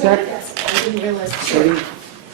Check. Yes, I didn't realize. Ready?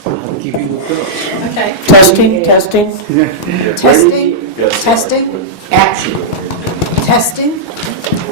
I'll give you a go. Okay. Testing, testing, Testing, testing, action. testing.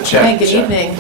Hey, good evening.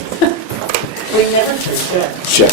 We never forget. Check.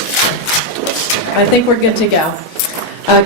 I think we're good to go.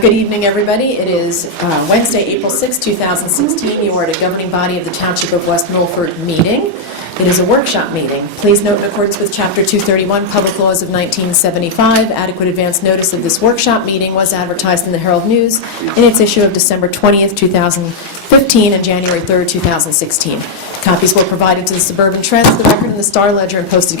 Good evening, everybody. It is Wednesday, April 6, 2016. You are at a governing body of the Township of West Milford meeting. It is a workshop meeting. Please note, in accordance with Chapter 231, Public Laws of 1975, adequate advance notice of this workshop meeting was advertised in the Herald News in its issue of December 20th, 2015 and January 3rd, 2016. Copies were provided to the Suburban Trends, the Record, and the Star Ledger and posted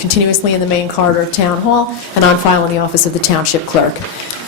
continuously in the main corridor of Town Hall and on file in the office of the Township Clerk.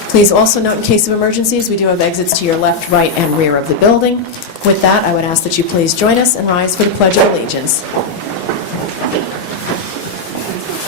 Please also note, in case of emergencies, we do have exits to your left, right, and rear of the building. With that, I would ask that you please join us and rise for the Pledge of Allegiance.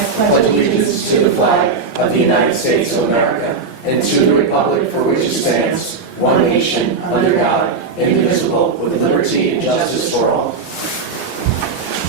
I pledge allegiance to the flag of the United States of America and to the republic for which it stands, one nation, under God, indivisible, with liberty and justice for all.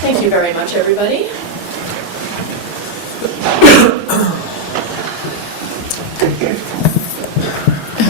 Thank you very much, everybody.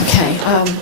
Okay,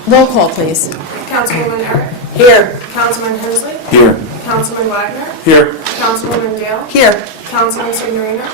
roll call, please. Councilwoman Eric. Here. Councilman Hensley. Here. Councilman Wagner. Here. Councilwoman Dale. Here. Councilman Signorino.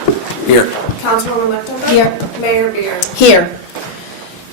Here. Councilwoman Lichtenberg. Here. Mayor Beer. Here.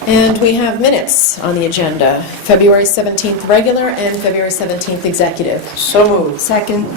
And we have minutes on the agenda, February 17th regular and February 17th executive. So moved. Second.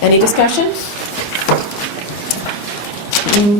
Any discussion?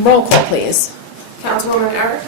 Roll call, please. Councilwoman Eric.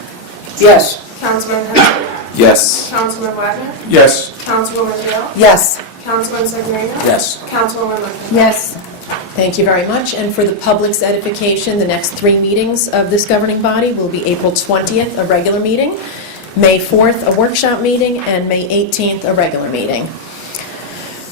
Yes. Councilman Hensley. Yes. Councilman Wagner. Yes. Councilwoman Dale. Yes. Councilman Signorino. Yes. Councilwoman Lichtenberg. Yes. Thank you very much. And for the public's edification, the next 3 meetings of this governing body will be April 20th, a regular meeting, May 4th, a workshop meeting, and May 18th, a regular meeting.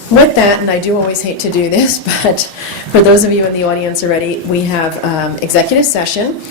With that, and I do always hate to do this, but for those of you in the audience already, we have executive session.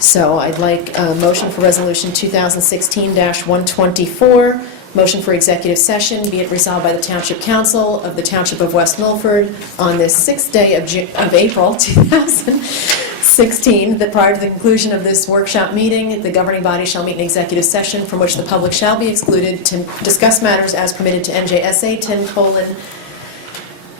So I'd like a motion for Resolution 2016-124, motion for executive session, be it resolved by the Township Council of the Township of West Milford on this 6th day of April 2016, that prior to the conclusion of this workshop meeting, the governing body shall meet an executive session from which the public shall be excluded to discuss matters as permitted to NJSA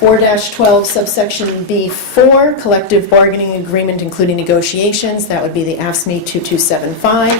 10:4-12 subsection B4, collective bargaining agreement including negotiations, that would be the AFSCME 2275.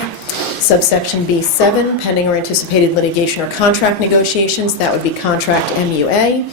Subsection B7, pending or anticipated litigation or contract negotiations, that would be contract MUA.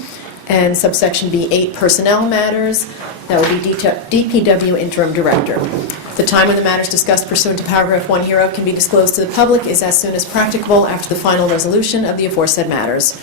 And subsection B8, personnel matters, that would be DPW interim director. The time when the matters discussed pursuant to paragraph 1 hereof can be disclosed to the public is as soon as practicable after the final resolution of the aforesaid matters.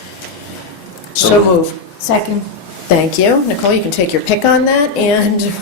So moved. Second. Thank you. Nicole, you can take your pick on that, and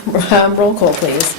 roll call, please.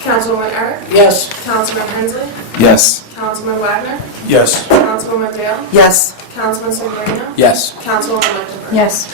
Councilwoman Eric. Yes. Councilman Hensley. Yes. Councilman Wagner. Yes. Councilwoman Dale. Yes. Councilman Signorino. Yes. Councilwoman Lichtenberg. Yes.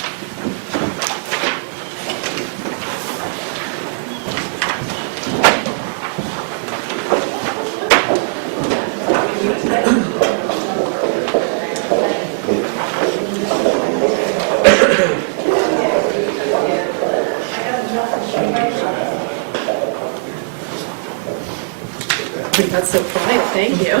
That's so quiet, thank you.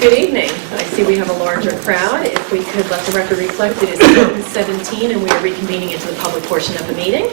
Good evening. I see we have a larger crowd. If we could let the record reflect, it is 11:17 and we are reconvening into the public portion of the meeting.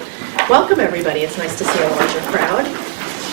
Welcome, everybody. It's nice to see a larger crowd.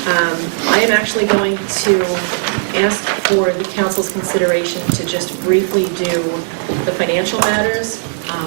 I am actually going to ask for the council's consideration to just briefly do the financial matters,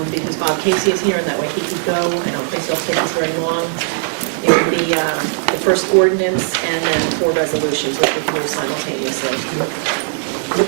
because Bob Casey is here and that way he could go. I don't think it'll take us very long. It would be the first ordinance and then 4 resolutions, which we can move simultaneously.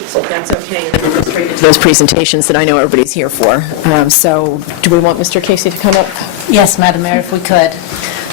So if that's okay, and then we'll go straight into those presentations that I know everybody's here for. So do we want Mr. Casey to come up? Yes, Madam Mayor, if we could.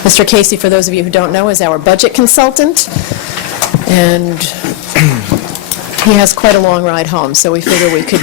Mr. Casey, for those of you who don't know, is our budget consultant, and he has quite a long ride home, so we figure we could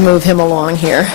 move him along here.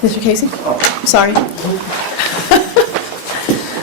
Mr. Casey? Sorry.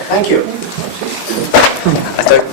Thank you. I thought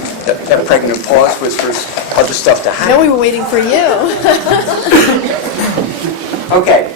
that pregnant pause was for other stuff to happen. No, we were waiting for you. Okay.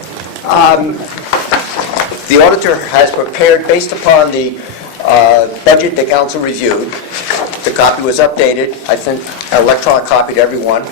The auditor has prepared, based upon the budget the council reviewed, the copy was updated, I think an electronic copy to everyone.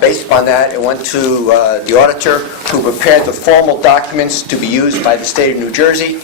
Based upon that, it went to the auditor, who prepared the formal documents to be used by the state of New Jersey.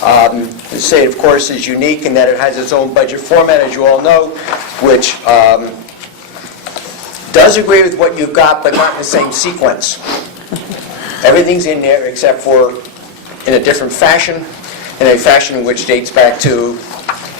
The state, of course, is unique in that it has its own budget format, as you all know, which does agree with what you've got, but not in the same sequence. Everything's in there except for in a different fashion, in a fashion which dates back to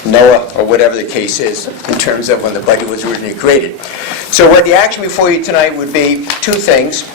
Noah, or whatever the case is, in terms of when the budget was originally created. So what the action before you tonight would be two things.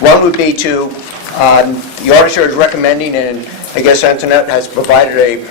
One would be to, the auditor is recommending, and I guess Antoinette has provided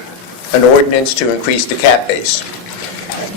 an ordinance to increase the cap base.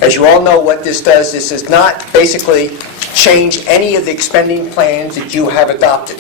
As you all know, what this does not basically change any of the expending plans that you have adopted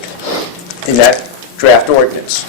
in that draft ordinance.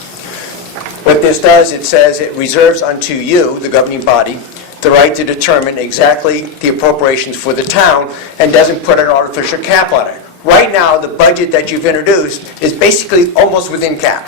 What this does, it says it reserves unto you, the governing body, the right to determine exactly the appropriations for the town, and doesn't put an artificial cap on it. Right now, the budget that you've introduced is basically almost within cap.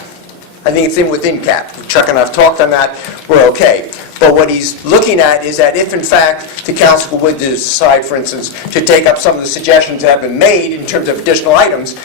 I think it's within cap. Chuck and I have talked on that. We're okay. But what he's looking at is that if, in fact, the council would decide, for instance, to take up some of the suggestions that have been made in terms of additional items,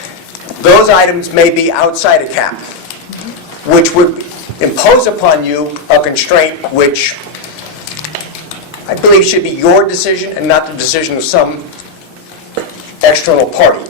those items may be outside of cap, which would impose upon you a constraint which I believe should be your decision and not the decision of some external party.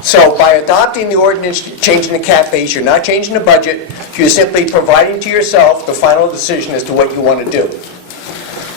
So by adopting the ordinance changing the cap base, you're not changing the budget, you're simply providing to yourself the final decision as to what you want to do.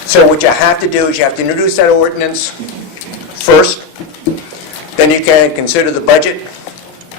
So what you have to do is you have to introduce that ordinance first, then you can consider the budget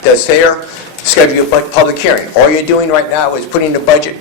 that's there, schedule a public hearing. All you're doing right now is putting the budget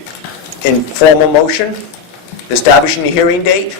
in formal motion, establishing the hearing date,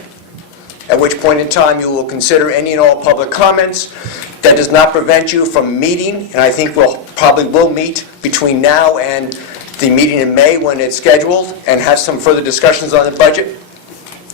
at which point in time you will consider any and all public comments. That does not prevent you from meeting, and I think we'll probably will meet between now and the meeting in May when it's scheduled, and have some further discussions on the budget.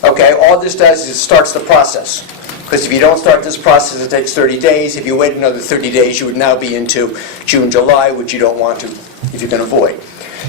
Okay, all this does is it starts the process. Because if you don't start this process, it takes 30 days. If you wait another 30 days, you would now be into June, July, which you don't want to, if you can avoid.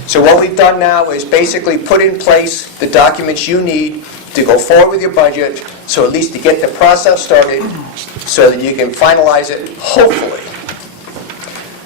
So what we've done now is basically put in place the documents you need to go forward with your budget, so at least to get the process started, so that you can finalize it, hopefully,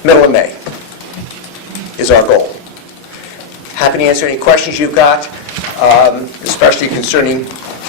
middle of May is our goal. Happy to answer any questions you've got, especially concerning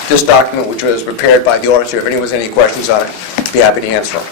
this document, which was prepared by the auditor. If anyone has any questions on it, be happy to answer them.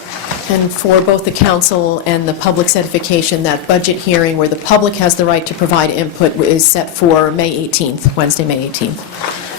And for both the council and the public's edification, that budget hearing where the public has the right to provide input is set for May 18th, Wednesday, May 18th.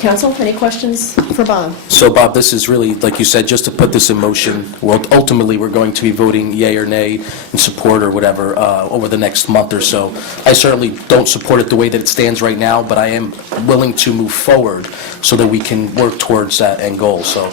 Council, any questions for Bob? So, Bob, this is really, like you said, just to put this in motion. Well, ultimately, we're going to be voting yay or nay in support or whatever over the next month or so. I certainly don't support it the way that it stands right now, but I am willing to move forward so that we can work towards that end goal. So,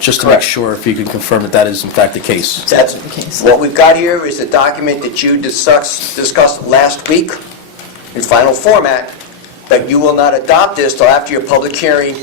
just to make sure, if you can confirm that that is in fact the case. That's the case. What we've got here is the document that you discussed last week in final format, but you will not adopt this till after your public hearing,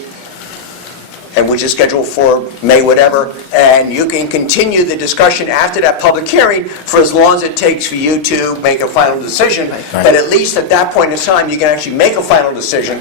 and which is scheduled for May whatever, and you can continue the discussion after that public hearing for as long as it takes for you to make a final decision. Right. But at least at that point in time, you can actually make a final decision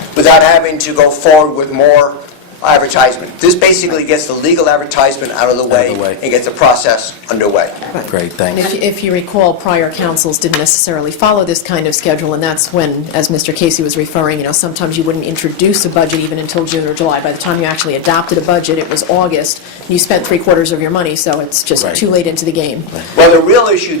without having to go forward with more advertisement. This basically gets the legal advertisement out of the way and gets the process underway. Great, And thanks. if you recall, prior councils didn't necessarily follow this kind of schedule, and that's when, as Mr. Casey was referring, sometimes you wouldn't introduce a budget even until June or July. By the time you actually adopted a budget, it was August, and you spent 3/4 of your money, so it's just Right. too late into the game. Well, the real issue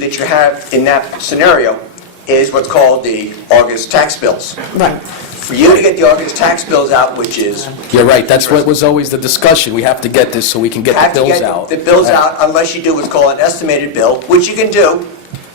that you have in that scenario is what's called the August tax bills. Right. For you to get the August tax bills out, which is... You're right, that's what was always the discussion. We have to get this so we can get have the to bills get out. the bills Right. out unless you do what's called an estimated bill, which you can do.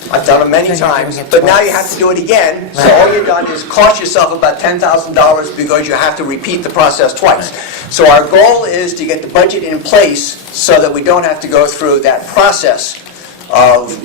I've done it many Then you're times, doing it but now twice. you have to do it again. So all you've done is cost yourself about $10,000 because you have to repeat the process twice. So our goal is to get the budget in place so that we don't have to go through that process of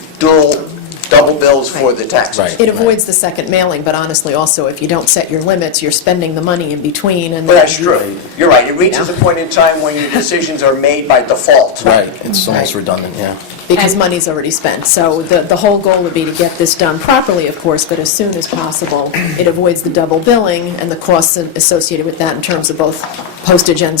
dual double bills for the taxes. Right. It avoids the second mailing, but honestly, also, if you don't set your limits, you're spending the money in between, and Well, that's then true. You're right. It reaches a point in time when your decisions are made by default. Right, it's almost redundant, yeah. because money's already spent. So the whole goal would be to get this done properly, of course, but as soon as possible. It avoids the double billing and the costs associated with that in terms of both postage and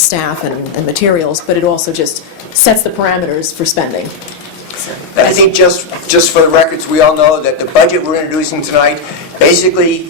staff and materials, but it also just sets the parameters for spending. And I think just for the records, we all know that the budget we're introducing tonight basically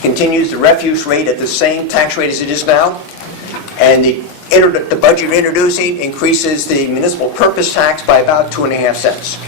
continues the refuse rate at the same tax rate as it is now, and the budget you're introducing increases the municipal purpose tax by about 2.5 cents.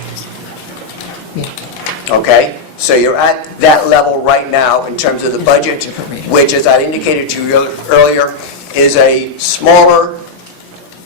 Okay? So you're at that level right now in terms of the budget, which, as I indicated to you earlier, is a smaller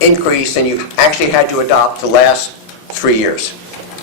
increase than you've actually had to adopt the last 3 years.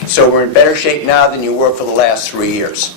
So we're in better shape now than you were for the last 3 years.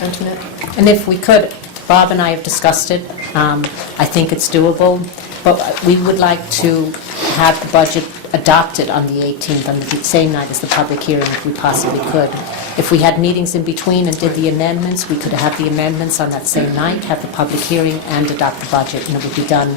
Antoinette? And if we could, Bob and I have discussed it. I think it's doable, but we would like to have the budget adopted on the 18th, on the same night as the public hearing, if we possibly could. If we had meetings in between and did the amendments, we could have the amendments on that same night, have the public hearing, and adopt the budget, and it would be done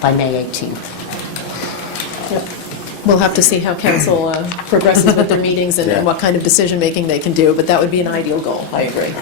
by May 18th. We'll have to see how council progresses with their meetings Yeah. and what kind of decision-making they can do, but that would be an ideal goal, I agree.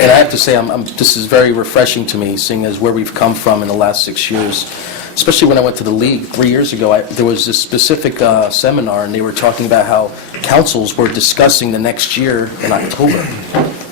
And I have to say, this is very refreshing to me, seeing as where we've come from in the last 6 years. Especially when I went to the league 3 years ago, there was this specific seminar, and they were talking about how councils were discussing the next year in October.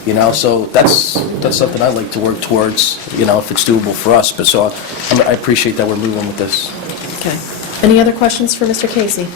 You know, so that's something I'd like to work towards, you know, if it's doable for us. But so I appreciate that we're moving with this. Okay. Any other questions for Mr. Casey?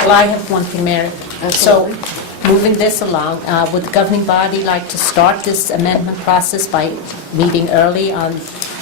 Well, I have one thing, Mary. Absolutely. So, moving this along, would the governing body like to start this amendment process by meeting early on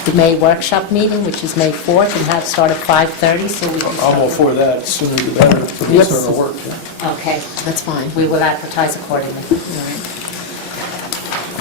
the May workshop meeting, which is May 4th, and have start at 5:30, so we can I'm start? all for that, sooner the better, for me Yes. to start our work. Yeah. Okay, That's fine. we will advertise accordingly.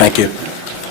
Thank you.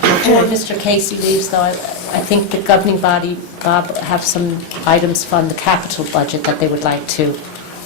Before Mr. Casey leaves, though, I think the governing body, Bob, have some items from the capital budget that they would like to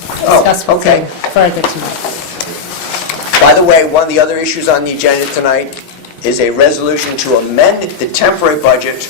discuss with okay. you further tonight. By the way, one of the other issues on the agenda tonight is a resolution to amend the temporary budget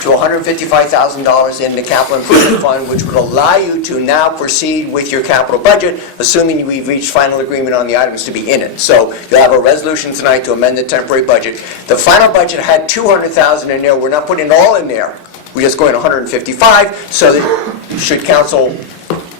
to $155,000 in the capital improvement fund, which would allow you to now proceed with your capital budget, assuming we've reached final agreement on the items to be in it. So you'll have a resolution tonight to amend the temporary budget. The final budget had $200,000 in there. We're not putting it all in there. We're just going $155,000, so that should council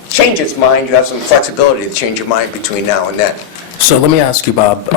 change its mind, you have some flexibility to change your mind between now and then. So let me ask you, Bob,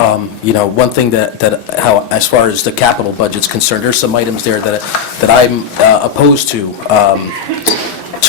you know, one thing how, as far as the capital budget's concerned, there's some items there that I'm opposed to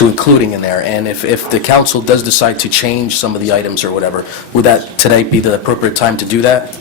including in there. And if the council does decide to change some of the items or whatever, would that today be the appropriate time to do that?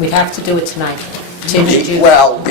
We'd have to do it tonight. To introduce- Well,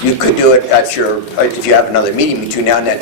you could do it at if you have another meeting between now and then.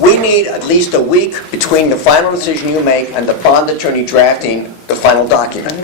We need at least a week between the final decision you make and the bond attorney drafting the final document.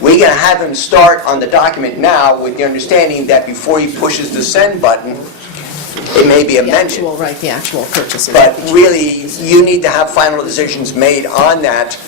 We're going to have him start on the document now with the understanding that before he pushes the send button, it may be amended. The actual purchases. But really, you need to have final decisions made on that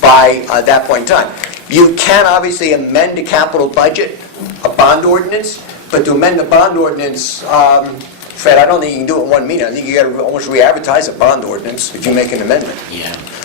by that point in time. You can obviously amend the capital budget, a bond ordinance, but to amend the bond ordinance, Fred, I don't think you can do it in one meeting. I think you got to almost re-advertise a bond ordinance if you make an amendment.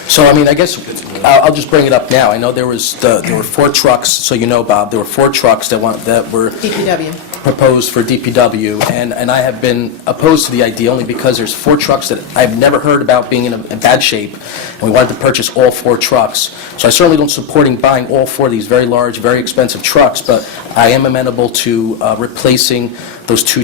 So, I mean, I guess I'll just bring it up now. I know there were 4 trucks, so you know, Bob, there were 4 trucks that were DPW. proposed for DPW, and I have been opposed to the idea only because there's 4 trucks that I've never heard about being in bad shape, and we wanted to purchase all 4 trucks. So I certainly don't support buying all 4 of these very large, very expensive trucks, but I am amenable to replacing those 2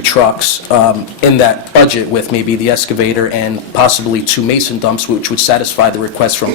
trucks in that budget with maybe the excavator and possibly 2 mason dumps, which would satisfy the request from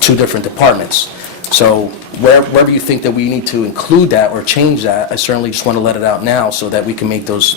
2 different departments. So wherever you think that we need to include that or change that, I certainly just want to let it out now so that we can make those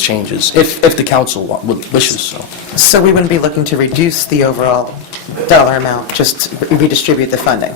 changes, if the council wishes so. So we wouldn't be looking to reduce the overall dollar amount, just redistribute the funding?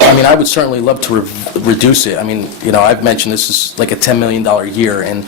I mean, I would certainly love to reduce it. I mean, you know, I've mentioned this is like a $10 million year, and,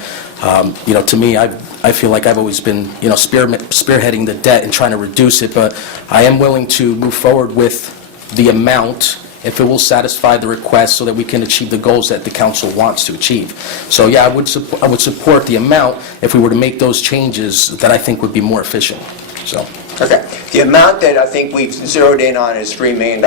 you know, to me, I feel like I've always been, you know, spearheading the debt and trying to reduce it, but I am willing to move forward with the amount if it will satisfy the request so that we can achieve the goals that the council wants to achieve. So, yeah, I would support the amount if we were to make those changes that I think would be more efficient, so. Okay. The amount that I think we've zeroed in on is $3 million,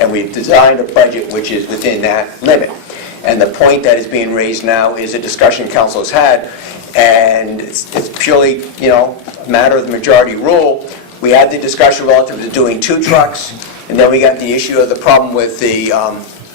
and we've designed a budget which is within that limit. And the point that is being raised now is a discussion council has had, and it's purely, a matter of the majority rule. We had the discussion relative to doing 2 trucks, and then we got the issue of the problem with the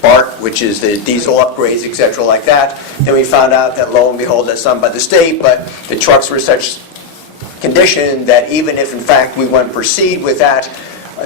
BART, which is the diesel upgrades, et cetera, like that. Then we found out that, lo and behold, that's done by the state, but the trucks were in such condition that even if, in fact, we want to proceed with that,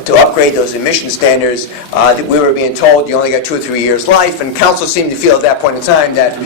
to upgrade those emission standards, that we were being told you only got 2 or 3 years life, and council seemed to feel at that point in time that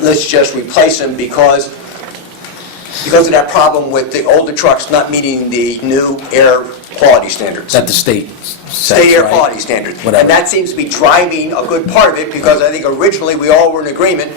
let's just replace them because of that problem with the older trucks not meeting the new air quality standards. That the state sets, State air right? quality standards. Whatever. And that seems to be driving a good part of it, because I think originally we all were in agreement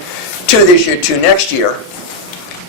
2 this year, 2 next year.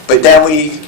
But then we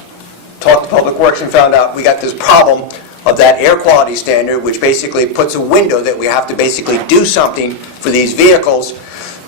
talked to Public Works and found out we got this problem of that air quality standard, which basically puts a window that we have to basically do something for these vehicles.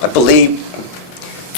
I believe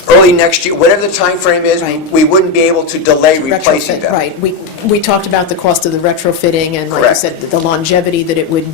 early next year, whatever the time frame is, Right. we wouldn't be able to delay replacing Retrofit, them. right. We talked about the cost of the retrofitting, and like you Correct. said, the longevity that it would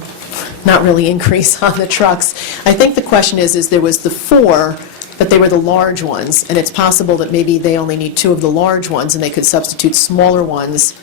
not really increase on the trucks. I think the question is there was the 4, but they were the large ones, and it's possible that maybe they only need 2 of the large ones, and they could substitute smaller ones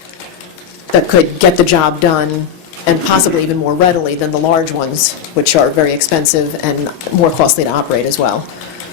that could get the job done, and possibly even more readily than the large ones, which are very expensive and more costly to operate as well.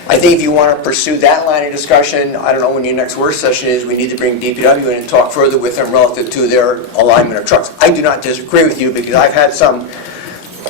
I think if you want to pursue that line of discussion, I don't know when your next work session is, we need to bring DPW in and talk further with them relative to their alignment of trucks. I do not disagree with you, because I've had some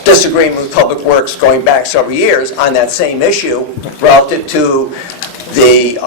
disagreement with Public Works going back several years on that same issue relative to the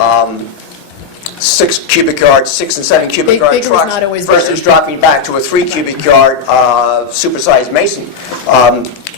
6 cubic yard, 6 and 7 cubic yard Bigger was trucks not always versus better. dropping back to a 3 cubic yard supersized mason.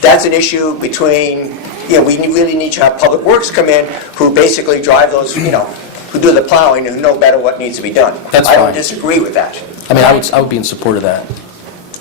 That's an issue between, we really need to have Public Works come in who basically drive those, who do the plowing and who know better what needs to be done. That's I don't fine. disagree with that. I mean, I would be in support of that.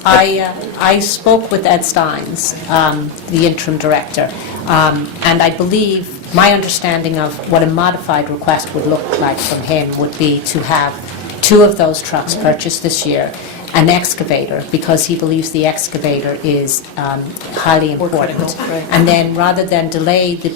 I spoke with Ed Steins, the interim director, and I believe, my understanding of what a modified request would look like from him would be to have 2 of those trucks purchased this year, an excavator, because he believes the excavator is highly More important. critical, right. And then, rather than delay the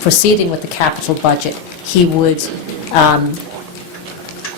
proceeding with the capital budget, he would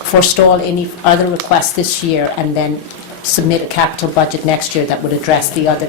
forestall any other requests this year and then submit a capital budget next year that would address the other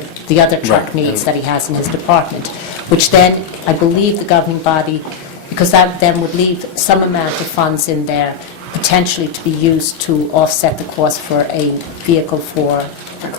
truck Right. needs that he has in his department, which then, I believe the governing body, because that then would leave some amount of funds in there potentially to be used to offset the cost for a vehicle for...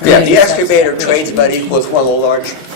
Yeah, the excavator trades about equal with one of the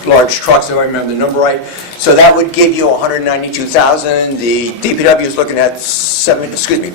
large trucks, if I remember the number right. So that would give you $192,000. The DPW is looking at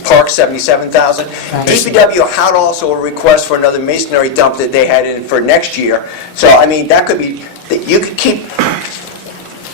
Park $77,000. Right. DPW had also a request for another masonry dump that they had in for next year. So I mean, that could be, you could keep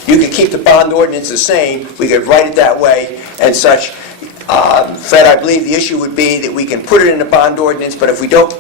the bond ordinance the same. We could write it that way and such. Fred, I believe the issue would be that we can put it in the bond ordinance, but if we don't,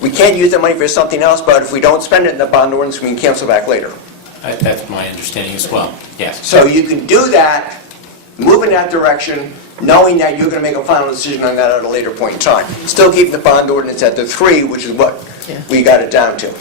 we can't use the money for something else, but if we don't spend it in the bond ordinance, we can cancel back later. That's my understanding as well, yes. So you can do that, move in that direction, knowing that you're going to make a final decision on that at a later point in time. Still keep the bond ordinance at the 3, which is what we got it down to.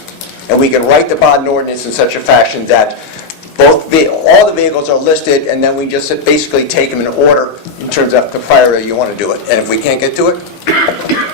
And we can write the bond ordinance in such a fashion that all the vehicles are listed, and then we just basically take them in order in terms of the priority you want to do it. And if we can't get to it,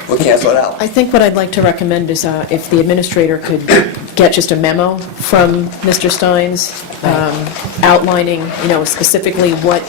we'll cancel it out. I think what I'd like to recommend is if the administrator could get just a memo from Mr. Steins outlining, specifically what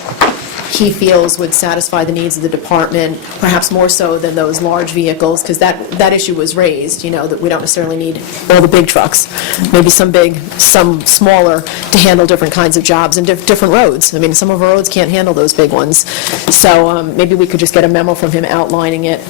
he feels would satisfy the needs of the department, perhaps more so than those large vehicles, because that issue was raised, that we don't necessarily need all the big trucks. Maybe some big, some smaller, to handle different kinds of jobs and different roads. I mean, some of our roads can't handle those big ones. So maybe we could just get a memo from him outlining it,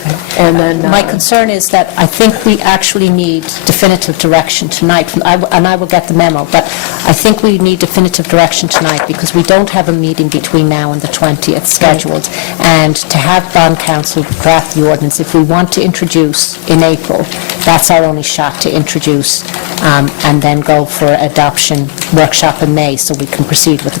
and then... My concern is that I think we actually need definitive direction tonight, and I will get the memo, but I think we need definitive direction tonight because we don't have a meeting between now and the 20th scheduled, and to have bond council draft the ordinance, if we want to introduce in April, that's our only shot to introduce, and then go for adoption workshop in May, so we can proceed with the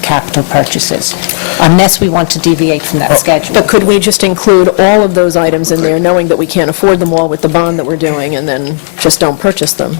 capital purchases, unless we want to deviate from that schedule. But could we just include all of those items in there, knowing that we can't afford them all with the bond that we're doing, and then just don't purchase them?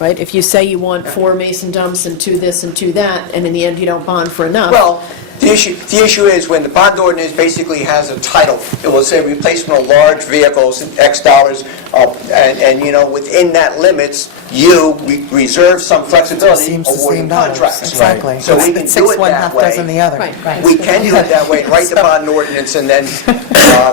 Right? If you say you want 4 mason dumps and 2 this and 2 that, and in the end you don't bond for enough. Well, the issue is when the bond ordinance basically has a title, it will say replacement of large vehicles, X dollars, and within that limits, you reserve some flexibility Seems the awarding same dollars. contracts. Exactly. So we can It's do six it one, that half dozen way. the other. Right. We can do it that way, and write the bond ordinance, and then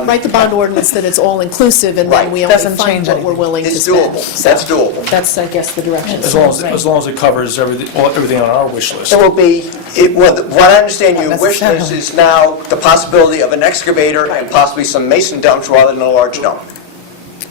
Write the bond ordinance that it's all-inclusive, and then Right. we only Doesn't fund change what we're anything. willing to it's spend. doable. So That's doable. That's, I guess, the direction. As long as it covers everything on our wish list. It will be, what I understand your Not wish list necessarily. is now the possibility of an excavator and possibly some mason dumps rather than a large dump.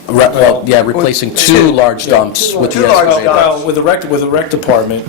Well, yeah, replacing 2 large dumps with the Two large excavator. dumps. Well, with the rec department,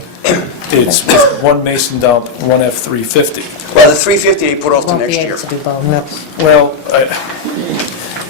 it's 1 mason dump, 1 F-350. Well, the 350 they put off to Won't be next able year. to do both. Well,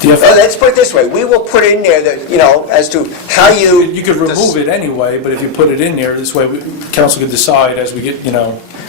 Well, let's put it this way, we will put in there that, as to how you... you could remove it anyway, but if you put it in there, this way, council could decide as we get,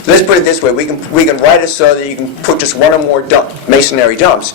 Let's put it this way, we can write it so that you can put just 1 or more masonry dumps.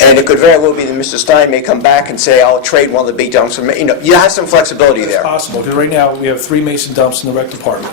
And it could very well be that Mr. Stein may come back and say, I'll trade one of the big dumps. You have some flexibility it's there. possible, because right now, we have 3 mason dumps in the rec department.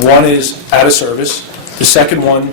One is out of service, the second one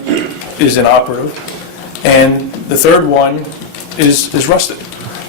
is inoperative, and the third one is rusted.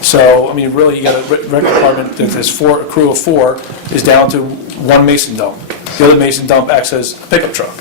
So, really, you got a rec department that has a crew of 4 is down to 1 mason dump. The other mason dump acts as a pickup truck,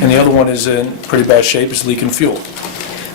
and the other one is in pretty bad shape, it's leaking fuel.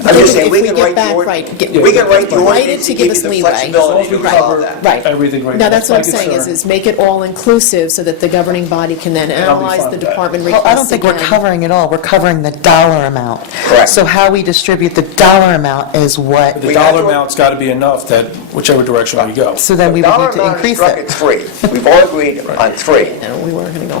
I'm just saying, If we we can get write back, the right, we can write the write it ordinance to to give give us you the leeway. flexibility to Right. follow that. Right. Everything right Now, now. that's what I'm my saying, concern. is make it all-inclusive so that the governing body can then I'll be analyze fine the with that. department Well, requests I don't think we're again. covering it all, we're covering the dollar amount. Correct. So how we distribute the dollar amount is what, The We have dollar to- amount's got to be enough that whichever direction we go. so then we would Dollar need to amount is increase struck it. at 3. We've all agreed on 3. No, we weren't going to go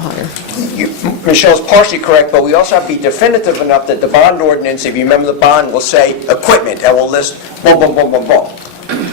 higher. Michelle's partially correct, but we also have to be definitive enough that the bond ordinance, if you remember the bond, will say equipment, and will list boom, boom, boom, boom, boom.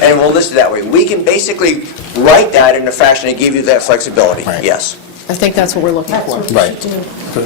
And we'll list it that way. We can basically write that in a fashion to give you that flexibility, Right. yes. I think that's what we're looking for. Right.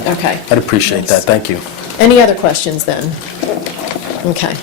Okay. I'd appreciate that, thank you. Any other questions then? Okay.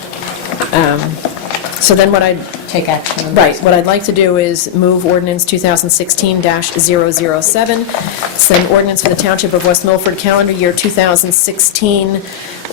So then what I'd Take action on Right, what I'd like to do is move ordinance 2016-007. It's an ordinance for the Township of West Milford, calendar year 2016,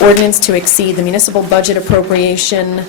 ordinance to exceed the municipal budget appropriation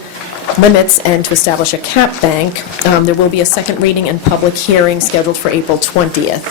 limits and to establish a cap bank. There will be a second reading and public hearing scheduled for April 20th.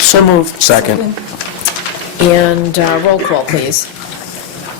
So moved. Second. And roll call, please.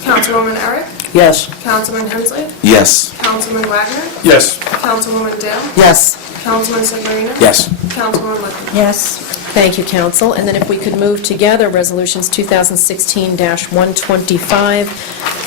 Councilwoman Eric, Yes. Councilman Hensley, Yes. Councilman Wagner, Yes. Councilwoman Dale, Yes. Councilman Seglarino. Yes. Councilwoman Lippman. Yes. Thank you, council. And then if we could move together resolutions 2016-125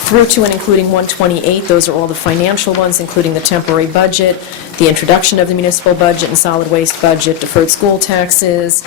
through to and including 128, those are all the financial ones, including the temporary budget, the introduction of the municipal budget and solid waste budget, deferred school taxes,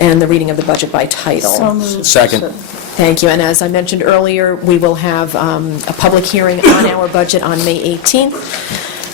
and the reading of the budget by title. Second. Thank you. And as I mentioned earlier, we will have a public hearing on our budget on May 18th.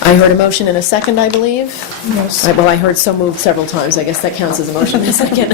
I heard a motion and a second, I believe. Yes. Well, I heard so moved several times. I guess that counts as a motion and a second.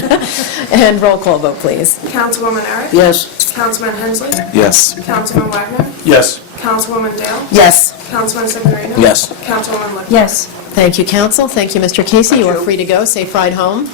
And roll call vote, please. Councilwoman Eric, Yes. Councilman Hensley, Yes. Councilman Wagner, Yes. Councilwoman Dale, Yes. Councilman Seglarino. Yes. Councilwoman Lippman. Yes. Thank you, council. Thank you, Mr. Casey. You are free to go. Safe ride home.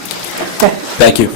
Thank you.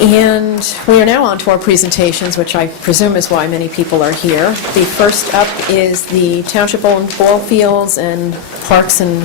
And we are now on to our presentations, which I presume is why many people are here. The first up is the Township-owned ball fields and parks and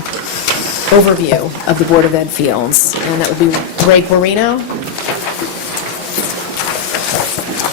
overview of the Board of Ed fields. And that would be Ray Guarino,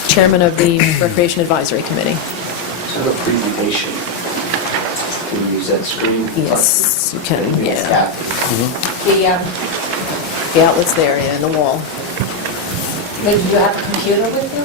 Chairman of the Recreation Advisory Committee. So the presentation, can you use that screen? Yes, you can, yeah. Staff. The outlet's there, yeah, in the wall. Do you have a computer with you?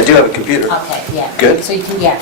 I do have a computer. Okay, yeah. Good. So you can, yeah.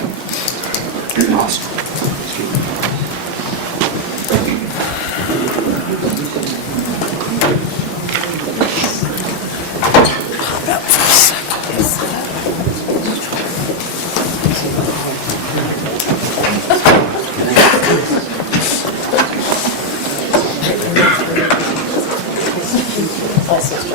Awesome.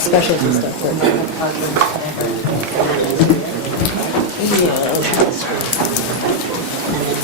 Specialty stuff.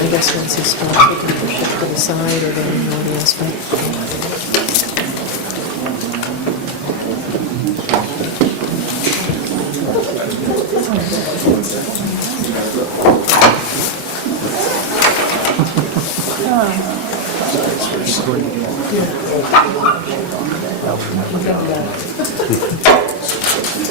I guess once he stops, we can push it to the side or then an audience.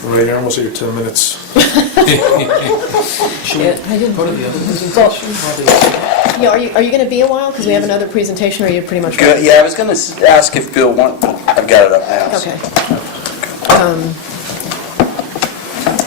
All right, you're almost at your 10 minutes. Yeah, are you going to be a while? Because we have another presentation, or are you pretty much ready? Yeah, I was going to ask if Bill want, I've got it up now. Okay.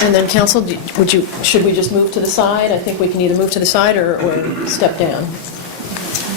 And then, council, should we just move to the side? I think we can either move to the side or step down.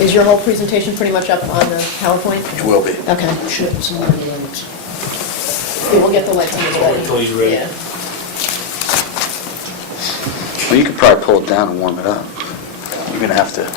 Is your whole presentation pretty much up on the PowerPoint? It will be. Okay. Yeah, we'll get the lights on ready. Until he's ready. Yeah. Well, you could probably pull it down and warm it up. You're going to have to.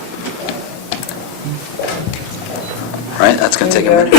Right? That's going to take a minute.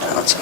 That's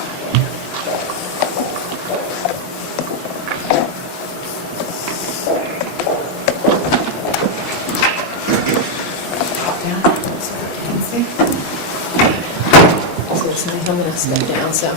I'm going to step down, so.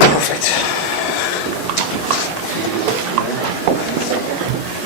perfect.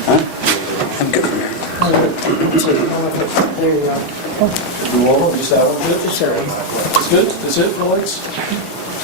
Huh? I'm good from here. There you go. Do all of them? Just that one good? Just that one. It's good? That's it for the lights?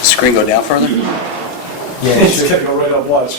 Screen go down further? Yeah. It's just gotta go right up, watch.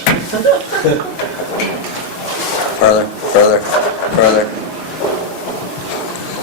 Further, further, further.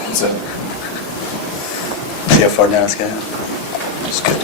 That's it. See how far down it's going? It's good.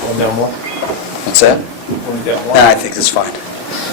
Going down more? What's that? Going down more? Nah, I think that's fine.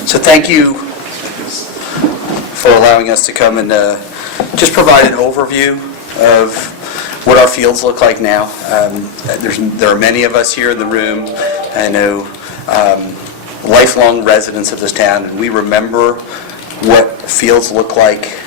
So thank you for allowing us to come and just provide an overview of what our fields look like now. There are many of us here in the room. I know lifelong residents of this town, and we remember what fields look like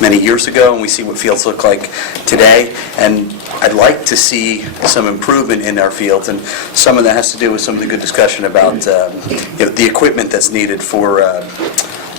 many years ago, and we see what fields look like today. And I'd like to see some improvement in our fields, and some of that has to do with some of the good discussion about the equipment that's needed for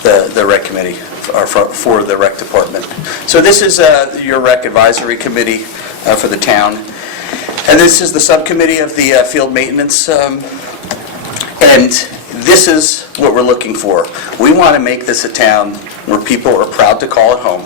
the rec committee, or for the rec department. So this is your rec advisory committee for the town, and this is the subcommittee of the field maintenance, and this is what we're looking for. We want to make this a town where people are proud to call it home.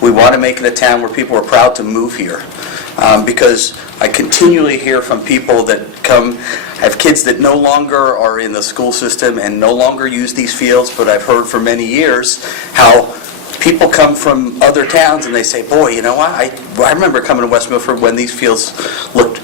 We want to make it a town where people are proud to move here. Because I continually hear from people that have kids that no longer are in the school system and no longer use these fields, but I've heard for many years how people come from other towns and they say, boy, you know what, I remember coming to West Milford when these fields looked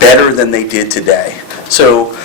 better than they did today. So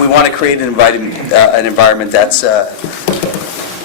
we want to create an environment that's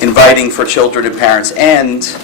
inviting for children and parents, and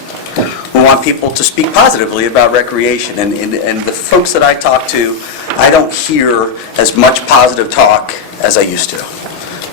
we want people to speak positively about recreation. And the folks that I talk to, I don't hear as much positive talk as I used to.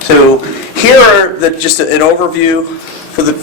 So here are just an overview for the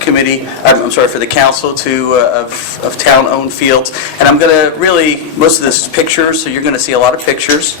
committee. I'm sorry, for the council of town-owned fields. And I'm going to really, most of this is pictures, so you're going to see a lot of pictures.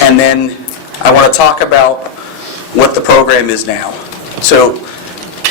And then I want to talk about what the program is now. So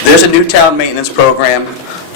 there's a new town maintenance program.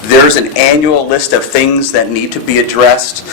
There's an annual list of things that need to be addressed.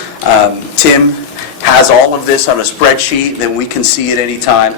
Tim has all of this on a spreadsheet, then we can see it any time.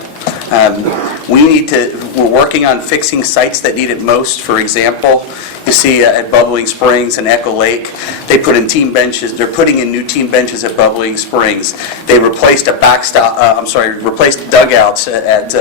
We're working on fixing sites that need it most. For example, you see at Bubbling Springs and Echo Lake, they put in team benches. They're putting in new team benches at Bubbling Springs. They replaced replaced dugouts at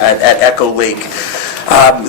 Echo Lake.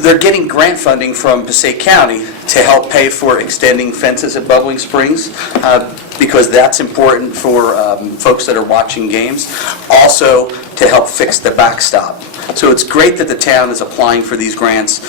They're getting grant funding from Passaic County to help pay for extending fences at Bubbling Springs, because that's important for folks that are watching games. Also, to help fix the backstop. So it's great that the town is applying for these grants.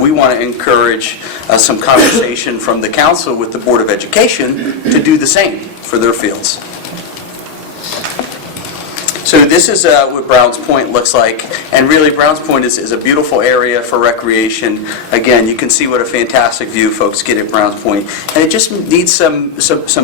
We want to encourage some conversation from the council with the Board of Education to do the same for their fields. So this is what Browns Point looks like, and really Browns Point is a beautiful area for recreation. Again, you can see what a fantastic view folks get at Browns Point, and it just needs some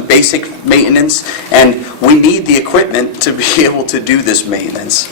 basic maintenance, and we need the equipment to be able to do this maintenance.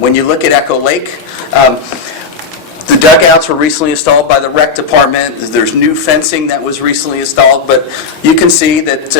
When you look at Echo Lake, the dugouts were recently installed by the rec department. There's new fencing that was recently installed, but you can see that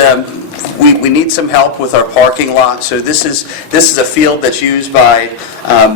we need some help with our parking lot. So this is a field that's used by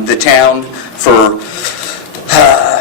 the town for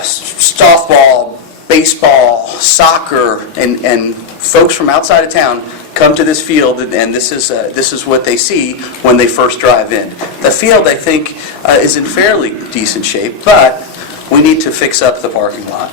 softball, baseball, soccer, and folks from outside of town come to this field, and this is what they see when they first drive in. The field, I think, is in fairly decent shape, but we need to fix up the parking lot.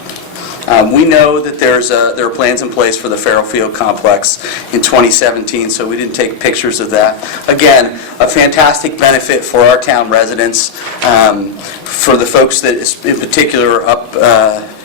We know that there are plans in place for the Farrell Field complex in 2017, so we didn't take pictures of that. Again, a fantastic benefit for our town residents, for the folks that, in particular, up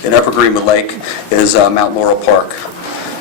in Upper Greenwood Lake, is Mount Laurel Park.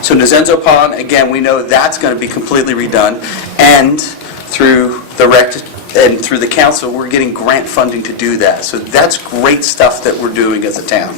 So Nazenzo Pond, again, we know that's going to be completely redone, and through the rec and through the council, we're getting grant funding to do that. So that's great stuff that we're doing as a town.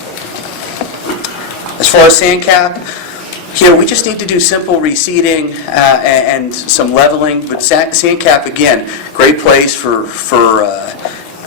As far as sand cap, here we just need to do simple reseeding and some leveling. But sand cap, again, great place for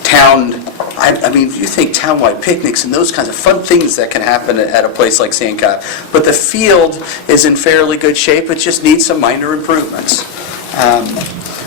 town. I mean, you think townwide picnics and those kinds of fun things that can happen at a place like Sand Cap. But the field is in fairly good shape. It just needs some minor improvements.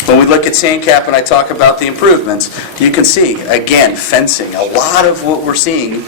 When we look at Sand Cap and I talk about the improvements, you can see, again, fencing. A lot of what we're seeing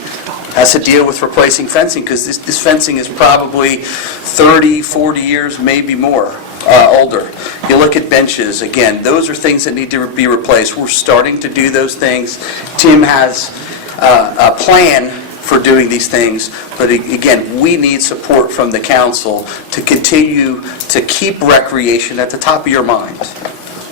has to deal with replacing fencing, because this fencing is probably 30, 40 years, maybe more. Older. You look at benches, again, those are things that need to be replaced. We're starting to do those things. Tim has a plan for doing these things, but again, we need support from the council to continue to keep recreation at the top of your mind.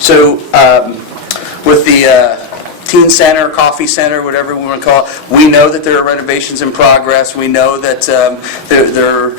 So with the teen center, coffee center, whatever we want to call it, we know that there are renovations in progress. We know that they're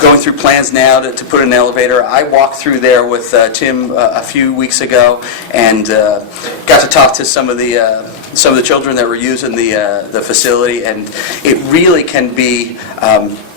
going through plans now to put an elevator. I walked through there with Tim a few weeks ago and got to talk to some of the children that were using the facility, and it really can be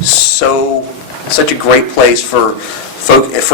such a great place for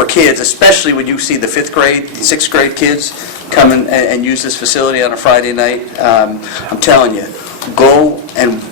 kids, especially when you see the 5th grade, 6th grade kids come in and use this facility on a Friday night. I'm telling you, go and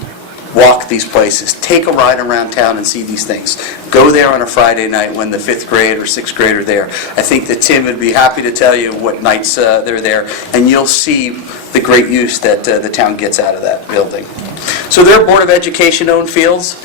walk these places. Take a ride around town and see these things. Go there on a Friday night when the 5th grade or 6th grade are there. I think that Tim would be happy to tell you what nights they're there, and you'll see the great use that the town gets out of that building. So they're Board of Education-owned fields.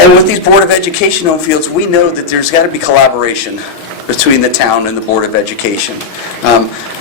And with these Board of Education-owned fields, we know that there's got to be collaboration between the town and the Board of Education.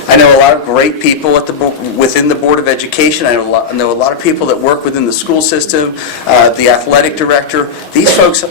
I know a lot of great people within the Board of Education. I know a lot of people that work within the school system, the athletic director. These folks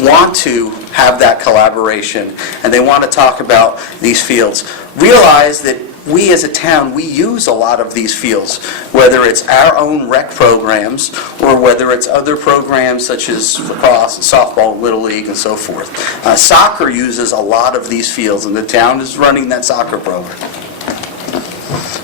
want to have that collaboration, and they want to talk about these fields. Realize that we as a town, we use a lot of these fields, whether it's our own rec programs or whether it's other programs such as lacrosse, softball, Little League, and so forth. Soccer uses a lot of these fields, and the town is running that soccer program.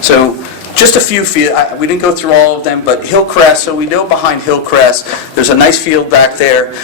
So just a few fields. We didn't go through all of them, but Hillcrest, so we know behind Hillcrest, there's a nice field back there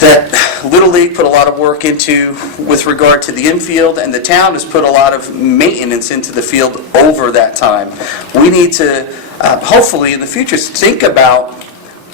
that Little League put a lot of work into with regard to the infield, and the town has put a lot of maintenance into the field over that time. We need to, hopefully in the future, think about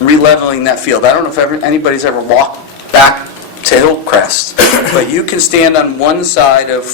re-leveling that field. I don't know if anybody's ever walked back to Hillcrest, but you can stand on one side of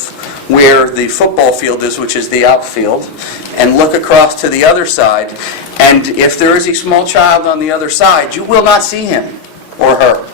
where the football field is, which is the outfield, and look across to the other side, and if there is a small child on the other side, you will not see him or her.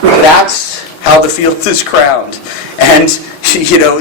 That's how the field is crowned. And,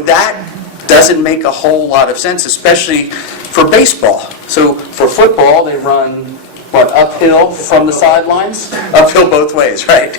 that doesn't make a whole lot of sense, especially for baseball. So for football, they run, uphill from the sidelines? Uphill both ways, right?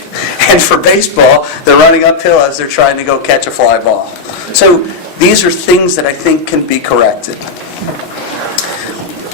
And for baseball, they're running uphill as they're trying to go catch a fly ball. So these are things that I think can be corrected.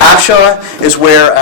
Abshaw is where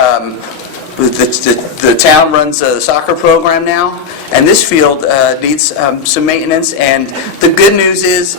the town runs the soccer program now, and this field needs some maintenance. And the good news is,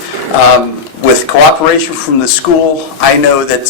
with cooperation from the school, I know that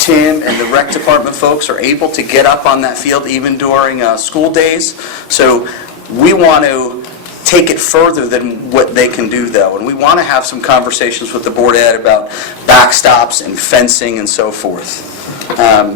Tim and the rec department folks are able to get up on that field even during school days. So we want to take it further than what they can do, though. And we want to have some conversations with the Board of Ed about backstops and fencing and so forth.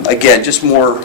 Again, just more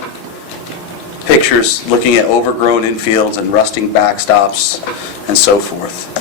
pictures looking at overgrown infields and rusting backstops and so forth.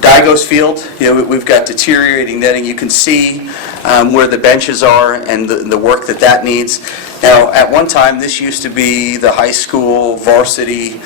Digos Field, we've got deteriorating netting. You can see where the benches are and the work that needs. Now, at one time, this used to be the high school varsity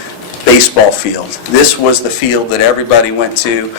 baseball field. This was the field that everybody went to.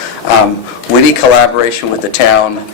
We need collaboration with the town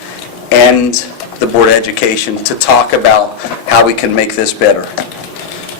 and the Board of Education to talk about how we can make this better.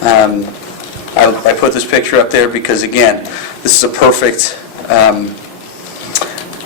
I put this picture up there because, again, this is a perfect,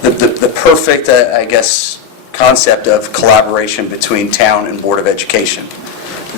the perfect, I guess, concept of collaboration between town and Board of Education.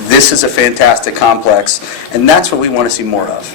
This is a fantastic complex, and that's what we want to see more of.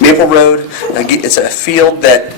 Maple Road, it's a field that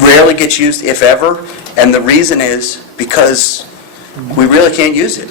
rarely gets used, if ever, and the reason is because we really can't use it.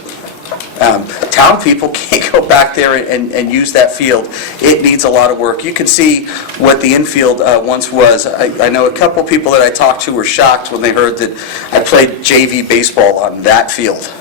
Town people can't go back there and use that field. It needs a lot of work. You can see what the infield once was. I know a couple people that I talked to were shocked when they heard that I played JV baseball on that field.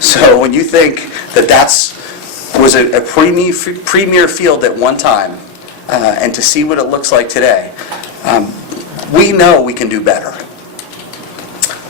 So when you think that was a premier field at one time, and to see what it looks like today, we know we can do better.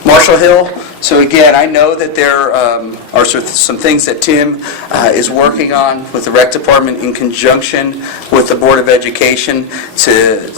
Marshall Hill, so again, I know that there are some things that Tim is working on with the rec department in conjunction with the Board of Education to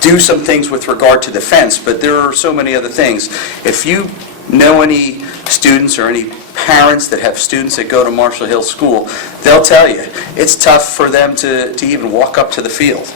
do some things with regard to the fence, but there are so many other things. If you know any students or any parents that have students that go to Marshall Hill School, they'll tell you it's tough for them to even walk up to the field.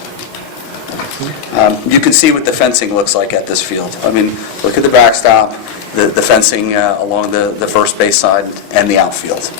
You can see what the fencing looks like at this field. I mean, look at the backstop, the fencing along the first base side and the outfield.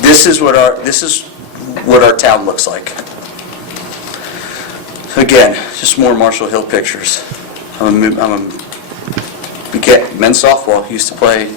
This is what our town looks like. Again, just more Marshall Hill pictures. Men's softball used to play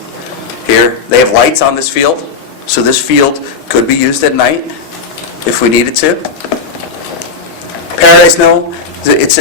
here. They have lights on this field, so this field could be used at night if we needed to. Paradise Knoll, it's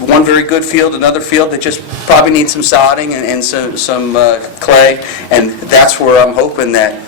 one very good field, another field that just probably needs some sodding and some clay, and that's where I'm hoping that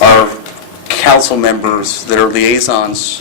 our council members that are liaisons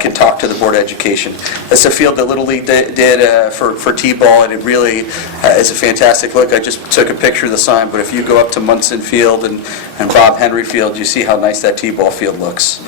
can talk to the Board of Education. It's a field that Little League did for T-ball, and it really is a fantastic look. I just took a picture of the sign, but if you go up to Munson Field and Bob Henry Field, you see how nice that T-ball field looks.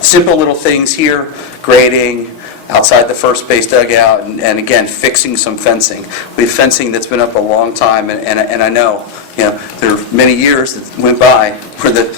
Simple little things here, grading, outside the first base dugout, and again, fixing some fencing. We have fencing that's been up a long time, and I know, there are many years that went by where the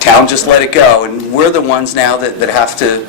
town just let it go, and we're the ones now that have to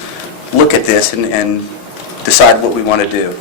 look at this and decide what we want to do.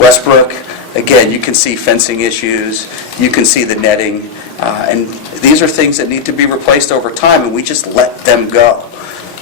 Westbrook, again, you can see fencing issues, you can see the netting, and these are things that need to be replaced over time, and we just let them go.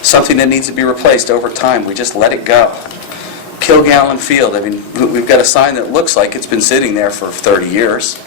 Something that needs to be replaced over time, we just let it go. Kilgallen Field, I mean, we've got a sign that looks like it's been sitting there for 30 years.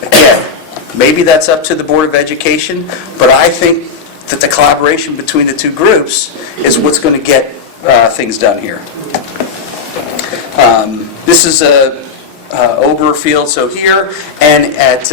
Again, maybe that's up to the Board of Education, but I think that the collaboration between the two groups is what's going to get things done here. This is Ober Field, so here and at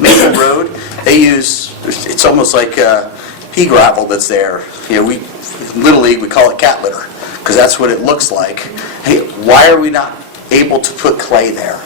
Maple Road, they use, it's almost like pea gravel that's there. Little League, we call it cat litter, because that's what it looks like. Hey, why are we not able to put clay there?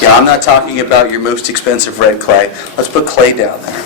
Yeah, I'm not talking about your most expensive red clay. Let's put clay down there.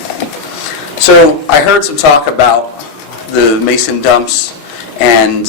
So I heard some talk about the mason dumps, and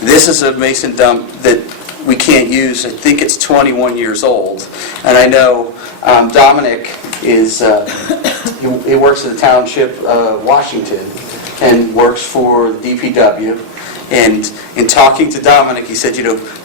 this is a mason dump that we can't use. I think it's 21 years old. And I know Dominic is, he works at the Township of Washington and works for the DPW. And in talking to Dominic, he said,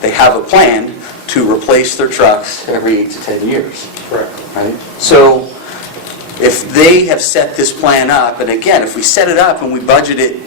they have a plan to replace their trucks every 8 to 10 years. Correct. Right? So if they have set this plan up, and again, if we set it up and we budget it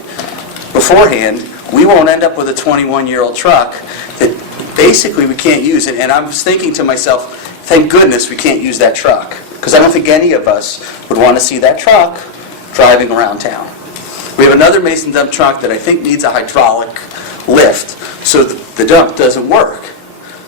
beforehand, we won't end up with a 21-year-old truck that basically we can't use. And I was thinking to myself, thank goodness we can't use that truck, because I don't think any of us would want to see that truck driving around town. We have another mason dump truck that I think needs a hydraulic lift, so the dump doesn't work.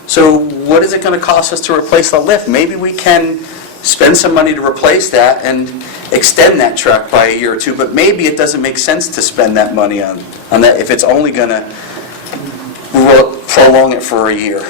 So what is it going to cost us to replace the lift? Maybe we can spend some money to replace that and extend that truck by a year or two, but maybe it doesn't make sense to spend that money on that if it's only going to prolong it for a year.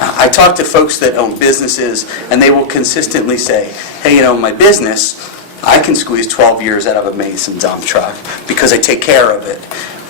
I talk to folks that own businesses, and they will consistently say, hey, my business, I can squeeze 12 years out of a mason dump truck because I take care of it.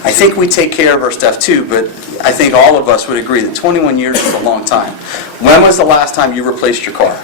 I think we take care of our stuff too, but I think all of us would agree that 21 years is a long time. When was the last time you replaced your car?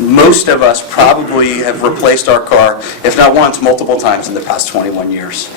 Most of us probably have replaced our car, if not once, multiple times in the past 21 years.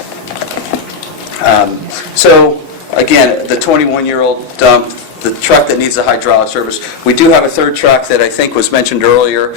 So, again, the 21-year-old dump, the truck that needs a hydraulic service. We do have a third truck that I think was mentioned earlier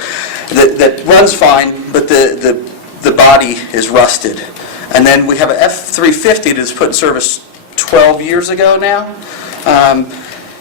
that runs fine, but the body is rusted. And then we have an F-350 that was put in service 12 years ago now.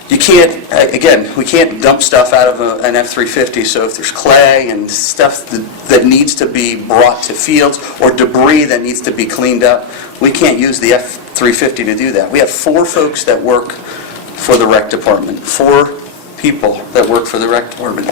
You can't, again, we can't dump stuff out of an F-350, so if there's clay and stuff that needs to be brought to fields or debris that needs to be cleaned up, we can't use the F-350 to do that. We have 4 folks that work for the rec department, 4 people that work for the rec department.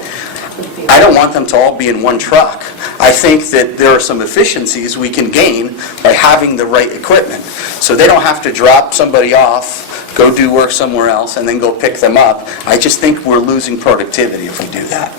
I don't want them to all be in one truck. I think that there are some efficiencies we can gain by having the right equipment. So they don't have to drop somebody off, go do work somewhere else, and then go pick them up. I just think we're losing productivity if we do that.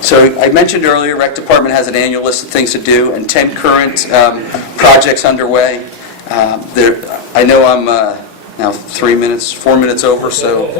So I mentioned earlier, rec department has an annual list of things to do and 10 current projects underway. I know I'm now 4 minutes over, so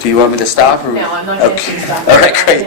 do you want me to stop? Or? No, I'm not going to stop. All right, great.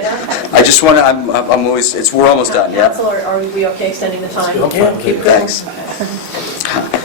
I just want to, I'm always, we're almost done, yeah? Council, are we okay extending the time? Yeah, Keep going. Thanks.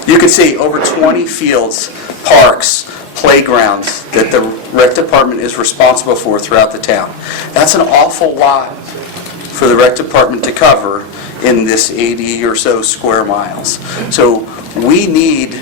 You can see over 20 fields, parks, playgrounds that the rec department is responsible for throughout the town. That's an awful lot for the rec department to cover in this 80 or so square miles. So we need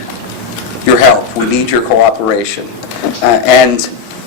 your help. We need your cooperation. And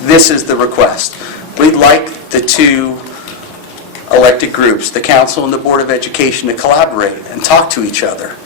this is the request. We'd like the 2 elected groups, the council and the Board of Education, to collaborate and talk to each other.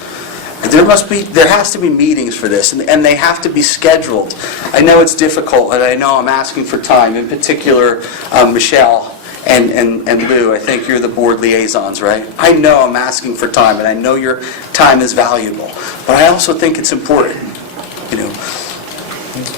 There has to be meetings for this, and they have to be scheduled. I know it's difficult, and I know I'm asking for time. In particular, Michelle and Lou, I think you're the board liaisons, right? I know I'm asking for time, and I know your time is valuable. But I also think it's important.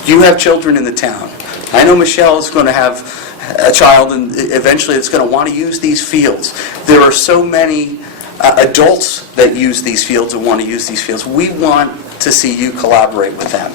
You have children in the town. I know Michelle is going to have a child, and eventually it's going to want to use these fields. There are so many adults that use these fields and want to use these fields. We want to see you collaborate with them.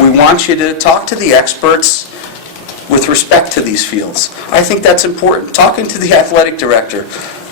We want you to talk to the experts with respect to these fields. I think that's important. Talking to the athletic director,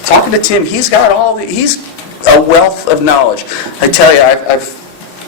talking to Tim, he's a wealth of knowledge. I tell you, I've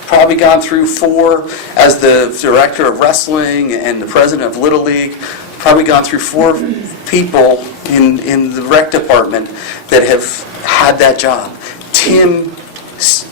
probably gone through 4 as the director of wrestling and the president of Little League, probably gone through 4 people in the rec department that have had that job. Tim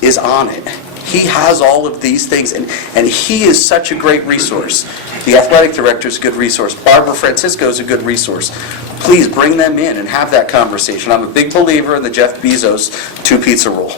is on it. He has all of these things, and he is such a great resource. The athletic director is a good resource. Barbara Francisco is a good resource. Please bring them in and have that conversation. I'm a big believer in the Jeff Bezos 2-pizza rule.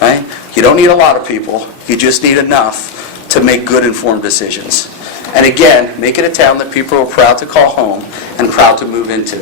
Right? You don't need a lot of people. You just need enough to make good informed decisions. And again, make it a town that people are proud to call home and proud to move into.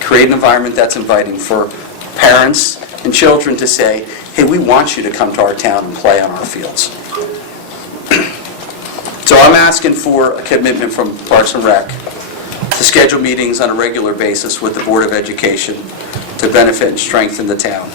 Create an environment that's inviting for parents and children to say, hey, we want you to come to our town and play on our fields. So I'm asking for a commitment from Parks and Rec to schedule meetings on a regular basis with the Board of Education to benefit and strengthen the town.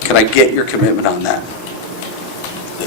Can I get your commitment on that?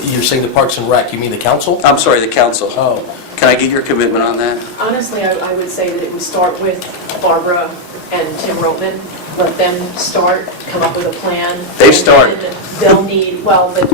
You're saying the Parks and Rec, you mean the council? I'm sorry, the council. Oh. Can I get your commitment on that? Honestly, I would say that it would start with Barbara and Tim Rotman. Let them start, come up with a plan. They've started. And then they'll need, well, but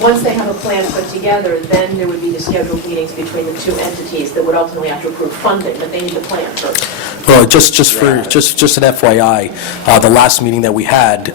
once they have a plan put together, then there would be the scheduled meetings between the two entities that would ultimately have to approve funding, but they need the plan first. Well, just an FYI, the last meeting that we had,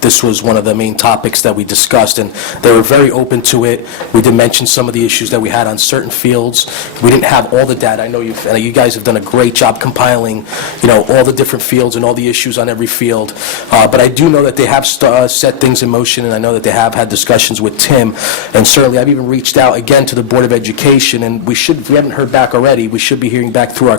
this was one of the main topics that we discussed, and they were very open to it. We did mention some of the issues that we had on certain fields. We didn't have all the data. I know you guys have done a great job compiling, all the different fields and all the issues on every field. But I do know that they have set things in motion, and I know that they have had discussions with Tim, and certainly I've even reached out again to the Board of Education, and if we haven't heard back already, we should be hearing back through our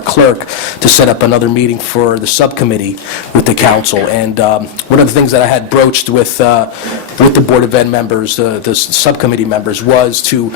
clerk to set up another meeting for the subcommittee with the council. And one of the things that I had broached with the Board of Ed members, the subcommittee members, was to,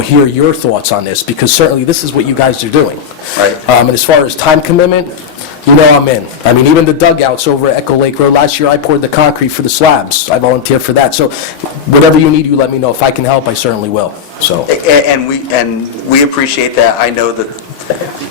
hear your thoughts on this, because certainly this is what you guys are doing. Right. And as far as time commitment, I'm in. I mean, even the dugouts over at Echo Lake Road, last year I poured the concrete for the slabs. I volunteered for that. So whatever you need, you let me know. If I can help, I certainly will. So. And we appreciate that. I know that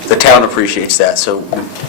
the town appreciates that, so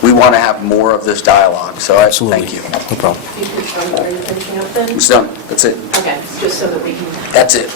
we want to have more of this dialogue, so Absolutely. thank you. No problem. Are you finishing up then? It's done, that's it. Okay, just so that we can... That's it.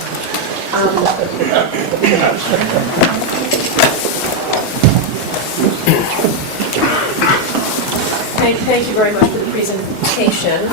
Thank you very much for the presentation.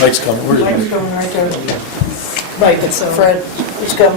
Mike's coming. Where Mike's is he? going right there. Right, but so... Fred, let's go.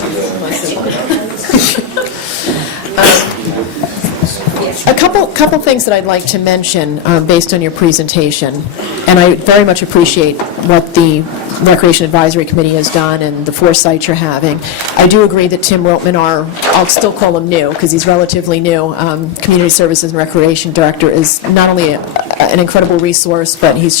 A couple things that I'd like to mention based on your presentation, and I very much appreciate what the Recreation Advisory Committee has done and the foresight you're having. I do agree that Tim Rotman, I'll still call him new because he's relatively new, Community Services and Recreation Director, is not only an incredible resource, but he's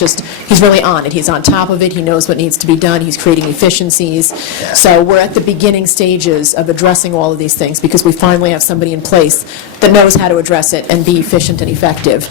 really on it. He's on top of it. He knows what needs to be done. He's creating efficiencies. Yeah. So we're at the beginning stages of addressing all of these things because we finally have somebody in place that knows how to address it and be efficient and effective.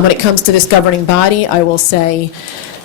When it comes to this governing body, I will say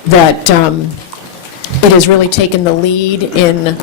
that it has really taken the lead in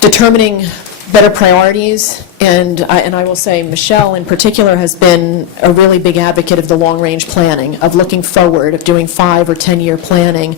determining better priorities, and I will say Michelle in particular has been a really big advocate of the long-range planning, of looking forward, of doing 5 or 10-year planning,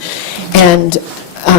and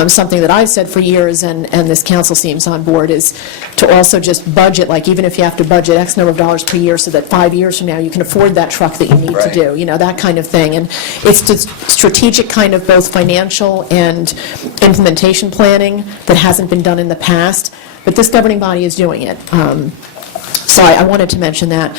something that I've said for years, and this council seems on board, is to also just budget, like even if you have to budget X number of dollars per year so that 5 years from now you can afford that truck that you need to Right. do, that kind of thing. And it's just strategic kind of both financial and implementation planning that hasn't been done in the past, but this governing body is doing it. So I wanted to mention that.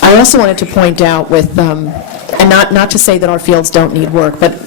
I also wanted to point out with, and not to say that our fields don't need work, but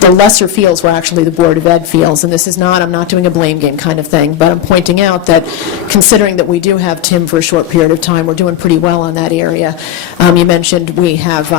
the lesser fields were actually the Board of Ed fields, and this is not, I'm not doing a blame game kind of thing, but I'm pointing out that considering that we do have Tim for a short period of time, we're doing pretty well on that area. You mentioned we have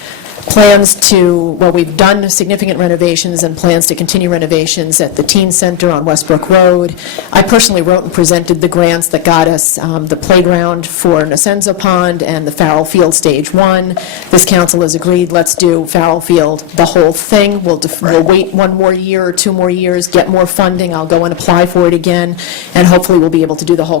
plans to, well, we've done significant renovations and plans to continue renovations at the Teen Center on Westbrook Road. I personally wrote and presented the grants that got us the playground for Nasenzo Pond and the Farrell Field Stage 1. This council has agreed, let's do Farrell Field, the whole thing. We'll wait 1 more year or 2 more years, get more funding, I'll go and apply for it again, and hopefully we'll be able to do the whole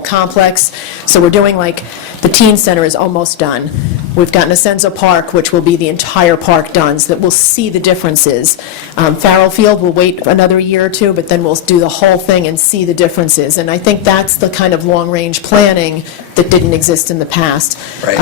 complex. So we're doing like, the Teen Center is almost done. We've got Nasenzo Park, which will be the entire park done, so that we'll see the differences. Farrell Field, we'll wait another year or 2, but then we'll do the whole thing and see the differences. And I think that's the kind of long-range planning that didn't exist in the past. Right.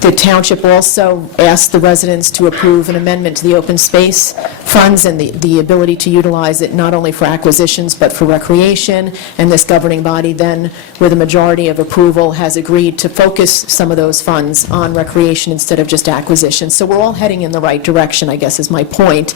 The township also asked the residents to approve an amendment to the open space funds and the ability to utilize it not only for acquisitions but for recreation, and this governing body then, with a majority of approval, has agreed to focus some of those funds on recreation instead of just acquisition. So we're all heading in the right direction, I guess is my point.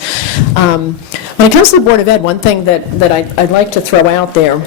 When it comes to the Board of Ed, one thing that I'd like to throw out there,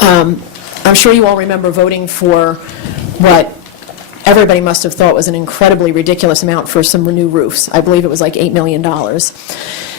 I'm sure you all remember voting for what everybody must have thought was an incredibly ridiculous amount for some new roofs. I believe it was like $8 million.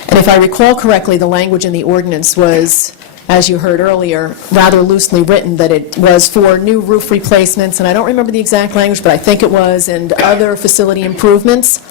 And if I recall correctly, the language in the ordinance was, as you heard earlier, rather loosely written, that it was for new roof replacements, and I don't remember the exact language, but I think it was, and other facility improvements.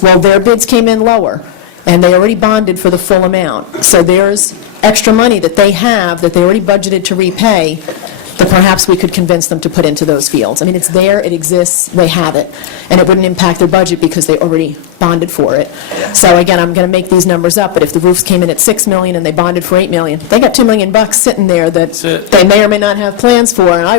Well, their bids came in lower, and they already bonded for the full amount. So there's extra money that they have, that they already budgeted to repay, that perhaps we could convince them to put into those fields. I mean, it's there, it exists, they have it, and it wouldn't impact their budget because they already bonded for it. So again, I'm going to make these numbers up, but if the roofs came in at $6 million and they bonded for $8 million, they got $2 million sitting there that they may or may not have plans for, and I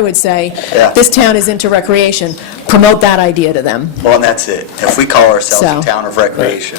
would say, this town is into recreation, promote that idea to them. Well, and that's it. If we call ourselves So- a town of recreation,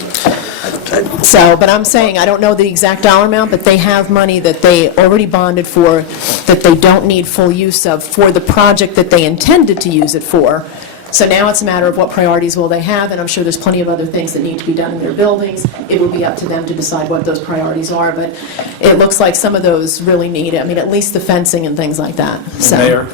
So, but I'm saying, I don't know the exact dollar amount, but they have money that they already bonded for, that they don't need full use of for the project that they intended to use it for. So now it's a matter of what priorities will they have, and I'm sure there's plenty of other things that need to be done in their buildings. It will be up to them to decide what those priorities are, but it looks like some of those really need it. I mean, at least the fencing and things like that. So. Mayor,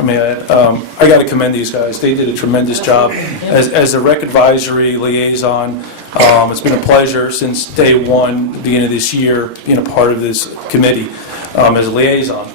I got to commend these guys. They did a tremendous job. As the rec advisory liaison, it's been a pleasure since day one, beginning of this year, being a part of this committee as a liaison.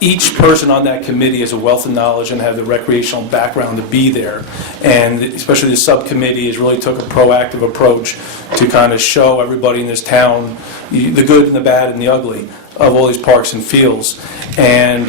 Each person on that committee has a wealth of knowledge and have the recreational background to be there. And especially the subcommittee has really took a proactive approach to kind of show everybody in this town the good and the bad and the ugly of all these parks and fields. And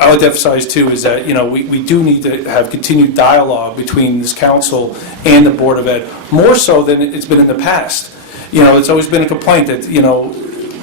I would emphasize too is that, we do need to have continued dialogue between this council and the Board of Ed, more so than it's been in the past. It's always been a complaint that,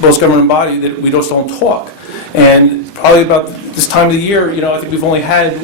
most government body, that we just don't talk. And probably about this time of the year, I think we've only had,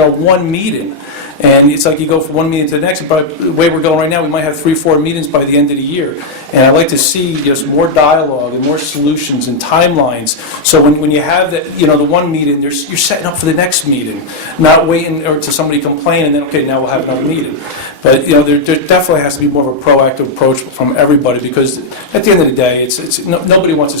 one meeting. And it's like you go from one meeting to the next, but the way we're going right now, we might have 3-4 meetings by the end of the year. And I'd like to see just more dialogue and more solutions and timelines. So when you have that, the one meeting, you're setting up for the next meeting, not waiting or to somebody complain and then, okay, now we'll have another meeting. But, there definitely has to be more of a proactive approach from everybody, because at the end of the day, nobody wants to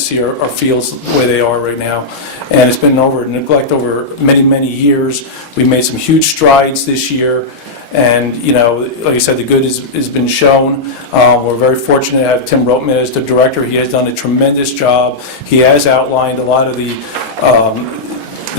see our fields the way they are right now. And it's been neglect over many, many years. We made some huge strides this year. And, like I said, the good has been shown. We're very fortunate to have Tim Rotman as the director. He has done a tremendous job. He has outlined a lot of the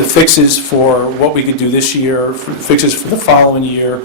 fixes for what we could do this year, fixes for the following year.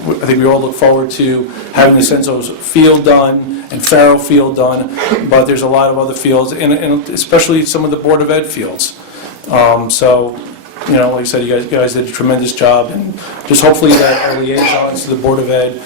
I think we all look forward to having the Senzo's field done and Farrow field done, but there's a lot of other fields, and especially some of the Board of Ed fields. Like I said, you guys did a tremendous job, and just hopefully that our liaisons to the Board of Ed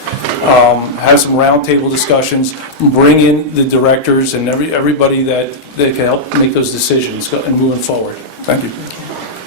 have some roundtable discussions, bring in the directors and everybody that can help make those decisions and moving forward. Thank you.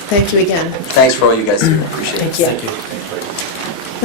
Thank you again. thanks for all you guys do. Appreciate it. Thank you.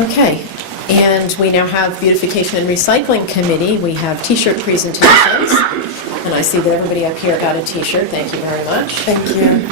Okay, and we now have Beautification and Recycling Committee. We have T-shirt presentations, and I see that everybody up here got a T-shirt. Thank you very much. Thank you.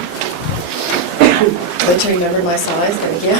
Good to remember my size, thank you.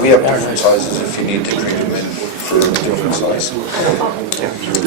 We have different sizes if you need to trade them in for a different size.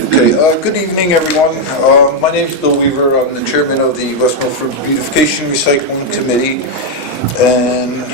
Okay, good evening, everyone. My name is Bill Weaver. I'm the chairman of the West Milford Beautification Recycling Committee. And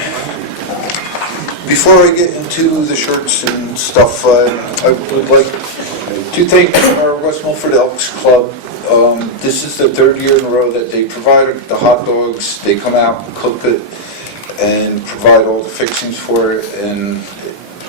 before I get into the shirts and stuff, I would like to thank our West Milford Elks Club. This is the third year in a row that they provide the hot dogs. They come out and cook it and provide all the fixings for it, and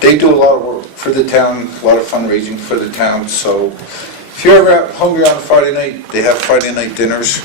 they do a lot of work for the town, a lot of fundraising for the town. So if you're ever out hungry on a Friday night, they have Friday night dinners.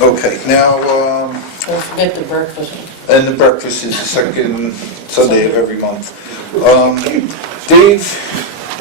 Okay, now Don't forget the breakfast. and the breakfast is the second Sunday of every month. Dave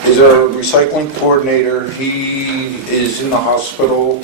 is our recycling coordinator. He is in the hospital,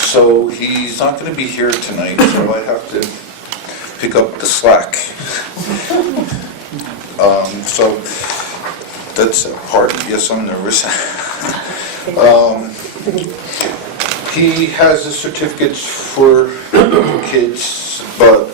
so he's not going to be here tonight, so I have to pick up the slack. So that's a part. Yes, I'm nervous. He has the certificates for kids, but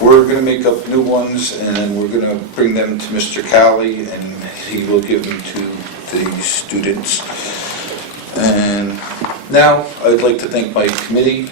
we're going to make up new ones, and then we're going to bring them to Mr. Calley, and he will give them to the students. And now I'd like to thank my committee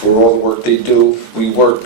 for all the work they do. We work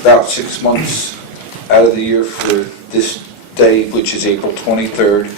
about 6 months out of the year for this day, which is April 23rd.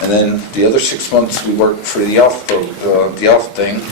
And then the other 6 months, we work for the Alpha thing.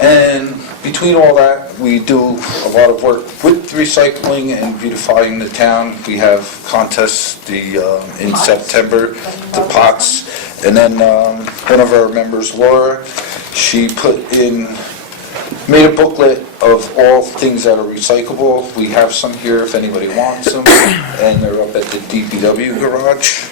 And between all that, we do a lot of work with recycling and beautifying the town. We have contests in September, the pots. And then one of our members, Laura, she made a booklet of all things that are recyclable. We have some here if anybody wants them, and they're up at the DPW garage.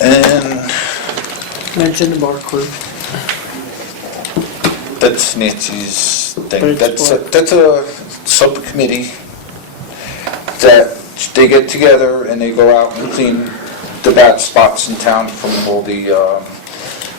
And Mention the barcode. that's Nancy's thing. That's a subcommittee that they get together and they go out and clean the bad spots in town from all the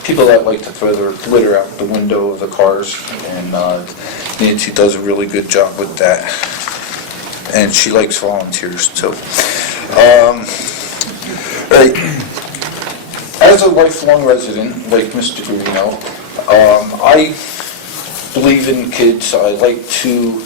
people that like to throw their litter out the window of the cars. And Nancy does a really good job with that. And she likes volunteers too. Right. As a lifelong resident, like Mr. Guarino, I believe in kids. I like to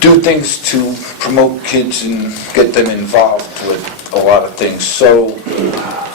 do things to promote kids and get them involved with a lot of things. So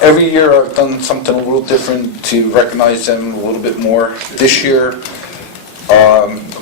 every year I've done something a little different to recognize them a little bit more. This year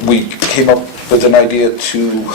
we came up with an idea to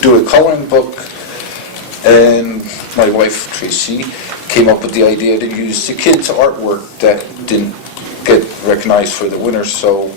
do a coloring book, and my wife Tracy came up with the idea to use the kids' artwork that didn't get recognized for the winner. So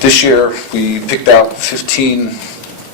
this year we picked out 15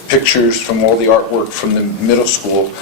pictures from all the artwork from the middle school,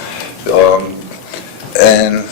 and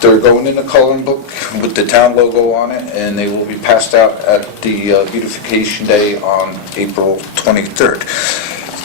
they're going in a coloring book with the town logo on it, and they will be passed out at the beautification day on April 23rd.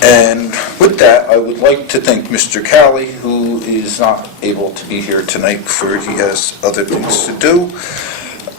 And with that, I would like to thank Mr. Calley, who is not able to be here tonight for he has other things to do.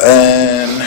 And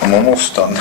I'm almost done.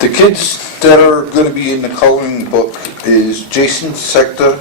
The kids that are going to be in the coloring book is Jason Sekta,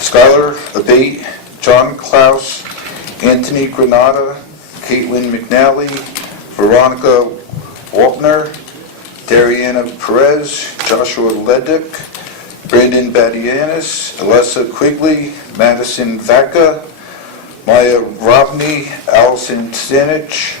Skylar Abate, John Klaus, Anthony Granada, Caitlin McNally, Veronica Waltner, Dariana Perez, Joshua Ledick, Brandon Badianis, Alessa Quigley, Madison Vaca, Maya Rovney, Allison Stanich,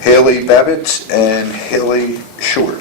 Haley Babbitts, and Haley Short.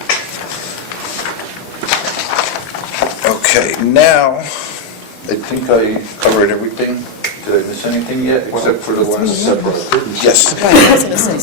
Okay, now, I think I covered everything. Did I miss anything yet, except for the ones separate? Yes.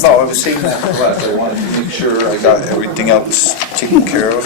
No, I was saying that for last. I wanted to make sure I got everything else taken care of.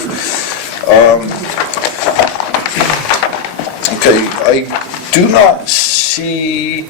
Okay, I do not see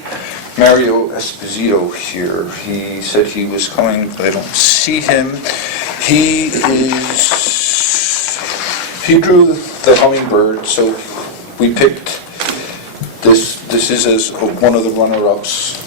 Mario Esposito here. He said he was coming, but I don't see him. He drew the hummingbird, so we picked this is as one of the runner-ups.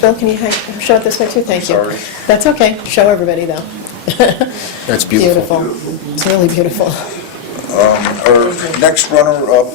Bill, can you show it this way too? Thank you. Sorry. That's okay. Show everybody though. That's beautiful. Beautiful. It's really beautiful. Our next runner-up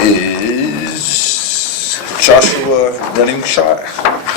is Joshua Reddingshot.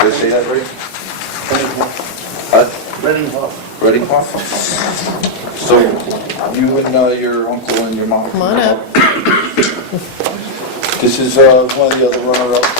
Did I say that right? Reddinghoff. So you and your uncle and your mom. Come on up. This is one of the other runner-ups.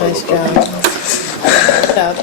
Nice job. Good job.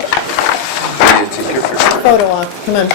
Photo op. Come on.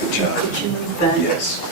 Good job. Yes.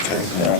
Okay, now,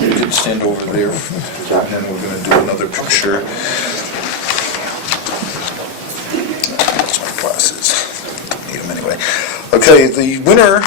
you can stand over there, and then we're going to do another picture. That's my glasses. Don't need them anyway. Okay, the winner,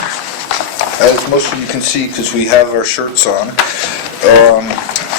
as most of you can see, because we have our shirts on,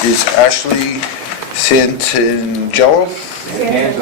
is Ashley Santangelo. And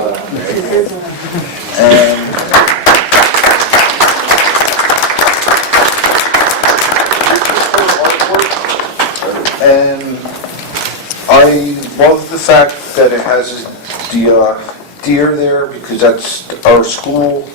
love the fact that it has the deer there, because that's our school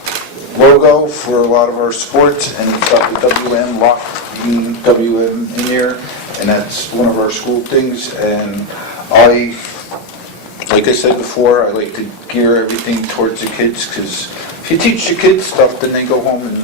logo for a lot of our sports, and it's got the WM lock, WM in here, and that's one of our school things. And like I said before, I like to gear everything towards the kids, because if you teach the kids stuff, then they go home and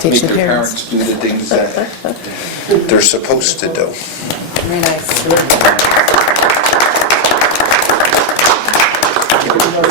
Teach make the their parents. parents do the things that they're supposed to do. Very nice.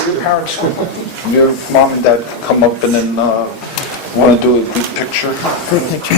Your parents, your mom and dad come up and then want to do a group picture. Group picture.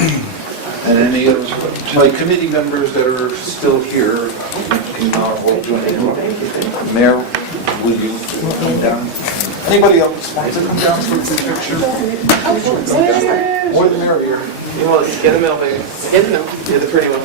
And any of my committee members that are still here, you can all join in. Mayor, will you come down? Anybody else want to come down for a group picture? More the merrier. Well, get in the middle, baby. Get in the middle. You're the pretty one.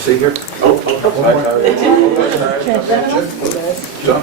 See here? John?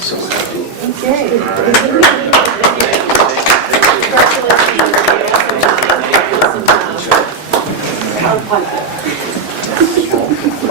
So happy.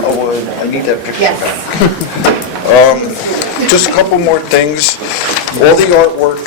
Oh, I need that picture back. Just a couple more things. All the artwork,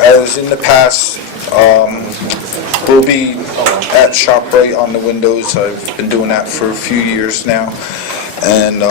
as in the past, will be at ShopRite on the windows. I've been doing that for a few years now. And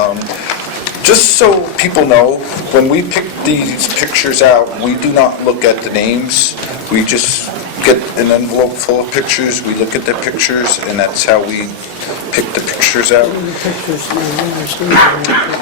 just so people know, when we pick these pictures out, we do not look at the names. We just get an envelope full of pictures, we look at the pictures, and that's how we pick the pictures out.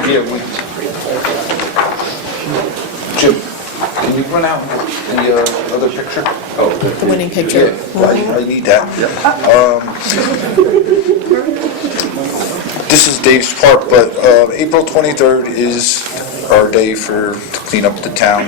Yeah, Jim, can you run out the other picture? The winning picture. Yeah, I need that. This is Dave's Park, but April 23rd is our day to clean up the town,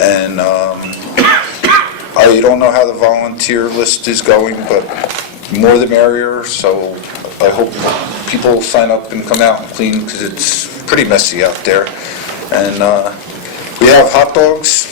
and I don't know how the volunteer list is going, but more the merrier, so I hope people sign up and come out and clean, because it's pretty messy out there. And we have hot dogs,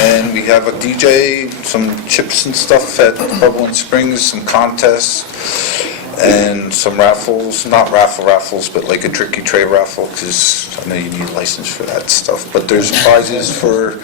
and we have a DJ, some chips and stuff at Bubbling Springs, some contests, and some raffles, not raffles, but like a tricky tray raffle, because I know you need a license for that stuff. But there's prizes for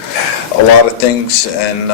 a lot of things, and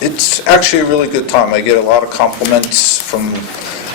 it's actually a really good time. I get a lot of compliments from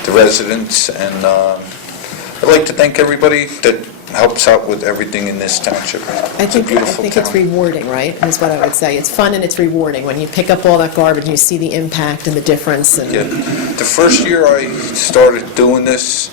the residents, and I'd like to thank everybody that helps out with everything in this township. It's a beautiful I think it's town. rewarding, right, is what I would say. It's fun and it's rewarding when you pick up all that garbage and you see the impact and the difference. And Yeah. The first year I started doing this,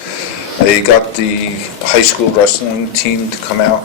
I got the high school wrestling team to come out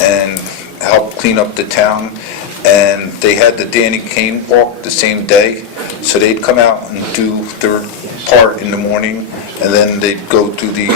and help clean up the town, and they had the Danny Kane walk the same day, so they'd come out and do their part in the morning, and then they'd go do the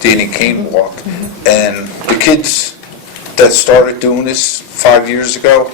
Danny Kane walk. And the kids that started doing this 5 years ago,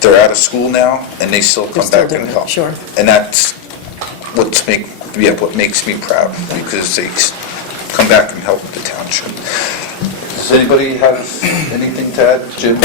they're out of school now, and they still come still back doing and it, help. sure. And that's what makes me proud, because they come back and help the township. Does anybody have anything to add, Jim?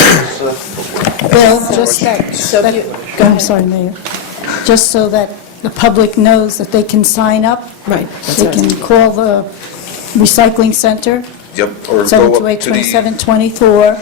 Well, just that, I'm sorry, Mayor. Just so that the public knows that they can sign up. Right. that's They what I was- can call the recycling center, Yep, or go up to the... 728-2724.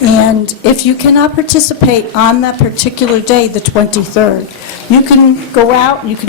And if you cannot participate on that particular day, the 23rd, you can go out, you can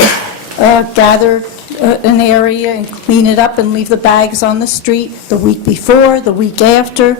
gather an area and clean it up and leave the bags on the street the week before, the week after.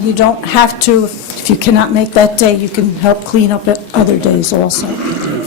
You don't have to, if you cannot make that day, you can help clean up at other days also.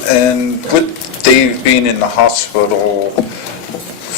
And with Dave being in the hospital,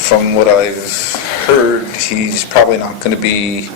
from what I've heard, he's probably not going to be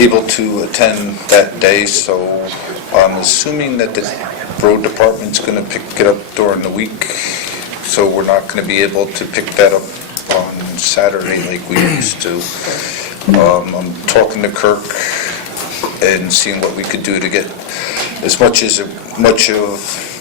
able to attend that day, so I'm assuming that the road department's going to pick it up during the week, so we're not going to be able to pick that up on Saturday like we used to. I'm talking to Kirk and seeing what we could do to get as much of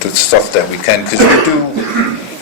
the stuff that we can, because we do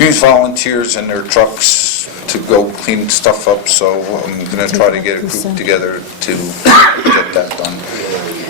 use volunteers and their trucks to go clean stuff up, so I'm going to try to get a group together to get that done.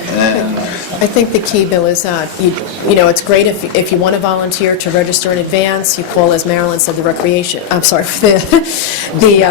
And I think the key, Bill, is you know, it's great if you want to volunteer to register in advance, you call, as Marilyn said, the the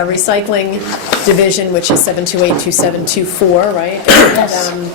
recycling division, which is 728-2724, right? Yes. And,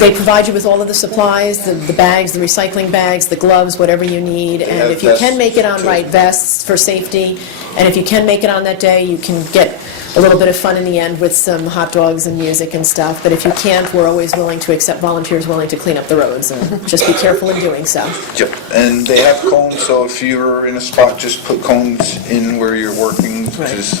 they provide you with all of the supplies, the bags, the recycling bags, the gloves, whatever you need, and have if you can make it on, vests, too. right, vests for safety, and if you can make it on that day, you can get a little bit of fun in the end with some hot dogs and music and stuff, but if you can't, we're always willing to accept volunteers willing to clean up the roads, and just be careful in doing so. Yep, and they have cones, so if you're in a spot, just put cones in where you're working, because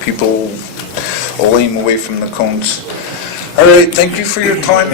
people will aim away from the cones. All right, thank you for your time.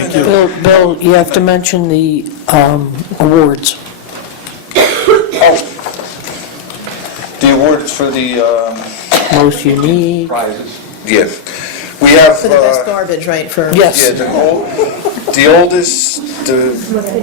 Bill, you have to mention the awards. Oh, the awards for the, Most unique. yeah, we have, For the best garbage, right, for... Yes. yeah, the oldest, the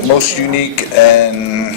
most unique, and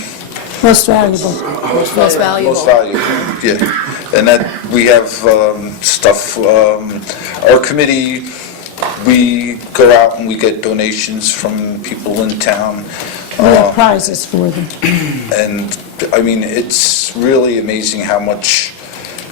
Most valuable. Most valuable. most valuable, yeah. And that, we have stuff, our committee, we go out and we get donations from people in town. We have prizes for them. And, I mean, it's really amazing how much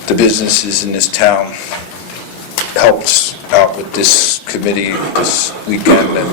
the businesses in this town helped out with this committee this weekend, and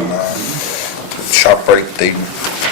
ShopRite, they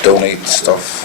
donate stuff.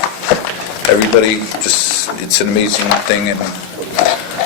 Everybody just, it's an amazing thing, and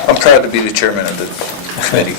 I'm proud to be the chairman of the committee.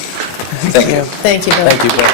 Thank you. Thank you, Bill. Thank you, Bill.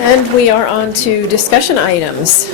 And we are on to discussion items.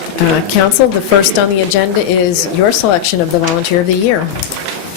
Council, the first on the agenda is your selection of the Volunteer of the Year.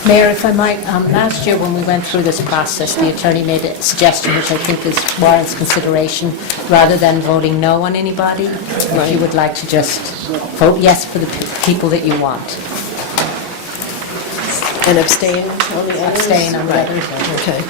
Mayor, if I might, last year when we went through this process, the attorney made a suggestion, which I think is warrants consideration, rather than voting no on anybody, if you would like to just vote yes for the people that you want. And abstain on the others? Abstain on the Right. others. Okay.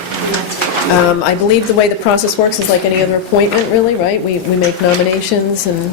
I believe the way the process works is like any other appointment, really, right? We make nominations and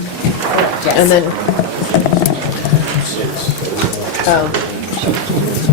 then...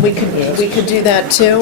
We could do that too.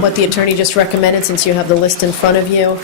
What the attorney just recommended, since you have the list in front of you,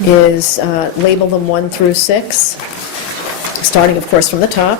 is label them 1 through 6, starting, of course, from the top.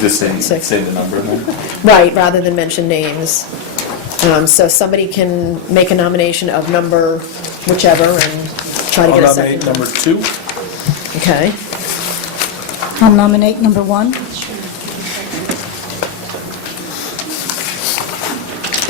Just say Six. the number then? Right, rather than mention names. So somebody can make a nomination of number whichever and try to I'll get a nominate second. number 2. Okay. I'll nominate number 1.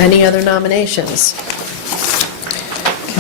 Any other nominations?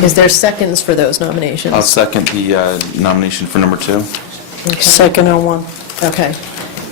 Is there seconds for those nominations? I'll second the nomination for number 2. Okay. Second on one. Okay.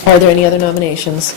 Are there any other nominations?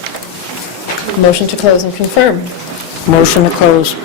Motion to close and confirm. Motion to close.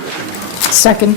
Second.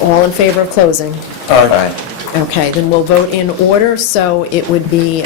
All in favor of closing? Aye. Okay, then we'll vote in order, so it would be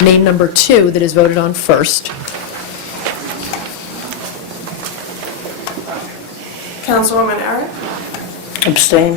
name number 2 that is voted on first. Councilwoman Eric, Abstain.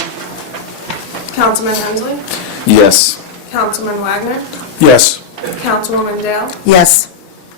Councilman Hensley, Yes. Councilman Wagner, Yes. Councilwoman Dale, Yes.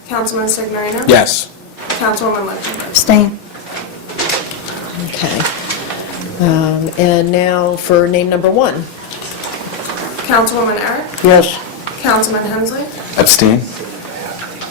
Councilman Signorino, Yes. Councilwoman Lichtenberg. Abstain. Okay. And now for name number 1. Councilwoman Eric, Yes. Councilman Hensley, Abstain?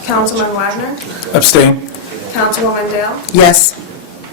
Councilman Wagner, Abstain. Councilwoman Dale, Yes.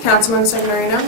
Councilman Signorino,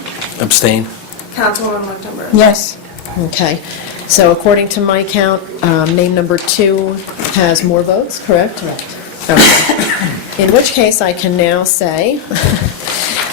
Abstain. Councilwoman Lichtenberg. Yes. Okay. So according to my count, name number 2 has more votes, correct? Correct. Okay. In which case, I can now say,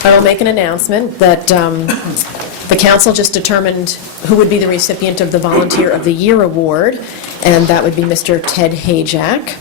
I will make an announcement that the council just determined who would be the recipient of the Volunteer of the Year Award, and that would be Mr. Ted Hayjack.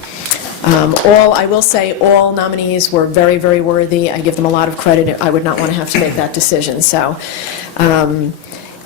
I will say, all nominees were very, very worthy. I give them a lot of credit. I would not want to have to make that decision, so.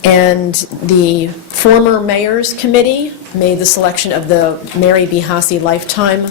And the former Mayor's Committee made the selection of the Mary B. Hasse Lifetime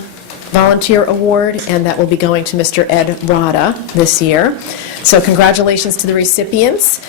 Volunteer Award, and that will be going to Mr. Ed Rada this year. So congratulations to the recipients.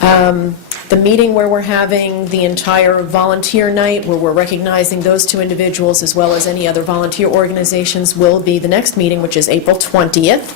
The meeting where we're having the entire volunteer night, where we're recognizing those two individuals as well as any other volunteer organizations, will be the next meeting, which is April 20th.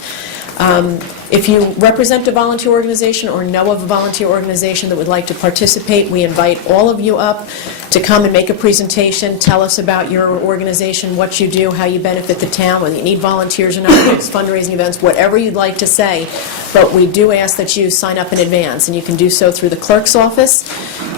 If you represent a volunteer organization or know of a volunteer organization that would like to participate, we invite all of you up to come and make a presentation, tell us about your organization, what you do, how you benefit the town, whether you need volunteers or not, fundraising events, whatever you'd like to say. But we do ask that you sign up in advance, and you can do so through the clerk's office.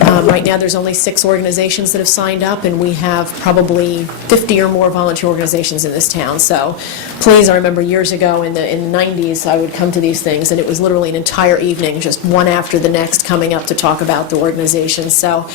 Right now, there's only 6 organizations that have signed up, and we have probably 50 or more volunteer organizations in this town. So please, I remember years ago in the 90s, I would come to these things, and it was literally an entire evening, just one after the next, coming up to talk about the organization. So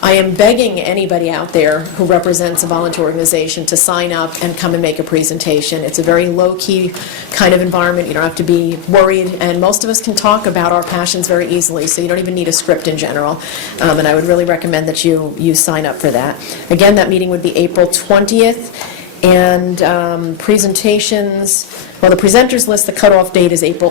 I am begging anybody out there who represents a volunteer organization to sign up and come and make a presentation. It's a very low-key kind of environment. You don't have to be worried, and most of us can talk about our passions very easily, so you don't even need a script in general. And I would really recommend that you sign up for that. Again, that meeting would be April 20th, and presentations, well, the presenters list, the cutoff date is April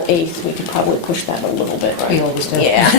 8th. We could probably push that a little bit, right? We always do. Yeah.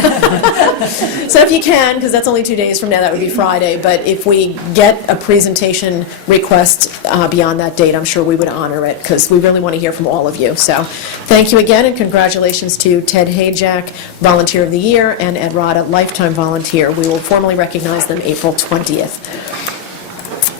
So if you can, because that's only 2 days from now, that would be Friday, but if we get a presentation request beyond that date, I'm sure we would honor it, because we really want to hear from all of you. So thank you again, and congratulations to Ted Hayjack, Volunteer of the Year, and Ed Rada, Lifetime Volunteer. We will formally recognize them April 20th.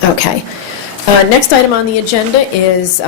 Okay. Next item on the agenda is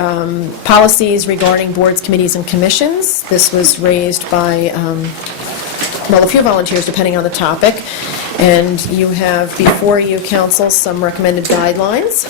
policies regarding boards, committees, and commissions. This was raised by, well, a few volunteers, depending on the topic. And you have before you, council, some recommended guidelines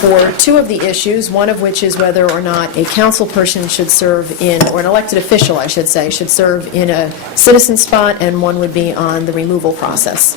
for 2 of the issues, one of which is whether or not a council person should serve in, or an elected official, I should say, should serve in a citizen spot, and one would be on the removal process.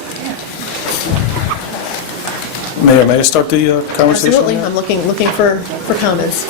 Mayor, may I start the conversation? Absolutely. I'm looking for comments.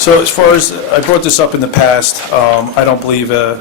So as far as, I brought this up in the past, I don't believe a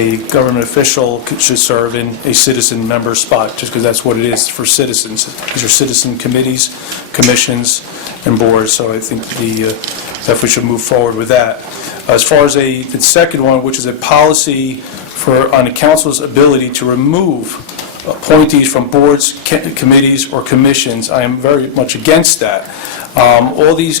government official should serve in a citizen member spot, just because that's what it is for citizens. These are citizen committees, commissions, and boards, so I think that we should move forward with that. As far as the second one, which is a policy on the council's ability to remove appointees from boards, committees, or commissions, I am very much against that. All these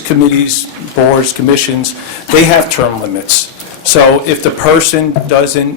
committees, boards, commissions, they have term limits. So if the person doesn't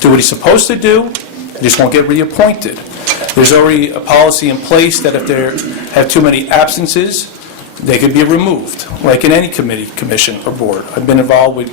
do what he's supposed to do, they just won't get reappointed. There's already a policy in place that if they have too many absences, they could be removed, like in any committee, commission, or board. I've been involved with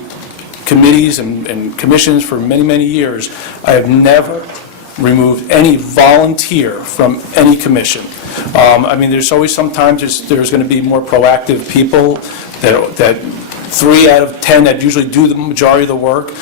committees and commissions for many, many years. I have never removed any volunteer from any commission. I mean, there's always sometimes there's going to be more proactive people that 3 out of 10 that usually do the majority of the work,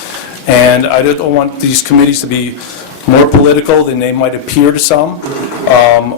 and I don't want these committees to be more political than they might appear to some.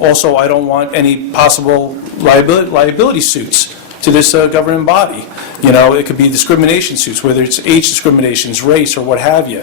Also, I don't want any possible liability suits to this governing body. You know, it could be discrimination suits, whether it's age discriminations, race, or what have you.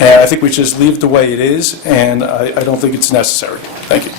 And I think we should just leave it the way it is, and I don't think it's necessary. Thank you.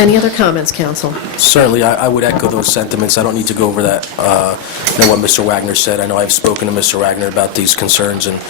Any other comments, council? Certainly, I would echo those sentiments. I don't need to go over that, what Mr. Wagner said. I know I've spoken to Mr. Wagner about these concerns, and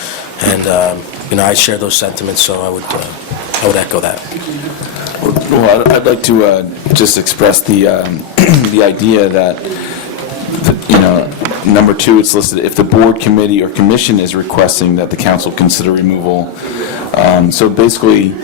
I share those sentiments, so I would echo that. Well, I'd like to just express the idea that, number 2, it's listed, if the board, committee, or commission is requesting that the council consider removal. So basically,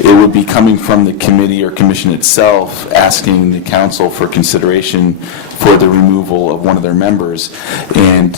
it would be coming from the committee or commission itself, asking the council for consideration for the removal of one of their members. And,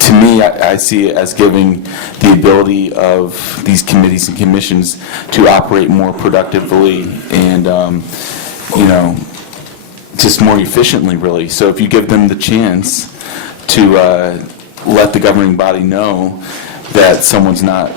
to me, I see it as giving the ability of these committees and commissions to operate more productively and, just more efficiently, really. So if you give them the chance to let the governing body know that someone's not,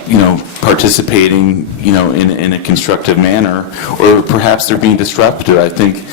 participating, in a constructive manner, or perhaps they're being disruptive. I think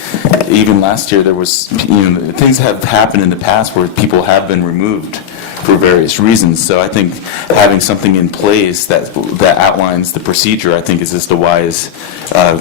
even last year there was, things have happened in the past where people have been removed for various reasons. So I think having something in place that outlines the procedure, I think, is just a wise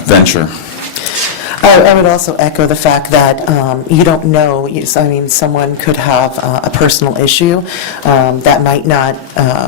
venture. I would also echo the fact that you don't know, someone could have a personal issue that might not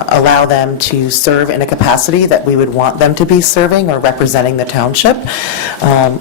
allow them to serve in a capacity that we would want them to be serving or representing the township,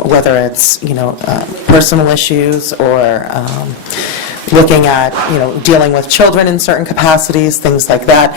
whether it's, personal issues or looking at, dealing with children in certain capacities, things like that.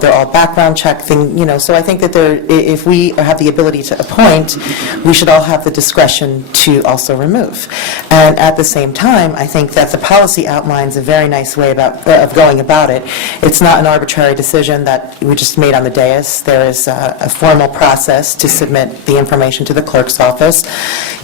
They're all background check so I think that if we have the ability to appoint, we should all have the discretion to also remove. And at the same time, I think that the policy outlines a very nice way of going about it. It's not an arbitrary decision that we just made on the dais. There is a formal process to submit the information to the clerk's office,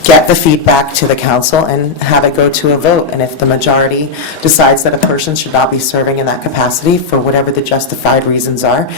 get the feedback to the council, and have it go to a vote. And if the majority decides that a person should not be serving in that capacity for whatever the justified reasons are,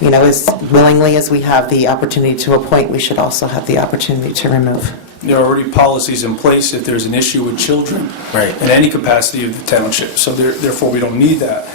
as willingly as we have the opportunity to appoint, we should also have the opportunity to remove. There are already policies in place if there's an issue with children in any capacity of the township, so therefore we don't need that.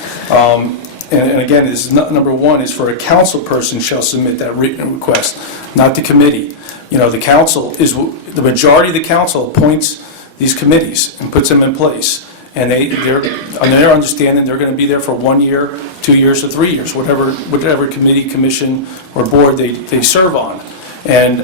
And again, this is number one, is for a council person shall submit that written request, not the committee. The council the majority of the council appoints these committees and puts them in place. And they're on their understanding, they're going to be there for 1 year, 2 years, or 3 years, whatever committee, commission, or board they serve on. And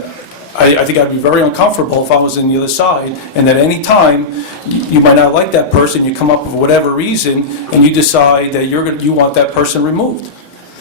I think I'd be very uncomfortable if I was on the other side, and at any time, you might not like that person, you come up with whatever reason, and you decide that you want that person removed.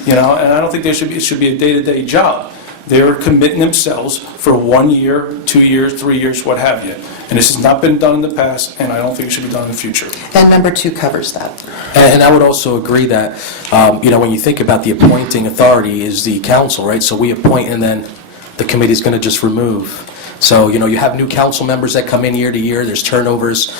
And I don't think it should be a day-to-day job. They're committing themselves for 1 year, 2 years, 3 years, what have you. And this has not been done in the past, and I don't think it should be done in the future. And number 2 covers that. And I would also agree that, when you think about the appointing authority is the council, right? So we appoint and then the committee's going to just remove. So, you have new council members that come in year to year, there's turnovers.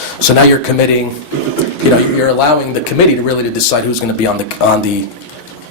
So now you're committing, you're allowing the committee to decide who's going to be on the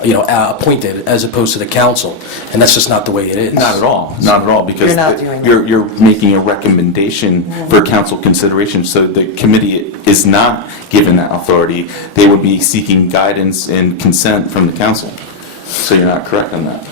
appointed as opposed to the council. And that's just not the way it is. Not at all, because you're making a recommendation for council consideration, so the committee is not given that authority. They would be seeking guidance and consent from the council. So you're not correct on that.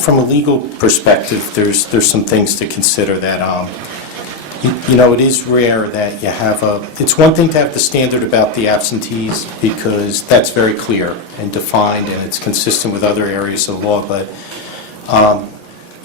From a legal perspective, there's some things to consider that, it is rare that you have it's one thing to have the standard about the absentees, because that's very clear and defined, and it's consistent with other areas of the law, but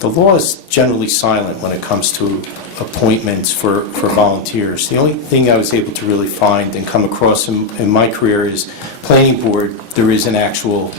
the law is generally silent when it comes to appointments for volunteers. The only thing I was able to really find and come across in my career is planning board, there is an actual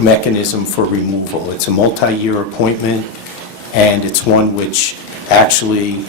mechanism for removal. It's a multi-year appointment, and it's one which actually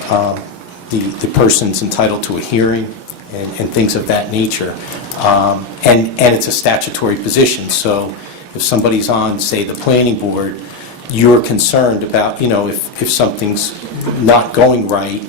the person's entitled to a hearing and things of that nature. And it's a statutory position, so if somebody's on, say, the planning board, you're concerned about, if something's not going right,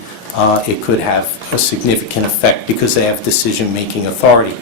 it could have a significant effect because they have decision-making authority.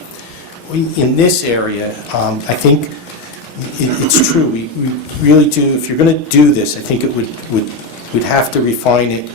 In this area, I think it's true. We really do. If you're going to do this, I think we'd have to refine it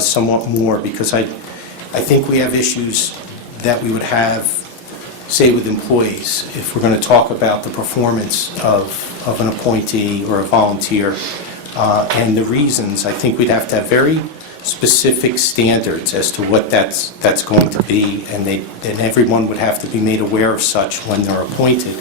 somewhat more, because I think we have issues that we would have, say, with employees. If we're going to talk about the performance of an appointee or a volunteer and the reasons, I think we'd have to have very specific standards as to what that's going to be, and everyone would have to be made aware of such when they're appointed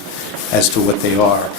as to what they are.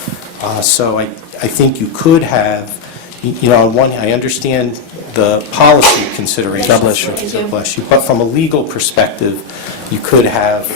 So I think you could have, on one hand, I understand the policy considerations. God bless you. God bless you. But from a legal perspective, you could have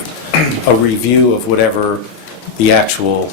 a review of whatever the actual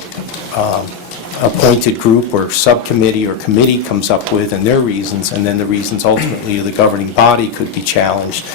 appointed group or subcommittee or committee comes up with and their reasons, and then the reasons ultimately of the governing body could be challenged.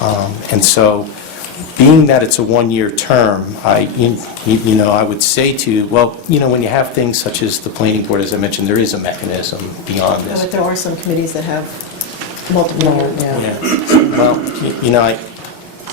And so, being that it's a one-year term, I would say to you, well, when you have things such as the planning board, as I mentioned, there is a mechanism beyond this. But there are some committees that have multiple. Yeah. Well,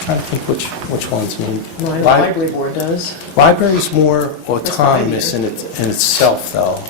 trying to think which ones. I mean, Well, I know the library board does. Library's more autonomous in itself, though.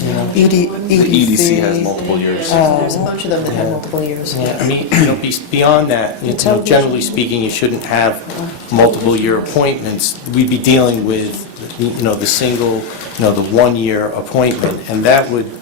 You know, The EDC has multiple years. There's a bunch of them that have multiple years. yeah, I mean, you know, beyond that, you know, generally speaking, you shouldn't have multiple-year appointments. We'd be dealing with, you know, the single, you know, the one-year appointment, and that would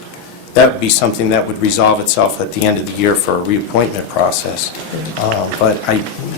be something that would resolve itself at the end of the year for a reappointment process. But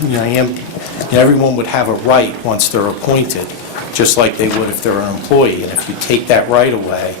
you know, everyone would have a right once they're appointed, just like they would if they're an employee. And if you take that right away,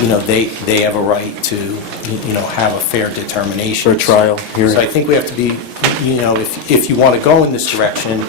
you know, they have a right to, you know, have a fair determination. For a trial hearing. So I think we have to be, you know, if you want to go in this direction,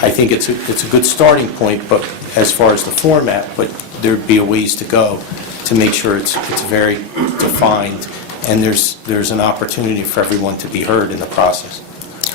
I think it's a good starting point, but as far as the format, but there'd be a ways to go to make sure it's very defined, and there's an opportunity for everyone to be heard in the process.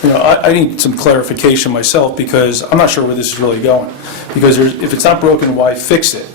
You know, I need some clarification myself, because I'm not sure where this is really going. Because if it's not broken, why fix it?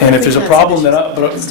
And if there's a problem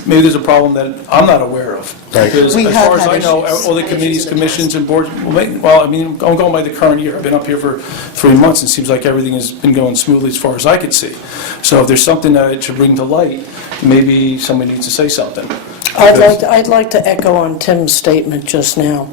maybe there's a problem that I'm not aware of. Because We as have far as had I know, issues. all the committees, commissions, and boards, well, I mean, I'm going by the current year. I've been up here for 3 months, and it seems like everything has been going smoothly as far as I could see. So if there's something that it should bring to light, maybe somebody needs to say something. I'd like to echo on Tim's statement just now,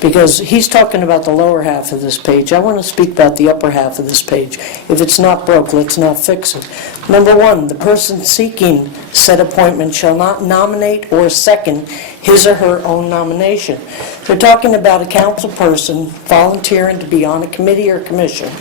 because he's talking about the lower half of this page. I want to speak about the upper half of this page. If it's not broke, let's not fix it. Number one, the person seeking said appointment shall not nominate or second his or her own nomination. They're talking about a council person volunteering to be on a committee or commission,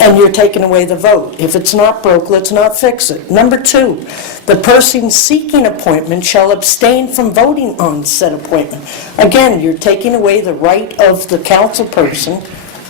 and you're taking away the vote. If it's not broke, let's not fix it. Number two, the person seeking appointment shall abstain from voting on said appointment. Again, you're taking away the right of the council person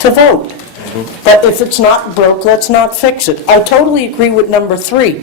to vote. But if it's not broke, let's not fix it. I totally agree with number three.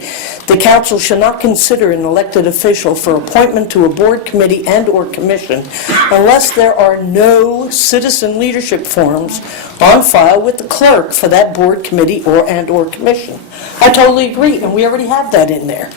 The council shall not consider an elected official for appointment to a board, committee, and/or commission unless there are no citizen leadership forms on file with the clerk for that board, committee, and/or commission. I totally agree, and we already have that in there.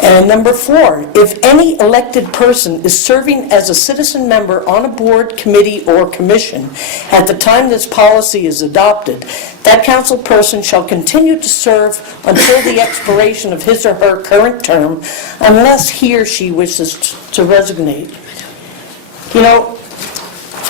And number four, if any elected person is serving as a citizen member on a board, committee, or commission at the time this policy is adopted, that council person shall continue to serve until the expiration of his or her current term unless he or she wishes to resignate. You know,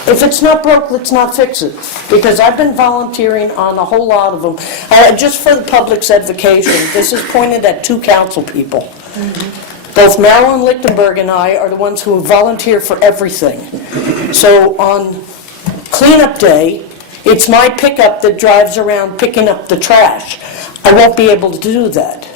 if it's not broke, let's not fix it, because I've been volunteering on a whole lot of them. Just for the public's edification, this is pointed at two council people. Both Marilyn Lichtenberg and I are the ones who volunteer for everything. So on cleanup day, it's my pickup that drives around picking up the trash. I won't be able to do that.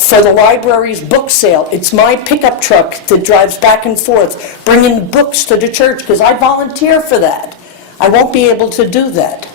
For the library's book sale, it's my pickup truck that drives back and forth, bringing books to the church, because I volunteer for that. I won't be able to do that.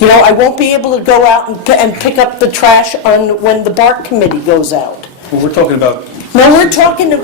You know, I won't be able to go out and pick up the trash when the BARC committee goes out. Well, we're talking about, No, we're talking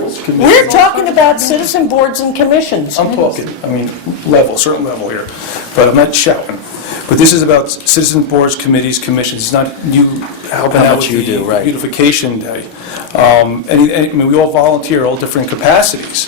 about citizen boards and commissions. I'm talking, I mean, certain level here, but I'm not shouting. But this is about citizen boards, committees, commissions. It's not you helping How out much with you do, the right. beautification day. I mean, we all volunteer, all different capacities.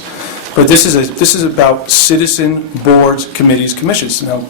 But this is about citizen boards, committees, commissions. Now,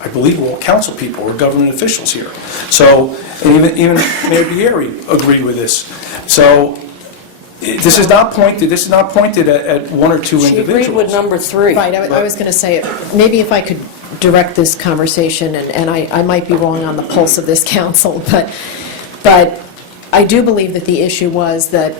I believe we're all council people, we're government officials here. So, and even Mayor Bieri agreed with this. So, this is not pointed at one or two She individuals. agreed with number three. Right, I was going to say, maybe if I could direct this conversation, and I might be wrong on the pulse of this council, but I do believe that the issue was that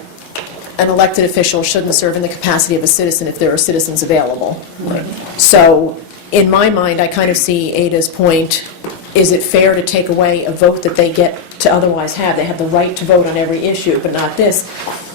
an elected official shouldn't serve in the capacity of a citizen if there are citizens available. Right. So, in my mind, I kind of see Ada's point, is it fair to take away a vote that they get to otherwise have? They have the right to vote on every issue, but not this.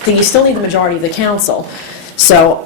Then you still need the majority of the council. So,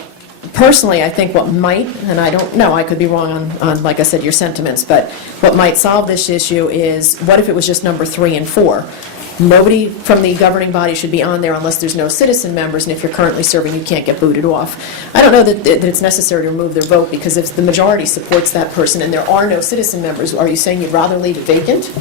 personally, I think what might, and I don't know, I could be wrong on, like I said, your sentiments, but what might solve this issue is, what if it was just number 3 and 4? Nobody from the governing body should be on there unless there's no citizen members, and if you're currently serving, you can't get booted off. I don't know that it's necessary to remove their vote, because if the majority supports that person and there are no citizen members, are you saying you'd rather leave it vacant?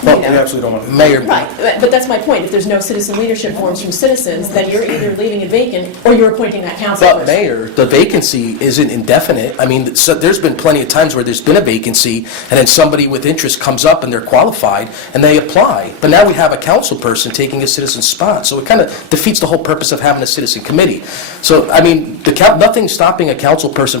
Well, we absolutely don't want to. Mayor, Right, but that's my point. If there's no citizen leadership forms from citizens, then you're either leaving it vacant or you're appointing that council person. but Mayor, the vacancy isn't indefinite. I mean, so there's been plenty of times where there's been a vacancy, and then somebody with interest comes up and they're qualified, and they apply. But now we have a council person taking a citizen's spot, so it kind of defeats the whole purpose of having a citizen committee. So, I mean, nothing's stopping a council person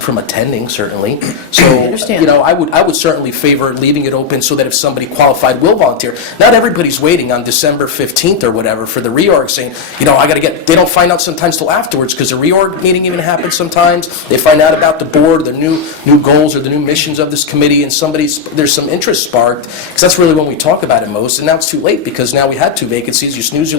from attending, certainly. So, understand. you know, I would certainly favor leaving it open so that if somebody qualified will volunteer. Not everybody's waiting on December 15th or whatever for the reorg saying, you know, I got to get, they don't find out sometimes till afterwards because the reorg meeting even happens sometimes. They find out about the board, the new goals or the new missions of this committee, and there's some interest sparked, because that's really when we talk about it most, and now it's too late because now we had 2 vacancies, you snooze, you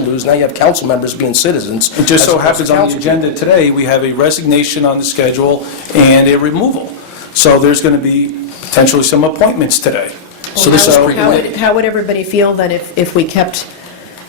lose, now you have council members being citizens. It just as so opposed to happens on the council agenda today, we have a resignation on the schedule and a removal. So there's going to be potentially some appointments today. So this is How pretty would- late. How would everybody feel then if we kept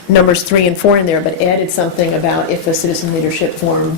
numbers 3 and 4 in there, but added something about if a citizen leadership form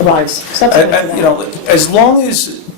arrives? Something like that. You know, as long as,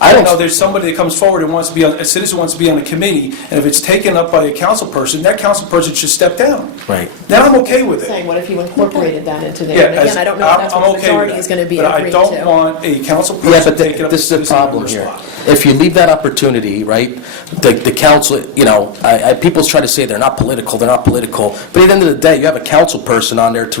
I don't know, there's somebody that comes forward and wants to be on, a citizen wants to be on a committee, and if it's taken up by a council person, that council person should step down. Right. Then I'm okay with it. Saying, what if you incorporated that into there? Yeah, And again, I don't know if that's I'm what the okay with majority that. is going to be But I agreed don't to. want a council Yeah, person but taking up a this is the citizen problem member's here. spot. If you leave that opportunity, right, the council, you know, people try to say they're not political, but at the end of the day, you have a council person on there to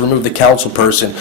remove the council person.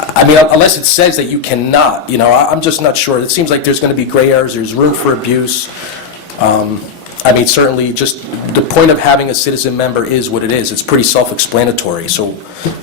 I mean, unless it says that you cannot, you know, I'm just not sure. It seems like there's going to be gray areas, there's room for abuse. I mean, certainly, just the point of having a citizen member is what it is. It's pretty self-explanatory. So,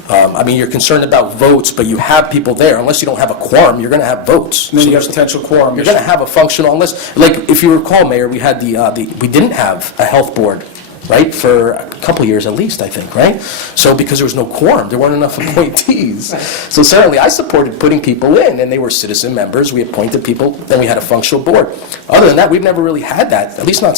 I mean, you're concerned about votes, but you have people there. Unless you don't have a quorum, you're going to have votes. And then So you have potential quorum you're going to issue. have a functional, unless, like, if you recall, Mayor, we had we didn't have a health board, right, for a couple of years at least, I think, right? So, because there was no quorum, there weren't enough appointees. So certainly, I supported putting people in, and they were citizen members, we appointed people, then we had a functional board. Other than that, we've never really had that, at least not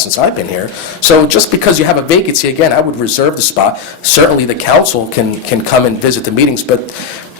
since I've been here. So just because you have a vacancy, again, I would reserve the spot. Certainly, the council can come and visit the meetings, but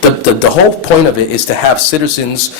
the whole point of it is to have citizens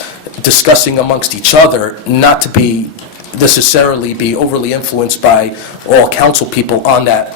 discussing amongst each other, not to necessarily be overly influenced by all council people on that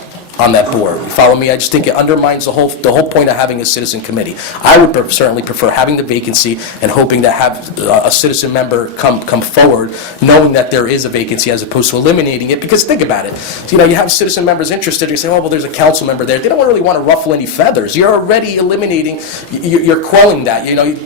board. You follow me? I just think it undermines the whole point of having a citizen committee. I would certainly prefer having the vacancy and hoping to have a citizen member come forward, knowing that there is a vacancy as opposed to eliminating it. Because think about it. You know, you have citizen members interested. You say, oh, well, there's a council member there. They don't really want to ruffle any feathers. You're already eliminating. You're quelling that. You know.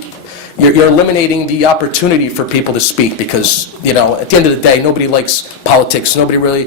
You're eliminating the opportunity for people to speak because, you know, at the end of the day, nobody likes politics. Nobody really,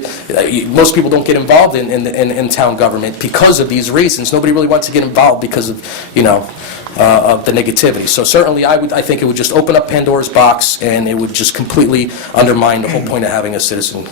most people don't get involved in town government because of these reasons. Nobody really wants to get involved because of, you know, of the negativity. So certainly, I think it would just open up Pandora's box, and it would just completely undermine the whole point of having a citizen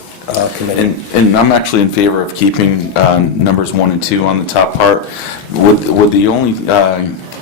committee. And I'm actually in favor of keeping numbers 1 and 2 on the top part, with the only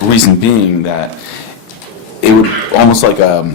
reason being that it would almost like a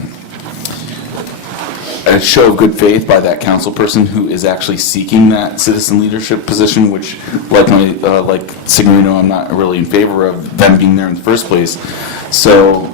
show of good faith by that council person who is actually seeking that citizen leadership position, which, like Signorino, I'm not really in favor of them being there in the first place. So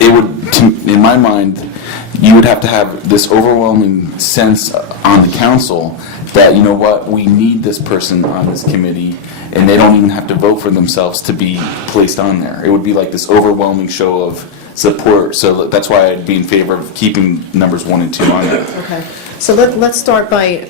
it would, in my mind, you would have to have this overwhelming sense on the council that, you know what, we need this person on this committee, and they don't even have to vote for themselves to be placed on there. It would be like this overwhelming show of support, so that's why I'd be in favor of keeping numbers 1 and 2 on there. Okay, so let's start by,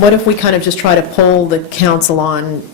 what if we kind of just try to poll the council on,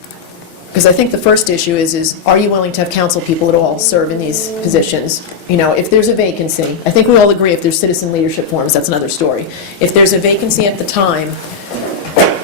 because I think the first issue is are you willing to have council people at all serve in these positions? You know, if there's a vacancy, I think we all agree if there's citizen leadership forms, that's another story. If there's a vacancy at the time,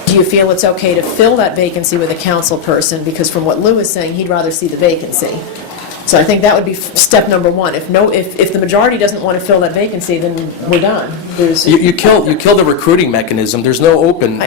do you feel it's okay to fill that vacancy with a council person? Because from what Lou is saying, he'd rather see the vacancy. So I think that would be step number one. If the majority doesn't want to fill that vacancy, then we're done. You kill the recruiting mechanism. There's no open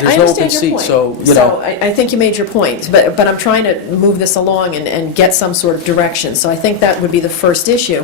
seat. So you know. So I think you made your point, but I'm trying to move this along and get some sort of direction. So I think that would be the first issue.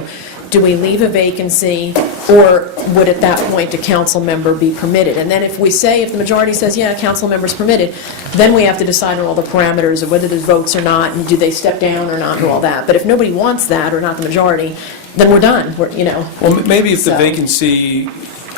Do we leave a vacancy, or would at that point a council member be permitted? And then if the majority says, yeah, a council member's permitted, then we have to decide on all the parameters of whether there's votes or not, and do they step down or not, and all that. But if nobody wants that, or not the majority, then we're done, you know. Well, maybe if the vacancy,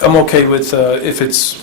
I'm okay with if it's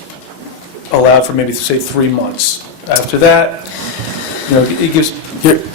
allowed for maybe, say, 3 months. After that, it gives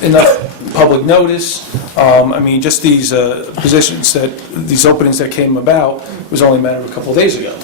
enough public notice. I mean, just these these openings that came about was only a matter of a couple of days ago.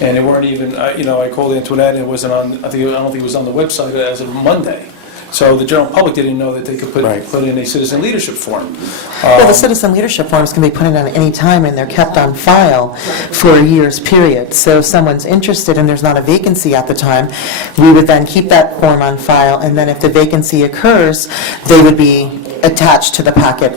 And it weren't even, I called Antoinette, and it wasn't on, I don't think it was on the website as of Monday. So the general public didn't know that they could put in a citizen leadership form. Well, the citizen leadership forms can be put in at any time, and they're kept on file for a year's period. So if someone's interested and there's not a vacancy at the time, we would then keep that form on file, and then if the vacancy occurs, they would be attached to the packet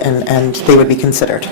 and they would be considered.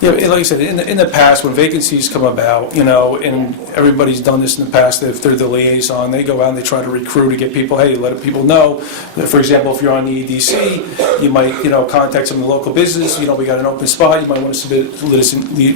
Yeah, like I said, in the past, when vacancies come about, and everybody's done this in the past, if they're the liaison, they go out and they try to recruit to get people, hey, let people know. For example, if you're on the EDC, you might, contact some of the local business, we got an open spot, you might want to submit a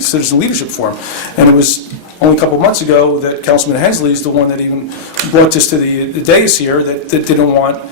citizen leadership form. And it was only a couple of months ago that Councilman Hensley is the one that even brought this to the dais here, that didn't want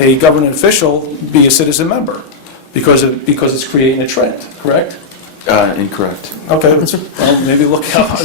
a government official be a citizen member because it's creating a trend, correct? Incorrect. Okay, well, maybe look out.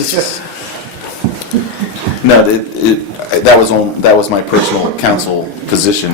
No, that was my personal council position,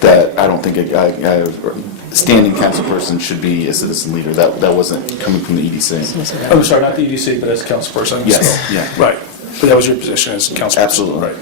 that I don't think a standing council person should be a citizen leader. That wasn't coming from the EDC. I'm sorry, not the EDC, but as a council person. Yes, yeah. Right, but that was your position as a council person. Absolutely. Right.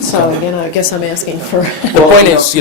So, I guess I'm asking for... The point is,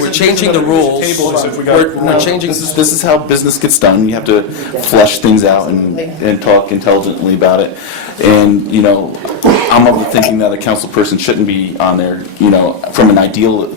we're changing the rules. We're changing... This is how business gets done. You have to flesh things out and talk intelligently about it. And, I'm of the thinking that a council person shouldn't be on there, from an ideal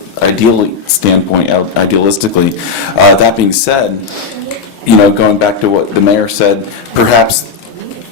standpoint, idealistically. That being said, going back to what the mayor said, perhaps,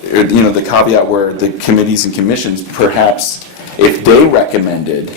the caveat where the committees and commissions, perhaps, if they recommended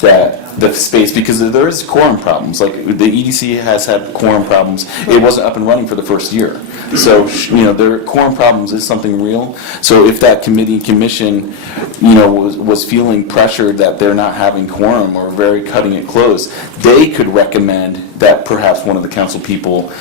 that the space, because there is quorum problems, like the EDC has had quorum problems, it wasn't up and running for the first year. So, their quorum problems is something real. So if that committee and commission, was feeling pressured that they're not having quorum or very cutting it close, they could recommend that perhaps one of the council people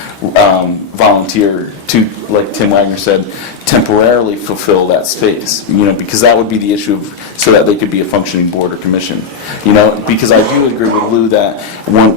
volunteer to, like Tim Wagner said, temporarily fulfill that space, because that would be the issue so that they could be a functioning board or commission. Because I do agree with Lou that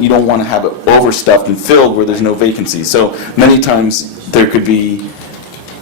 you don't want to have it overstuffed and filled where there's no vacancies. So many times there could be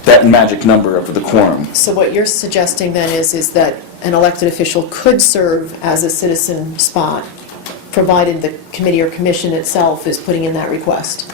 that magic number of the quorum. So what you're suggesting then is that an elected official could serve as a citizen spot, provided the committee or commission itself is putting in that request?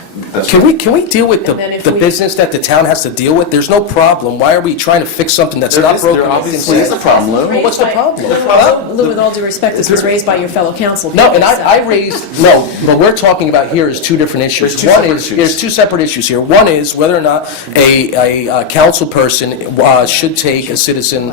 Can we deal with And then if the we- business that the town has to deal with? There's no problem. Why are we trying to fix something that's not broken? There obviously is a problem, Lou. Well, what's the problem? Lou, with all due respect, this was raised by your fellow council. No, and I raised, no, what we're talking about here is two different issues. There's two separate issues. There's two separate issues here. One is whether or not a council person should take a citizen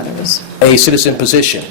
position.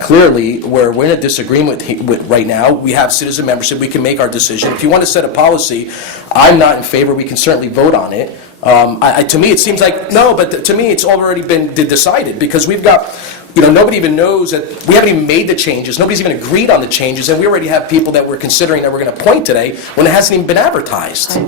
Clearly, we're in a disagreement with right now. We have citizen membership. We can make our decision. If you want to set a policy, I'm not in favor. We can certainly vote on it. To me, it seems like, no, but to me, it's already been decided, because we've got, nobody even knows that, we haven't even made the changes. Nobody's even agreed on the changes, and we already have people that we're considering that we're going to appoint today when it hasn't even been advertised.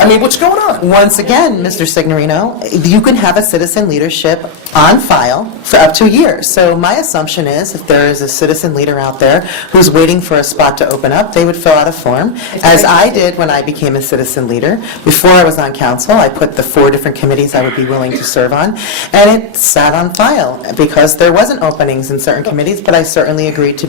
I mean, what's going on? Once again, Mr. Signorino, you can have a citizen leadership on file for up to a year. So my assumption is, if there is a citizen leader out there who's waiting for a spot to open up, they would fill out a form, as I did when I became a citizen leader. Before I was on council, I put the 4 different committees I would be willing to serve on, and it sat on file, because there wasn't openings in certain committees, but I certainly agreed to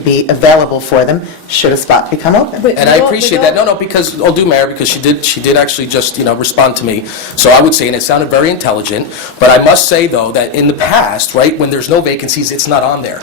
be available for them should a spot become open. And I appreciate that. No, because, I'll do, Mayor, because she did actually just, respond to me. So I would say, and it sounded very intelligent, but I must say, though, that in the past, right, when there's no vacancies, it's not on there.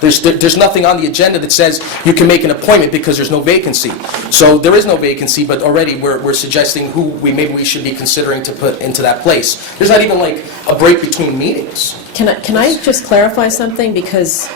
There's nothing on the agenda that says you can make an appointment because there's no vacancy. So there is no vacancy, but already we're suggesting who maybe we should be considering to put into that place. There's not even like a break between meetings. Can I just clarify something? Because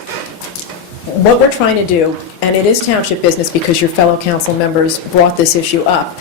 what we're trying to do, and it is township business because your fellow council members brought this issue up,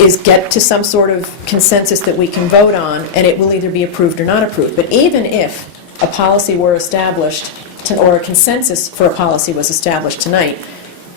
is get to some sort of consensus that we can vote on, and it will either be approved or not approved. But even if a policy were established, or a consensus for a policy was established tonight,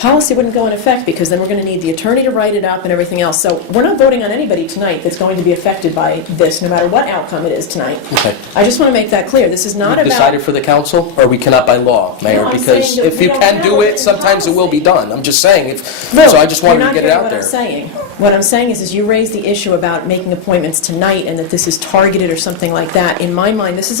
policy wouldn't go in effect because then we're going to need the attorney to write it up and everything else. So we're not voting on anybody tonight that's going to be affected by this, no matter what outcome it is tonight. Okay. I just want to make that clear. This is not We've about... decided for the council, or we cannot by law, Mayor? No, I'm Because saying that if we you don't can have do it it, in sometimes it will be done. I'm just saying, No, so I just wanted to you're get it not out hearing there. what I'm saying. What I'm saying is you raised the issue about making appointments tonight and that this is targeted or something like that. In my mind, this is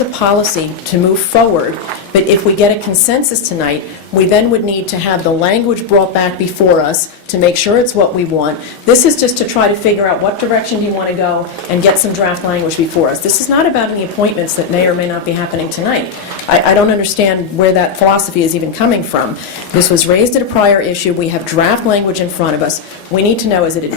a policy to move forward, but if we get a consensus tonight, we then would need to have the language brought back before us to make sure it's what we want. This is just to try to figure out what direction do you want to go and get some draft language before us. This is not about any appointments that may or may not be happening tonight. I don't understand where that philosophy is even coming from. This was raised at a prior issue. We have draft language in front of us. We need to know, is it a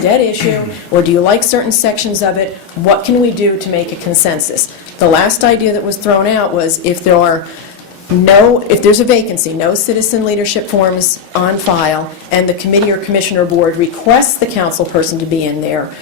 dead issue, or do you like certain sections of it? What can we do to make a consensus? The last idea that was thrown out was if there's a vacancy, no citizen leadership forms on file, and the committee or commissioner board requests the council person to be in there,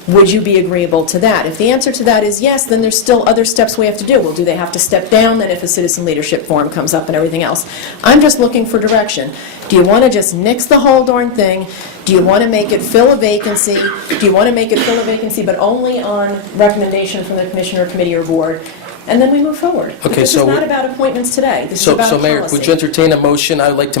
would you be agreeable to that? If the answer to that is yes, then there's still other steps we have to do. Well, do they have to step down then if a citizen leadership form comes up and everything else? I'm just looking for direction. Do you want to just nix the whole darn thing? Do you want to make it fill a vacancy? Do you want to make it fill a vacancy but only on recommendation from the commissioner, committee, or board? And then we move forward. Okay, This so is not we- about appointments today. This is about a So Mayor, policy. would you entertain a motion? I would like to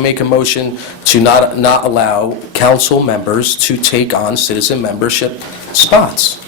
make a motion to not allow council members to take on citizen membership spots.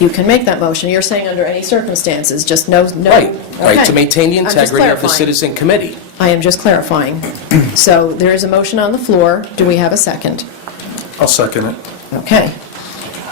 You can make that motion. You're saying under any circumstances, just no... Right, Okay. to maintain the I'm just integrity of the clarifying. citizen committee. I am just clarifying. So there is a motion on the floor. Do we have a second? I'll second it. Okay.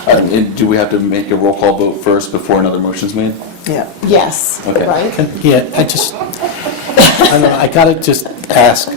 And do we have to make a roll call vote first before another motion's made? Yeah. Yes, Okay. right? Yeah, I don't know, I gotta just ask,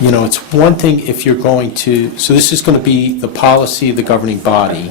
it's one thing if you're going to, so this is gonna be the policy of the governing body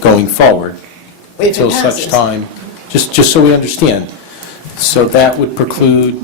going forward If it until such passes. time, just so we understand. So that would preclude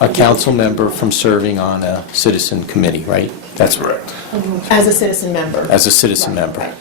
a council member from serving on a citizen committee, right? That's correct. As a citizen member. As a citizen member.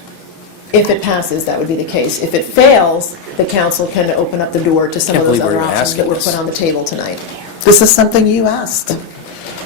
If it passes, that would be the case. If it fails, the council can open up the door to some Can't of those believe we're other even options that asking were this. put on the table tonight. This is something you asked.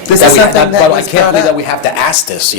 This That is we- something that I was can't brought believe that up. we have to ask this,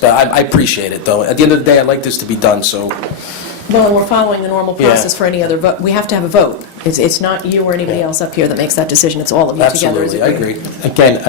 but I appreciate it, though. At the end of the day, I'd like this to be done, so... Well, and we're following the normal Yeah. process for any other vote. We have to have a vote. It's not you or anybody else up here that makes that decision. It's all of you together as a Absolutely, I group. agree. Again,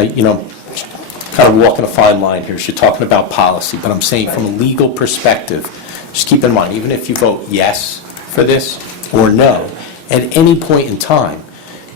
kind of walking a fine line here, you're talking about policy, but I'm saying from a legal perspective, just keep in mind, even if you vote yes for this or no, at any point in time,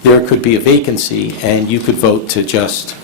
there could be a vacancy, and you could vote to just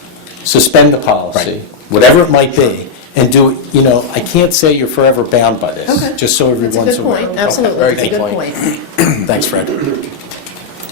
suspend the policy, whatever it might be, and do it, I can't say you're forever bound by this, Okay. just so That's a everyone's good aware. point. Absolutely, very it's a good good point. point. Thanks, Fred.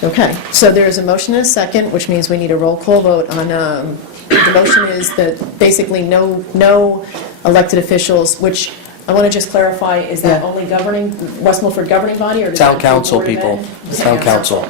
Okay, so there is a motion and a second, which means we need a roll call vote on, the motion is that basically no elected officials, which I want to just clarify, is that Yeah. only West Milford governing body, or does Town that include council, Board of people. Ed? Town council.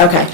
Okay,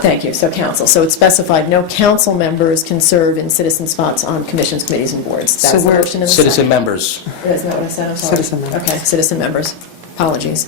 thank you, so council. So it's specified, no council members can serve in citizen spots on commissions, committees, and boards. So That's the we're- motion and the Citizen second. members. Isn't that what I said? I'm sorry. Citizen members. Okay, citizen members. Apologies.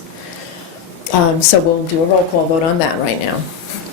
So we'll do a roll call vote on that right now.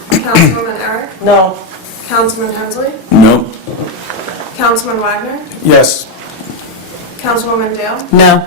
Councilwoman Eric, No. Councilman Hensley, No. Councilman Wagner, Yes. Councilwoman Dale, No.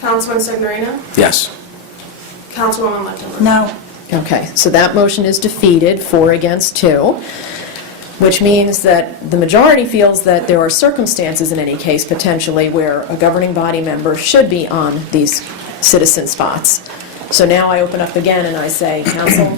Councilman Signorino, Yes. Councilwoman Lichtenberg. No. Okay, so that motion is defeated, 4 against 2, which means that the majority feels that there are circumstances in any case potentially where a governing body member should be on these citizen spots. So now I open up again and I say, council,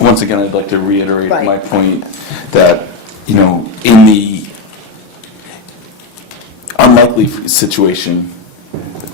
Once again, I'd like to reiterate Right. my point that, in the unlikely situation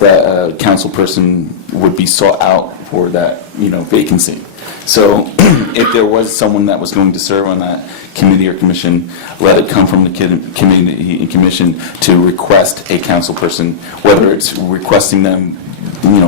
that a council person would be sought out for that, vacancy. So if there was someone that was going to serve on that committee or commission, let it come from the committee and commission to request a council person, whether it's requesting them,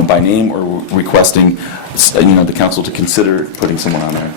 by name, or requesting, the council to consider putting someone on there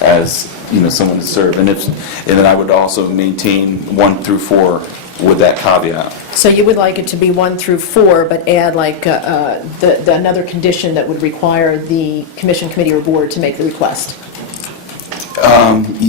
as, someone to serve. And then I would also maintain 1 through 4 with that caveat. so you would like it to be 1 through 4, but add like another condition that would require the commission, committee, or board to make the request?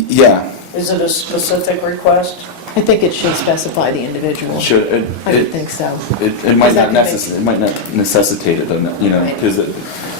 Yeah. Is it a specific request? I think it should specify the individual. Should, I would think so. it might that not could make- necessitate it, you know, Right. because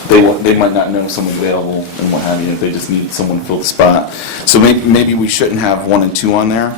they might not know someone available and what have you, if they just need someone to fill the spot. So maybe we shouldn't have 1 and 2 on there,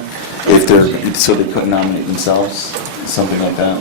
if they're, so they couldn't nominate themselves, something like that.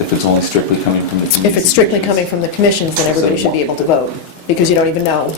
If it's only strictly coming from the committees. If it's strictly coming from the commissions, then everybody should be able to vote, because you don't even know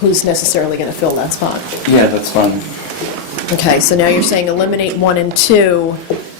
who's necessarily going to fill that spot. Yeah, that's fine. Okay, so now you're saying eliminate 1 and 2,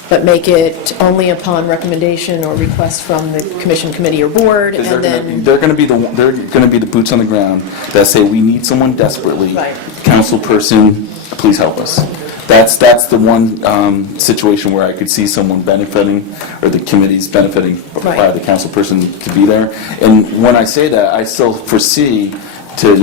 but make it only upon recommendation or request from the commission, committee, or board, Because and then... they're going to be the boots on the ground that say, we need someone desperately. Right. Council person, please help us. That's the one situation where I could see someone benefiting, or the committee's benefiting by Right. the council person to be there. And when I say that, I still foresee, to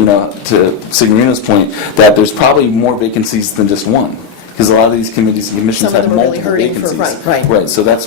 Signorina's point, that there's probably more vacancies than just one. Because a lot of these committees and commissions Some of have them are really multiple hurting for- vacancies. right. Right, so that's,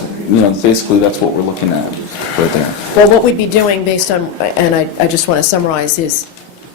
basically that's what we're looking at right there. Well, what we'd be doing based on, and I just want to summarize, is,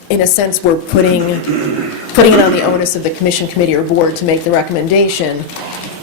in a sense, we're putting it on the onus of the commission, committee, or board to make the recommendation,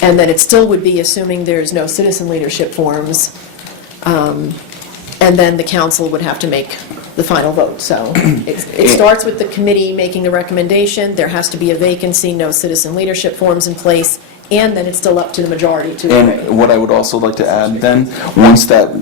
and then it still would be assuming there's no citizen leadership forms, and then the council would have to make the final vote. So it starts with the committee making the recommendation, there has to be a vacancy, no citizen leadership forms in place, and then it's still up to the majority to agree. And what I would also like to add then, once that,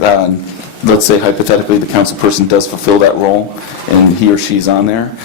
let's say hypothetically, the council person does fulfill that role, and he or she's on there,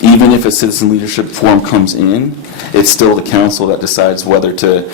even if a citizen leadership form comes in, it's still the council that decides whether to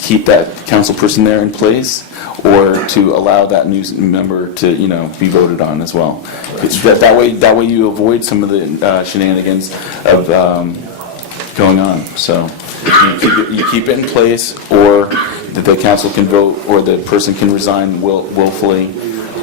keep that council person there in place, or to allow that new member to, be voted on as well. That way you avoid some of the shenanigans of going on. So you keep it in place, or that the council can vote, or the person can resign willfully,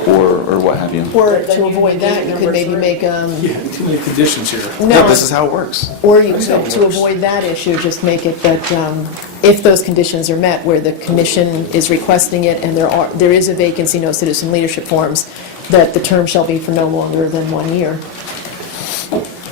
or what have you. Or to avoid that, you could maybe make, Yeah, too many conditions here. No, this is how it works. or you could, to avoid that issue, just make it that if those conditions are met, where the commission is requesting it and there is a vacancy, no citizen leadership forms, that the term shall be for no longer than 1 year.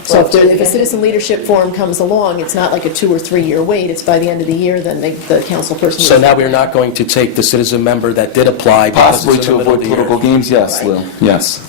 So if a citizen leadership form comes along, it's not like a 2 or 3 year wait, it's by the end of the year, then the council person... So now we're not going to take the citizen member that did apply because Possibly it's in to the middle avoid of the year? political games, yes, Lou, yes.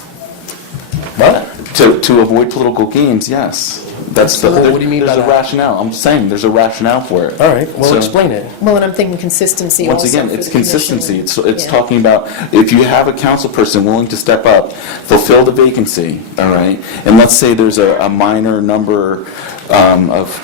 What? To avoid political games, yes. That's the, What do you mean by there's a that? rationale. I'm saying there's a rationale for it. All right, well, So- explain it. Well, and I'm thinking consistency also Once again, for it's the commission. consistency. It's Yeah. talking about, if you have a council person willing to step up, fulfill the vacancy, all right? And let's say there's a minor number of,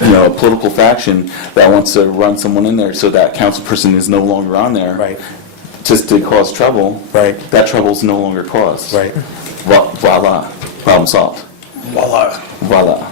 a political faction that wants to run someone in there, so that council person is no longer on there. Right. Just to cause trouble. Right. That trouble's no longer caused. Right. Voila, problem solved. Voila. Voila.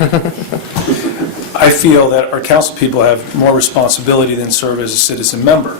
I feel that our council people have more responsibility than serve as a citizen member.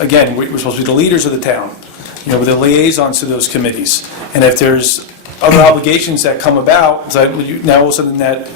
Again, we're supposed to be the leaders of the town, we're the liaisons to those committees. And if there's other obligations that come about, it's like, now all of a sudden that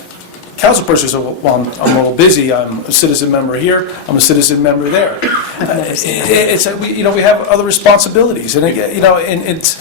council person says, well, I'm a little busy, I'm a citizen member here, I'm a citizen member there. It's, we have other responsibilities, and again, and it's,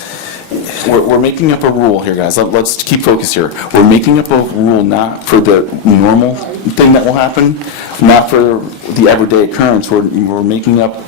We're making up a rule here, guys. Let's keep focused here. We're making up a rule not for the normal thing that will happen, not for the everyday occurrence. We're making up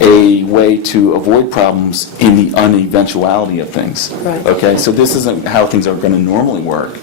a way to avoid problems in the uneventuality of things. Right. Okay, so this isn't how things are going to normally work.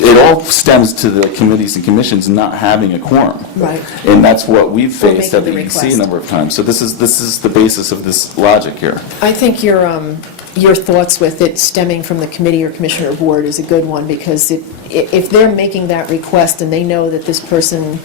It all stems to the committees and commissions not having a quorum. Right. And that's what we've For faced at the making the EDC a request. number of times. So this is the basis of this logic here. I think your thoughts with it stemming from the committee or commissioner or board is a good one, because if they're making that request and they know that this person,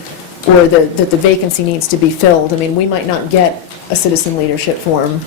or that the vacancy needs to be filled, I mean, we might not get a citizen leadership form.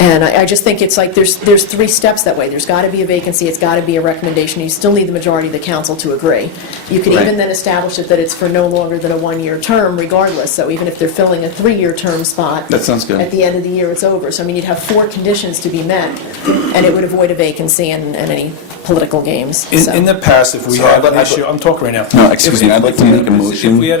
And I just think it's like there's 3 steps that way. There's got to be a vacancy, it's got to be a recommendation, you still need the majority of the council to agree. You could Right. even then establish it that it's for no longer than a 1-year term regardless, so even if they're filling a 3-year term spot. That sounds good. At the end of the year, it's over. So, I mean, you'd have 4 conditions to be met, and it would avoid a vacancy and any political games. So- in the past, if we So had I'd an like- issue, I'm talking right now. No, excuse me, I'd like to make a If motion we had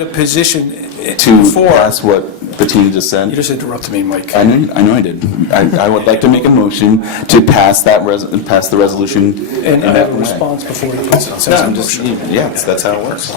a position to before, pass what Bettina just you said. just interrupted me, Mike. I know I did. I would like to make a motion to pass pass the resolution. And in I have that a way. response before he puts it on. No, I'm just, yeah, that's how it works.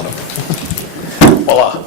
Voila.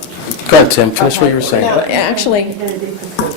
Go ahead, Tim, finish what you were saying. Now, actually,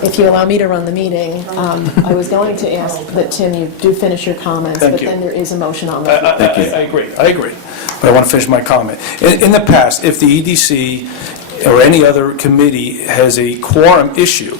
if you allow me to run the meeting, I was going to ask that, Tim, you do finish your comments, Thank but you. then there is a motion on the floor. I agree. But I want to finish my comment. In the past, if the EDC or any other committee has a quorum issue,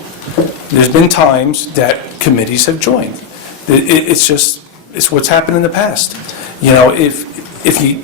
there's been times that committees have joined. It's what's happened in the past. You know, if you,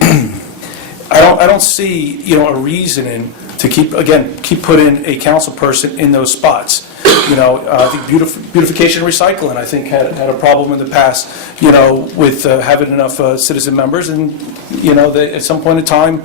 I don't see, a reason to keep putting a council person in those spots. I think beautification and recycling, I think, had a problem in the past, with having enough citizen members, and, they, at some point in time,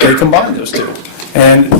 they combined those two. And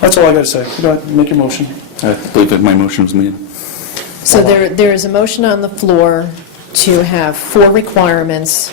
that's all I got to say. Go ahead, make your motion. I believe that my motion was made. So there is a motion on the floor to have 4 requirements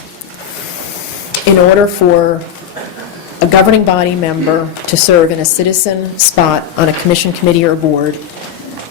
in order for a governing body member to serve in a citizen spot on a commission, committee, or board.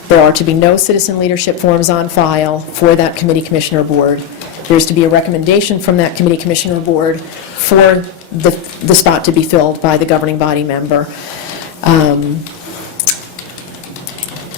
There are to be no citizen leadership forms on file for that committee, commission, or board. There's to be a recommendation from that committee, commission, or board for the spot to be filled by the governing body member.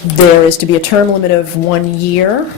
There is to be a term limit of 1 year.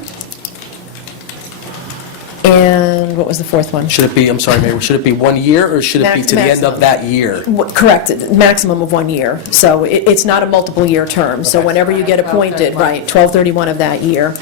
And what was the 4th one? Should it be, I'm sorry, Mayor, should it be 1 year, or should it be to the end of that year? Correct, maximum of 1 year. So it's not a multiple-year term. So whenever you get appointed, right, 12/31 of that year.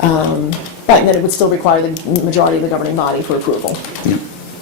Right, and then it would still require the majority of the governing body for approval,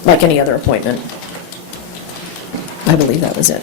like any other appointment. I believe that was it.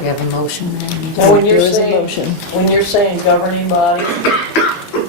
We have a motion. Now, when There you're is a saying, motion. when you're saying governing body,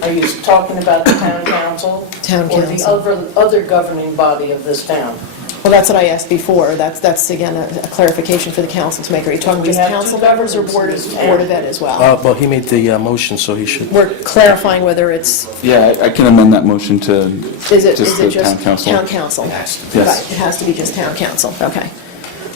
are you talking about the town council? Town Or council. the other governing body of this town? Well, that's what I asked before. That's again, a clarification for the council to make. Are you talking We just have council two members or governments in this Board town. of Ed as well? Well, he made the motion, so he should. We're clarifying whether it's, Yeah, I can amend that motion to is it just the town council. Town council? Yes. Right, it has to be just town council, okay.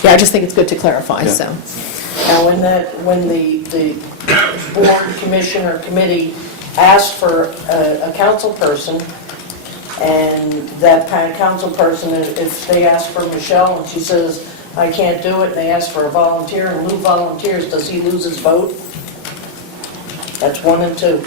Yeah, I just think it's good to clarify, Yeah. so. Now, when the board, commission, or committee asks for a council person, and that council person, if they ask for Michelle and she says, I can't do it, and they ask for a volunteer, and Lou volunteers, does he lose his vote? That's 1 and 2.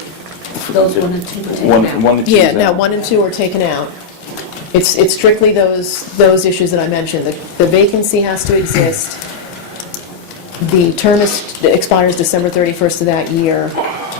Those 1 and 2 taken One out. and two. Yeah, no, 1 and 2 are taken out. It's strictly those issues that I mentioned. The vacancy has to exist. The term expires December 31st of that year,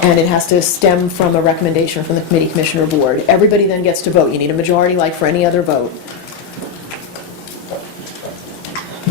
and it has to stem from a recommendation from the committee, commission, or board. Everybody then gets to vote. You need a majority like for any other vote.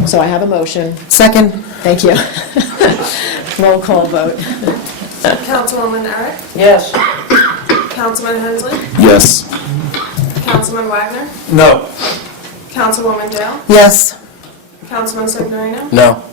So I have a motion. Second. Thank you. Roll call vote. Councilwoman Eric, Yes. Councilman Hensley, Yes. Councilman Wagner, No. Councilwoman Dale, Yes. Councilman Signorino, No.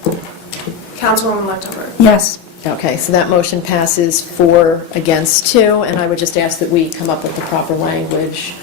Councilwoman Leftover. Yes. Okay, so that motion passes 4 against 2, and I would just ask that we come up with the proper language.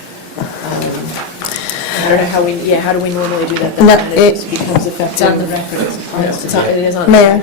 I don't know how how do we normally do that? No, That it it- becomes effective. It's on the record. It is on. Mayor,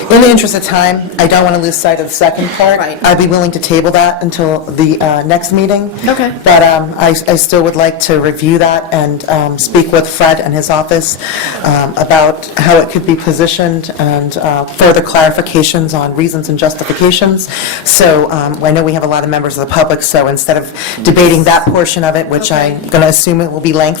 in the interest of time, I don't want to lose sight of the second part. Right. I'd be willing to table that until the next meeting. Okay. But I still would like to review that and speak with Fred and his office about how it could be positioned and further clarifications on reasons and justifications. So I know we have a lot of members of the public, so instead of debating that portion of it, which I'm going to assume it will be lengthy,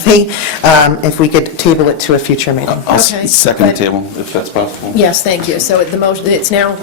if we could table it to a future meeting. I'll Okay, second the but- table, if that's possible. Yes, thank you. So the motion, it's now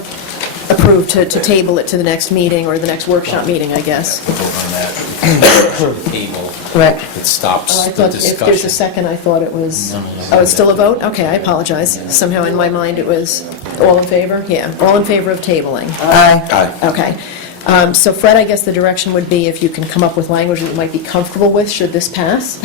approved to table it to the next meeting, or the next workshop meeting, I guess. Vote on that. Table. Right. It stops Oh, I the thought, if there's a discussion. second, I thought it was, No. oh, it's still a vote? Okay, I apologize. Somehow in my mind it was all in favor? Yeah, all in favor of tabling. Aye. Aye. Okay. So Fred, I guess the direction would be if you can come up with language that you might be comfortable with, should this pass,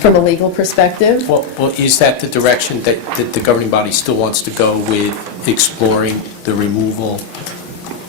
from a legal perspective. Well, is that the direction that the governing body still wants to go with, exploring the removal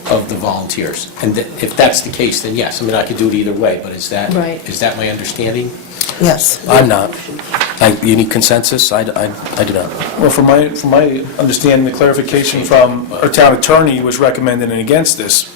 of the volunteers? And if that's the case, then yes. I mean, I could do it either way, but is that Right. my understanding? Yes. I'm not. You need consensus? I do not. Well, from my understanding, the clarification from our town attorney was recommending against this.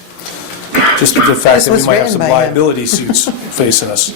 just the fact This that we was might have written some by him. liability suits facing us.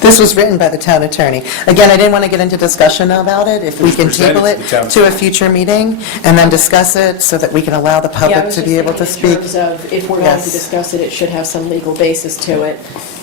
This was written by the town attorney. Again, I didn't want to get into discussion about it. If we can presented table to it the town to a future meeting and then discuss it so that we can allow the Yeah, I public was to just be able to thinking speak. in terms of, if we're going to Yes. discuss it, it should have some legal basis to it.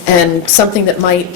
And something that might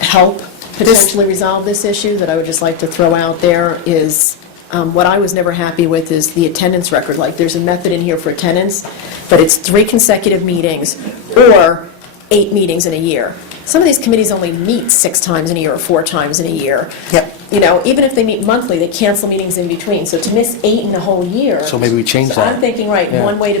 help potentially resolve this issue that I would just like to throw out there is, what I was never happy with is the attendance record. Like, there's a method in here for attendance, but it's 3 consecutive meetings or 8 meetings in a year. Some of these committees only meet 6 times in a year or 4 times in a year. Yep. You know, even if they meet monthly, they cancel meetings in between. So to miss 8 in a whole year. So maybe we change So that. I'm thinking, right, Yeah. one way to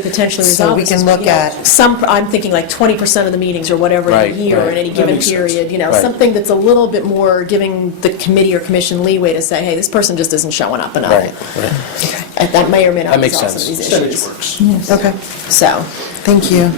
potentially So resolve we this can is, look you know, at- I'm thinking like 20% of the meetings or whatever in Right, a year or in right. any That given makes sense. period, you know, Right. something that's a little bit more giving the committee or commission leeway to say, hey, this person just isn't showing up enough. Right, right. And that may or may not That makes resolve some of sense. these Percentage issues. works. Okay, So, thank you.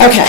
okay.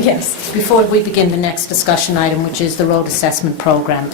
Yes. Before we begin the next discussion item, which is the road assessment program,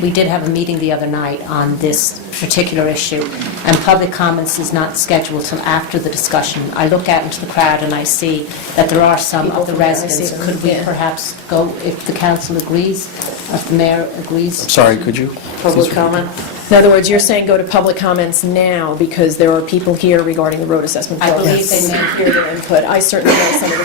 we did have a meeting the other night on this particular issue, and public comments is not scheduled till after the discussion. I look out into the crowd and I see that there are some People of the from there, I see residents. them, Could we yeah. perhaps go, if the council agrees, if the mayor agrees? Sorry, could you? Public comment? In other words, you're saying go to public comments now because there are people here regarding the road assessment I program. believe they They may. may hear their input. I certainly know some of the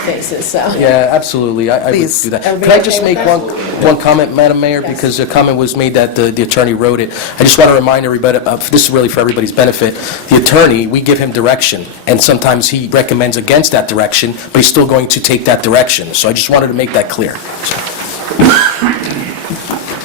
faces, so. Yeah, absolutely, I would Please. do that. Everybody Could I just okay make with one comment, Madam Mayor? Yes. Because a comment was made that the attorney wrote it. I just want to remind everybody, this is really for everybody's benefit, the attorney, we give him direction, and sometimes he recommends against that direction, but he's still going to take that direction. So I just wanted to make that clear.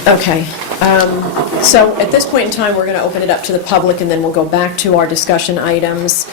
Okay. So at this point in time, we're going to open it up to the public, and then we'll go back to our discussion items.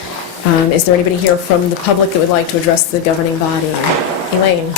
Is there anybody here from the public that would like to address the governing body? Elaine?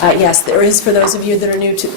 Yes, there is, for those of you that are new to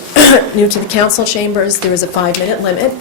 new to the council chambers, there is a 5-minute limit.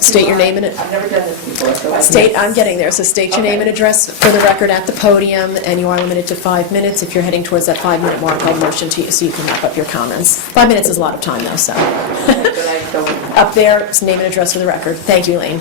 State your name and... I've never done this before, so I... State, I'm getting there, so state your name and address for the record at the podium, and you are limited to 5 minutes. If you're heading towards that 5-minute mark, I'll motion to you so you can wrap up your comments. 5 minutes is a lot of time, though, so. But I don't... Up there, it's name and address for the record. Thank you, Elaine.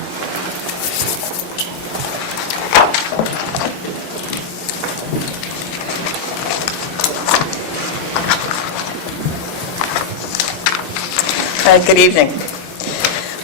Good evening.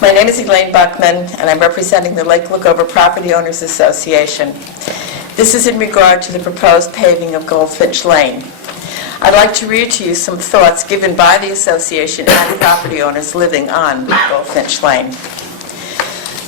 My name is Elaine Buckman, and I'm representing the Lake Lookover Property Owners Association. This is in regard to the proposed paving of Goldfinch Lane. I'd like to read to you some thoughts given by the association and property owners living on Goldfinch Lane.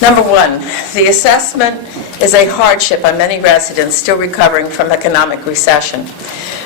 Number one, the assessment is a hardship on many residents still recovering from economic recession.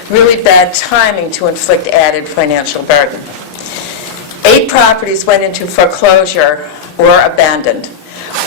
Really bad timing to inflict added financial burden. 8 properties went into foreclosure or abandoned.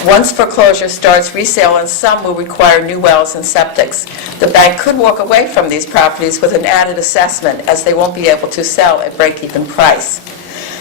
Once foreclosure starts, resale on some will require new wells and septics. The bank could walk away from these properties with an added assessment, as they won't be able to sell at break-even price.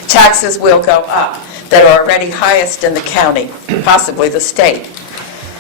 Taxes will go up, that are already highest in the county, possibly the state.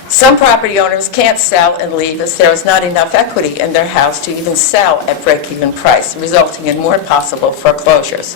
Some property owners can't sell and leave as there is not enough equity in their house to even sell at break-even price, resulting in more possible foreclosures.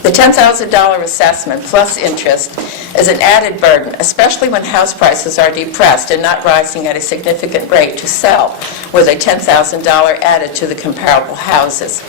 The $10,000 assessment plus interest is an added burden, especially when house prices are depressed and not rising at a significant rate to sell, with a $10,000 added to the comparable houses.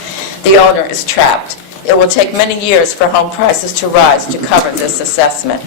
The owner is trapped. It will take many years for home prices to rise to cover this assessment.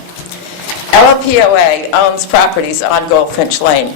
LLPOA owns properties on Goldfinch Lane.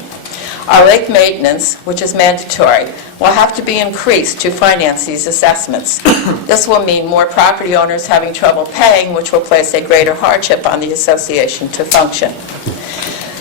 Our lake maintenance, which is mandatory, will have to be increased to finance these assessments. This will mean more property owners having trouble paying, which will place a greater hardship on the association to function.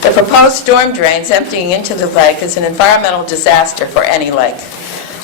The proposed storm drains emptying into the lake is an environmental disaster for any lake.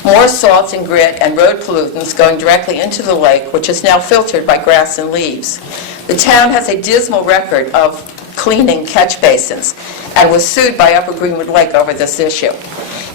More salt and grit and road pollutants going directly into the lake, which is now filtered by grass and leaves. The town has a dismal record of cleaning catch basins and was sued by Upper Greenwood Lake over this issue.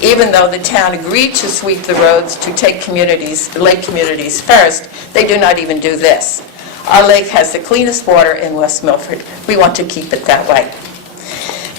Even though the town agreed to sweep the roads to take lake communities first, they do not even do this. Our lake has the cleanest water in West Milford. We want to keep it that way.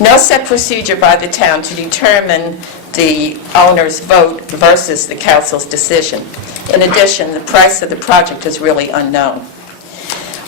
No set procedure by the town to determine the owner's vote versus the council's decision. In addition, the price of the project is really unknown.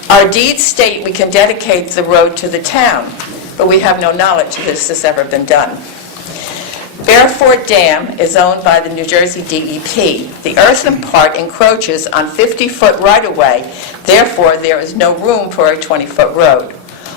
Our deeds state we can dedicate the road to the town, but we have no knowledge that this has ever been done. Bearford Dam is owned by the New Jersey DEP. The earthen part encroaches on 50-foot right-of-way, therefore there is no room for a 20-foot road.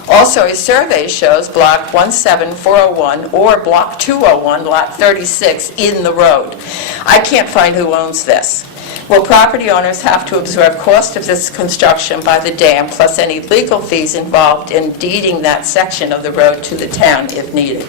Also, a survey shows Block 17401 or Block 201, Lot 36, in the road. I can't find who owns this. Will property owners have to absorb cost of this construction by the dam, plus any legal fees involved in deeding that section of the road to the town if needed?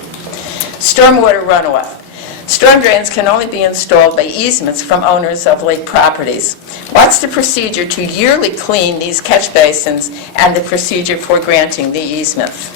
Stormwater runoff. Storm drains can only be installed by easements from owners of lake properties. What's the procedure to yearly clean these catch basins and the procedure for granting the easements?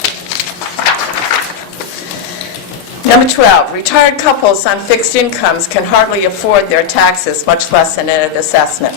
Number 12, retired couples on fixed incomes can hardly afford their taxes, much less an assessment.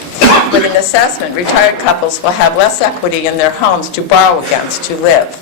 With an assessment, retired couples will have less equity in their homes to borrow against to live.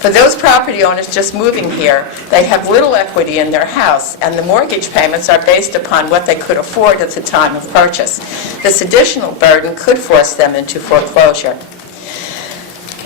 For those property owners just moving here, they have little equity in their house, and the mortgage payments are based upon what they could afford at the time of purchase. This additional burden could force them into foreclosure.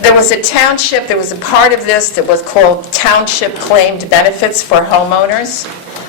There was a township, there was a part of this that was called Township Claimed Benefits for Homeowners.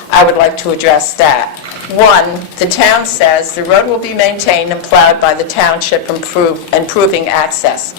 I would like to address that. One, the town says the road will be maintained and plowed by the township, improving access.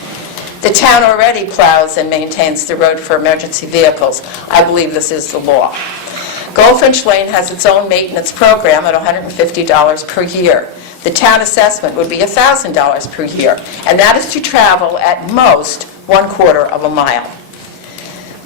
The town already plows and maintains the road for emergency vehicles. I believe this is the law. Goldfinch Lane has its own maintenance program at $150 per year. The town assessment would be $1,000 per year, and that is to travel at most 1/4 of a mile.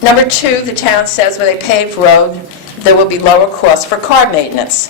Number 2, the town says with a paved road, there will be lower costs for car maintenance.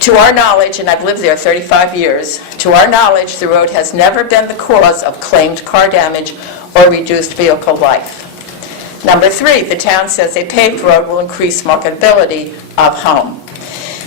To our knowledge, and I've lived there 35 years, to our knowledge, the road has never been the cause of claimed car damage or reduced vehicle life. Number 3, the town says a paved road will increase marketability of home.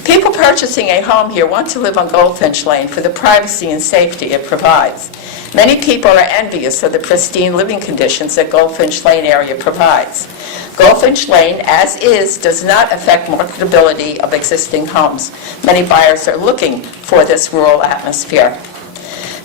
People purchasing a home here want to live on Goldfinch Lane for the privacy and safety it provides. Many people are envious of the pristine living conditions that Goldfinch Lane area provides. Goldfinch Lane, as is, does not affect marketability of existing homes. Many buyers are looking for this rural atmosphere.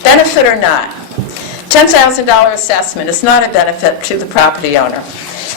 Benefit or not, $10,000 assessment is not a benefit to the property owner.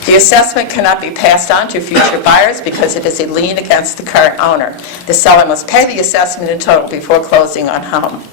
The assessment cannot be passed on to future buyers because it is a lien against the current owner. The seller must pay the assessment in total before closing on home.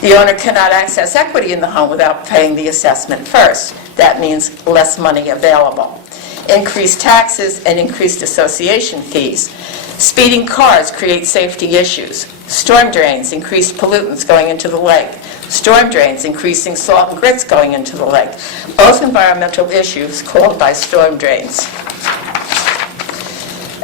The owner cannot access equity in the home without paying the assessment first. That means less money available. Increased taxes and increased association fees. Speeding cars create safety issues. Storm drains increase pollutants going into the lake. Storm drains increasing salt and grits going into the lake. Both environmental issues caused by storm drains.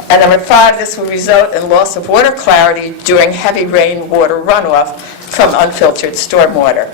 And number 5, this will result in loss of water clarity during heavy rainwater runoff from unfiltered stormwater.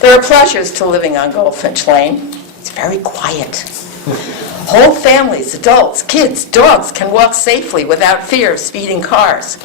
There are pleasures to living on Goldfinch Lane. It's very quiet. Whole families, adults, kids, dogs can walk safely without fear of speeding cars.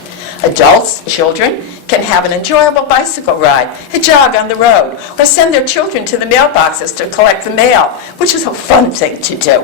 Adults, children, can have an enjoyable bicycle ride, a jog on the road, or send their children to the mailboxes to collect the mail, which is a fun thing to do,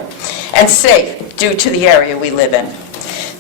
and safe due to the area we live in.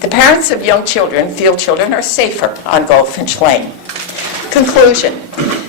The parents of young children feel children are safer on Goldfinch Lane. Conclusion.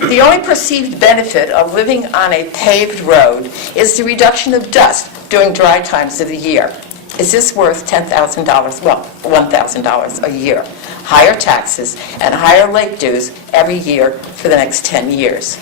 The only perceived benefit of living on a paved road is the reduction of dust during dry times of the year. Is this worth $10,000? Well, $1,000 a year. Higher taxes and higher lake dues every year for the next 10 years.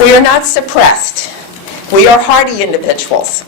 We are not suppressed. We are hardy individuals.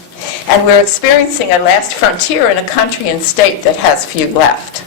And we're experiencing a last frontier in a country and state that has few left.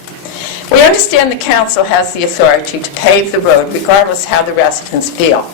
We understand the council has the authority to pave the road regardless how the residents feel.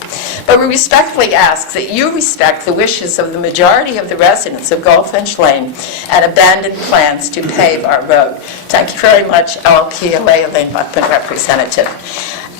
But we respectfully ask that you respect the wishes of the majority of the residents of Goldfinch Lane and abandon plans to pave our road. Thank you very much, LPLA Elaine Buckman, representative.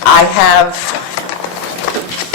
I have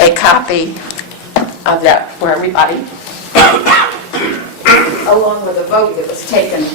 a copy of that for everybody, along with a vote that was taken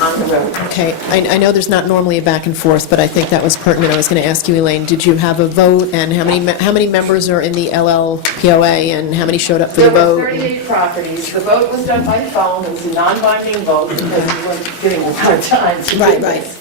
on the road. Okay, I know there's not normally a back and forth, but I think that was pertinent. I was going to ask you, Elaine, did you have a vote, and how many members are in the LLPOA, and how many showed up for the vote? There were 38 properties. The vote was done by phone. It was a non-binding vote because we weren't getting a lot of time to do this.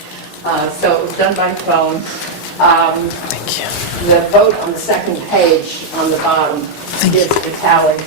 So it was done by phone. Thank you. The vote on the second page on the bottom is the tally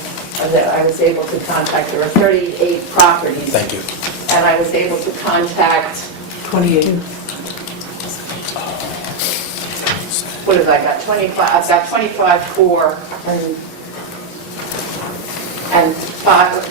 that I was able to contact. There were 38 properties. Thank you. And I was able to contact 28. what have I got, 25, I've got 25 for, and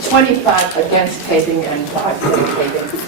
25 against paving and 5 for paving.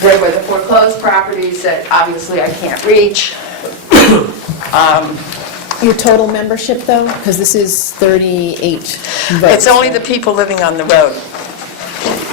There were the foreclosed properties that obviously I can't reach. Your total membership, though? Because this is 38 votes. It's only the people living on the road.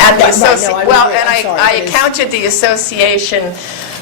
And the Right, no, I would well, agree. and I'm sorry, I it is- counted the association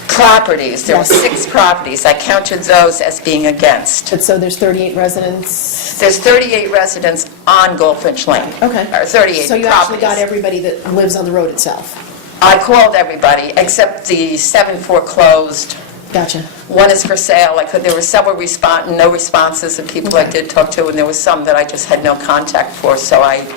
properties. There were Yes. 6 properties. I counted those as being against. But so there's 38 residents? There's 38 residents on Goldfinch Lane. Okay. Or 38 properties. So you actually got everybody that lives on the road itself? I called everybody, except the 7 foreclosed. Gotcha. One is for sale. There were several no responses of people I did talk to, and there was some that I just had no contact for, so I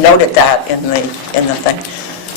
noted that in the thing.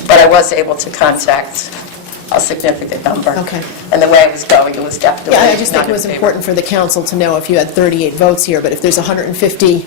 But I was able to contact a significant number. Okay. And the way it was going, it was definitely Yeah, I just think not it was in favor. important for the council to know if you had 38 votes here, but if there's 150,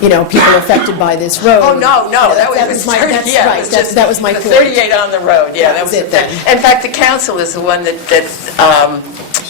people affected by this road. Oh, no, that was my, 30, that's yeah, it right, was that's- just that was my the point. 38 on the road, yeah, that was the it thing. then. In fact, the council is the one that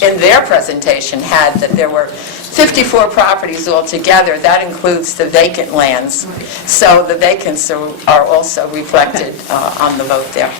in their presentation had that there were 54 properties altogether. That includes the vacant lands. So the vacants are also reflected on the vote there.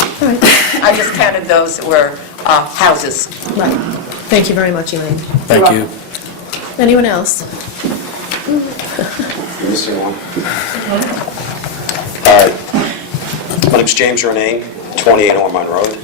I just counted those that were houses. Right. Thank you very much, Elaine. Thank you. Anyone else? Missing one. My name's James Renang, 28 Ormond Road.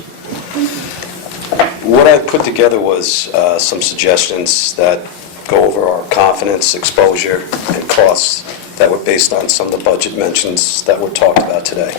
What I put together was some suggestions that go over our confidence, exposure, and costs that were based on some of the budget mentions that were talked about today.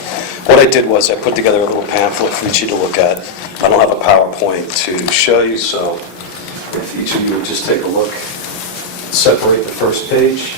What I did was I put together a little pamphlet for each of you to look at. I don't have a PowerPoint to show you, so if each of you would just take a look, separate the first page.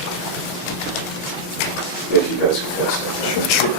If you guys can pass that. Sure.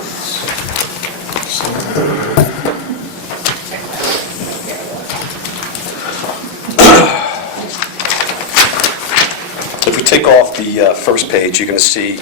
If we take off the first page, you're going to see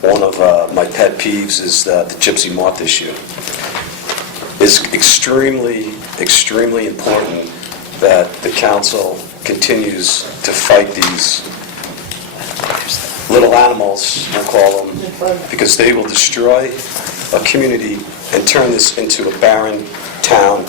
one of my pet peeves is the Gypsy Moth issue. It's extremely, extremely important that the council continues to fight these little animals, we'll call them, because they will destroy a community and turn this into a barren town.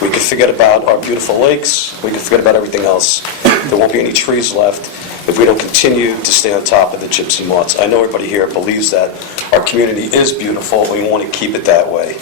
We could forget about our beautiful lakes, we could forget about everything else. There won't be any trees left if we don't continue to stay on top of the gypsy moths. I know everybody here believes that our community is beautiful, we want to keep it that way.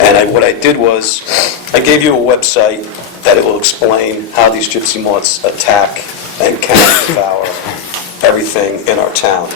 And what I did was, I gave you a website that it will explain how these gypsy moths attack and can devour everything in our town.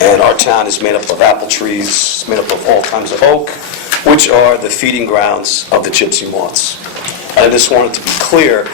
And our town is made up of apple trees, made up of all kinds of oak, which are the feeding grounds of the gypsy moths. I just wanted to be clear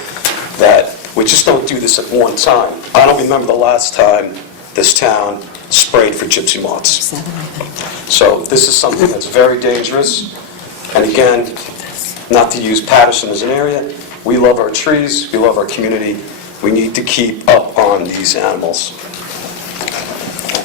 that we just don't do this at one time. I don't remember the last time this town sprayed for gypsy moths. So this is something that's very dangerous. And again, not to use Patterson as an area, we love our trees, we love our community. We need to keep up on these animals.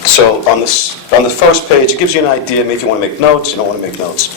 So on the first page, it gives you an idea. Maybe if you want to make notes, you don't want to make notes.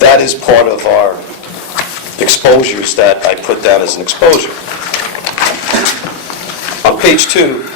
That is part of our exposures that I put down as an exposure. On page 2,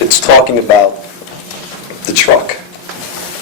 it's talking about the truck,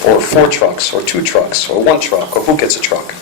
or 4 trucks, or 2 trucks, or 1 truck, or who gets a truck.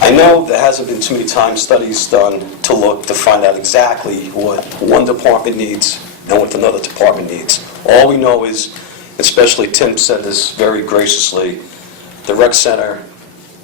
I know there hasn't been too many studies done to find out exactly what one department needs and what another department needs. All we know is, especially Tim said this very graciously, the rec center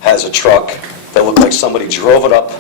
has a truck that looked like somebody drove it up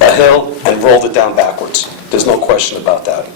a hill and rolled it down backwards. There's no question about that.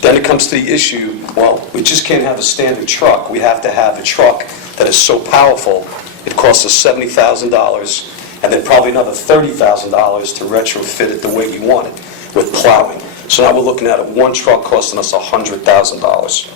Then it comes to the issue, well, we just can't have a standard truck. We have to have a truck that is so powerful, it costs us $70,000, and then probably another $30,000 to retrofit it the way we want it, with plowing. So now we're looking at one truck costing us $100,000.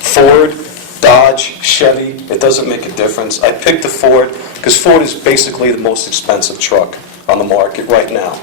Ford, Dodge, Chevy, it doesn't make a difference. I picked the Ford because Ford is basically the most expensive truck on the market right now.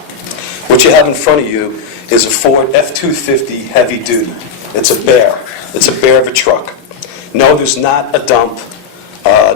What you have in front of you is a Ford F-250 heavy duty. It's a bear. It's a bear of a truck. No, there's not a dump.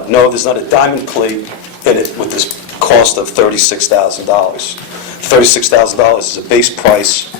No, there's not a diamond plate in it with this cost of $36,000. $36,000 is a base price.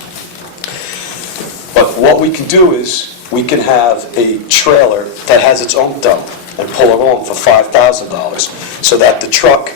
But what we can do is, we can have a trailer that has its own dump and pull it on for $5,000, so that the truck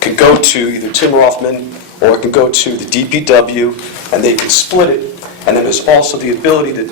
can go to either Tim Rothman or it can go to the DPW, and they can split it. And then there's also the ability to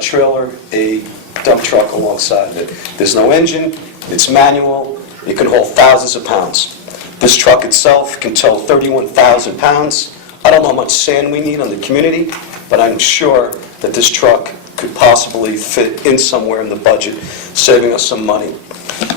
trailer a dump truck alongside of it. There's no engine, it's manual, it can hold thousands of pounds. This truck itself can tow 31,000 pounds. I don't know how much sand we need on the community, but I'm sure that this truck could possibly fit in somewhere in the budget, saving us some money.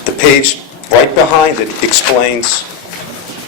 The page right behind it explains,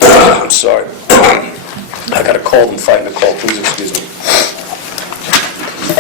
I'm sorry, I got a cold, I'm fighting a cold, please excuse me.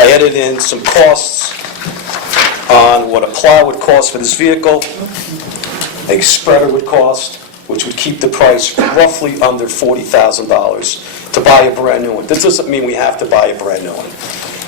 I added in some costs on what a plow would cost for this vehicle, a spreader would cost, which would keep the price roughly under $40,000 to buy a brand new one. This doesn't mean we have to buy a brand new one.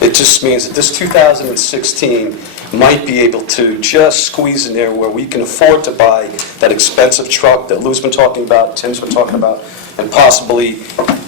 It just means that this 2016 might be able to just squeeze in there where we can afford to buy that expensive truck that Lou's been talking about, Tim's been talking about, and possibly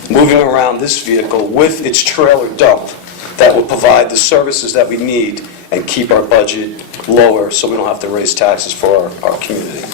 moving around this vehicle with its trailer dump that will provide the services that we need and keep our budget lower so we don't have to raise taxes for our community.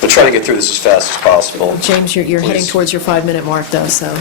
We'll try to get through this as fast as possible. James, you're heading towards your 5-minute mark, though, so...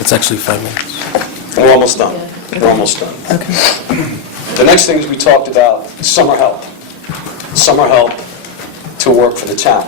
It's actually 5 minutes. We're almost done. We're almost done. Okay. The next thing is we talked about summer help. Summer help to work for the town.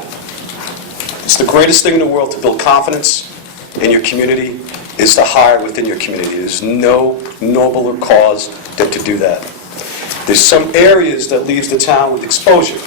It's the greatest thing in the world to build confidence in your community, is to hire within your community. There's no nobler cause than to do that. There's some areas that leaves the town with exposure.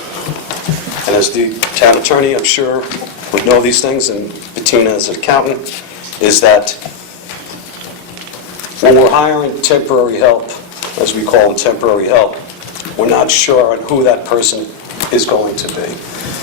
And as the town attorney, I'm sure, would know these things, and Bettina as an accountant, is that when we're hiring temporary help, as we call them temporary help, we're not sure on who that person is going to be.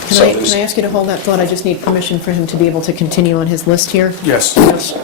Can I ask you to hold that thought? I just need permission for him to be able to continue on his list here. Yes.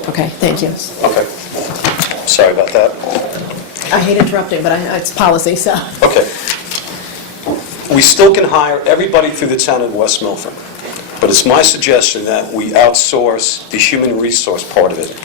Okay, thank you. Okay. Sorry about that. I hate interrupting, but it's policy, so... Okay. We still can hire everybody through the town of West Milford, but it's my suggestion that we outsource the human resource part of it,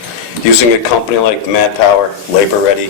using a company like Manpower, Labor Ready.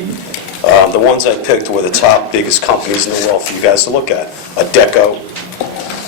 The ones I picked were the top biggest companies in the world for you guys to look at, Adecco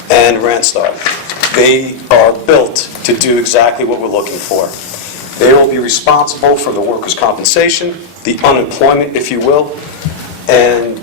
and Randstad. They are built to do exactly what we're looking for. They will be responsible for the workers' compensation, the unemployment, if you will, and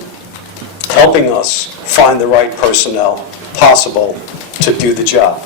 helping us find the right personnel possible to do the job.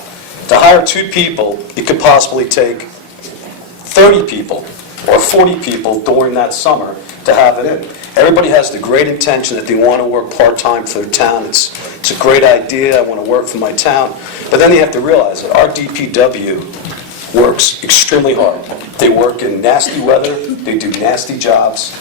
To hire 2 people, it could possibly take 30 people or 40 people during that summer to have it in. Everybody has the great intention that they want to work part-time for their town. It's a great idea, I want to work for my town. But then they have to realize that our DPW works extremely hard. They work in nasty weather, they do nasty jobs.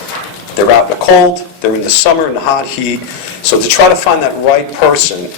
They're out in the cold, they're in the summer in the hot heat. So to try to find that right person,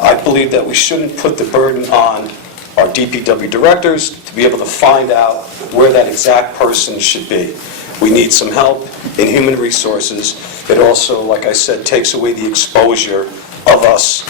I believe that we shouldn't put the burden on our DPW directors to be able to find out where that exact person should be. We need some help in human resources. It also, like I said, takes away the exposure of us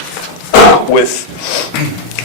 with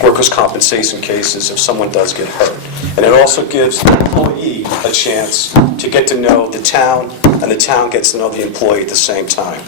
workers' compensation cases if someone does get hurt. And it also gives the employee a chance to get to know the town, and the town gets to know the employee at the same time.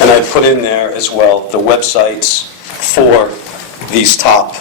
And I put in there as well the websites for these top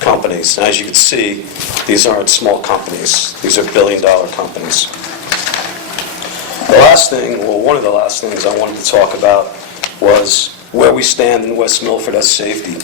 companies. And as you can see, these aren't small companies. These are billion-dollar companies. The last thing, well, one of the last things I wanted to talk about was where we stand in West Milford as safety.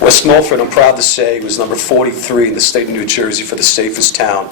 West Milford, I'm proud to say, was number 43 in the state of New Jersey for the safest town.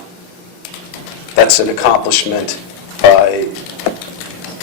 That's an accomplishment by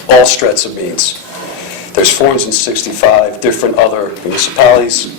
all stretch of means. There's 465 different other municipalities.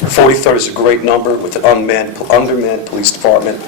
43rd is a great number with an undermanned police department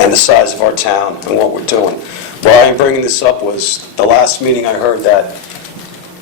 and the size of our town and what we're doing. Why I'm bringing this up was the last meeting I heard that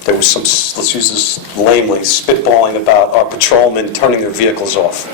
there was some, let's use this lamely, spitballing about our patrolmen turning their vehicles off.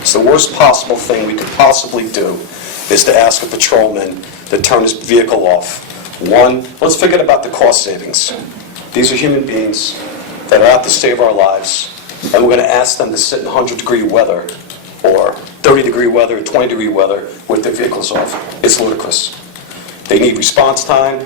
It's the worst possible thing we could possibly do is to ask a patrolman to turn his vehicle off One, let's forget about the cost savings. These are human beings that are out to save our lives, and we're going to ask them to sit in 100-degree weather or 30-degree weather, 20-degree weather with their vehicles off. It's ludicrous. They need response time,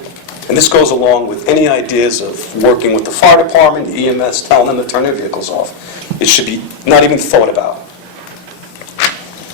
and this goes along with any ideas of working with the fire department, the EMS, telling them to turn their vehicles off. It should be not even thought about.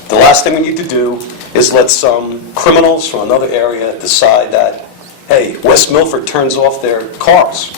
The last thing we need to do is let some criminals from another area decide that, hey, West Milford turns off their cars.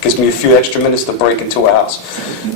Gives me a few extra minutes to break into a house.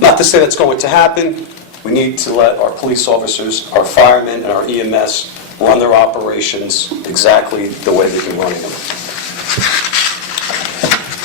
Not to say that's going to happen. We need to let our police officers, our firemen, and our EMS run their operations exactly the way they've been running them.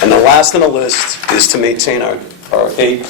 And the last on the list is to maintain our A++.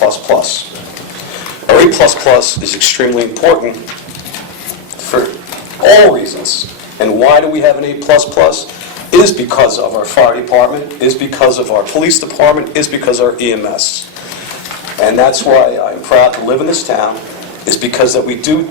Our A++ is extremely important for all reasons. And why do we have an A++? Is because of our fire department, is because of our police department, is because of our EMS. And that's why I'm proud to live in this town, is because that we do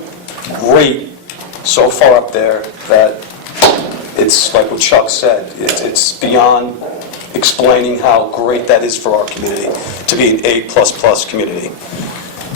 great so far up there that it's like what Chuck said, it's beyond explaining how great that is for our community, to be an A++ community.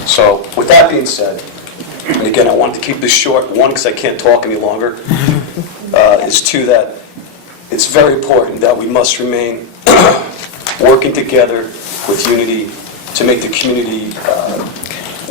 So with that being said, and again, I wanted to keep this short, one, because I can't talk any longer, is two, that it's very important that we must remain working together with unity to make the community,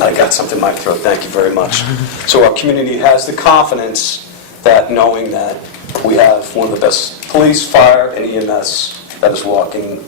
I got something in my throat, thank you very much. So our community has the confidence that knowing that we have one of the best police, fire, and EMS that is walking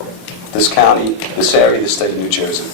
this county, this area, the state of New Jersey.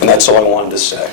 And that's all I wanted to say.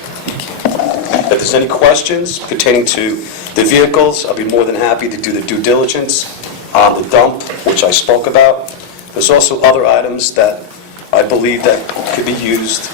If there's any questions pertaining to the vehicles, I'll be more than happy to do the due diligence on the dump, which I spoke about. There's also other items that I believe that could be used,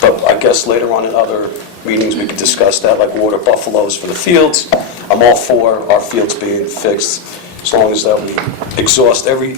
but I guess later on in other meetings we could discuss that, like water buffaloes for the fields. I'm all for our fields being fixed, as long as that we exhaust every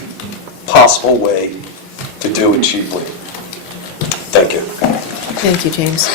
possible way to do it cheaply. Thank you. Thank you, James.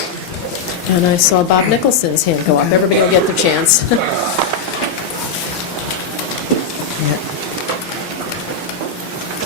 And I saw Bob Nicholson's hand go up. Everybody will get their chance.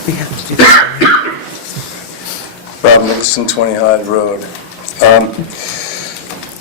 We have to do this. Bob Nicholson, 20 Hyde Road.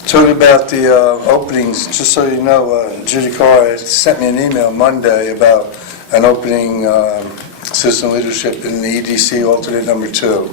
Talking about the openings, just so you know, Judy Carr sent me an email Monday about an opening assistant leadership in the EDC alternate number 2.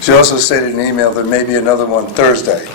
She also stated in an email there may be another one Thursday.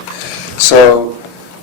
So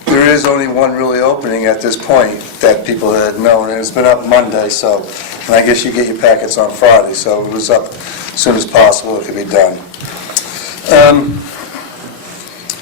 there is only one really opening at this point that people had known, and it's been up Monday, so, and I guess you get your packets on Friday, so it was up as soon as possible, it could be done.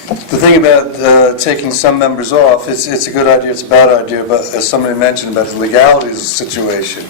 The thing about taking some members off, it's a good idea, it's a bad idea, but as somebody mentioned about the legalities of the situation,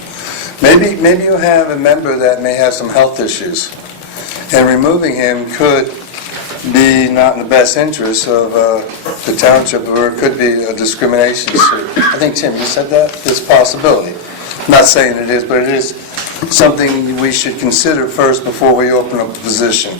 maybe you have a member that may have some health issues, and removing him could be not in the best interest of the township, or it could be a discrimination suit. I think, Tim, you said that? It's a possibility. I'm not saying it is, but it is something we should consider first before we open up a position.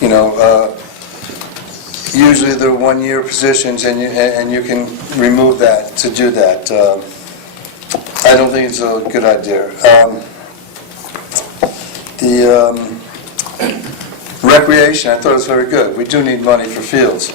You know, usually they're one-year positions, and you can remove that to do that. I don't think it's a good idea. Recreation, I thought it was very good. We do need money for fields.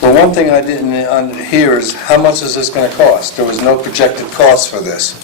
But one thing I didn't hear is how much is this going to cost? There was no projected cost for this.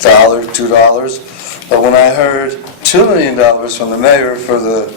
$1, $2. But when I heard $2 million from the mayor for the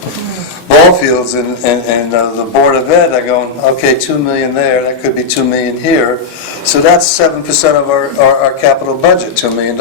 ball fields and the Board of Ed, I go, okay, $2 million there, that could be $2 million here. So that's 7% of our capital budget, $2 million.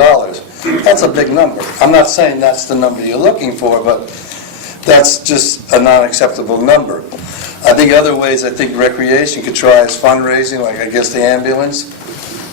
That's a big number. I'm not saying that's the number you're looking for, but that's just a non-acceptable number. I think other ways, I think recreation could try is fundraising, like I guess the ambulance.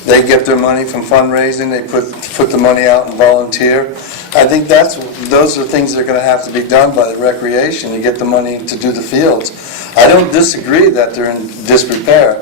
They get their money from fundraising, they put the money out and volunteer. I think those are things that are going to have to be done by the recreation to get the money to do the fields. I don't disagree that they're in disrepair,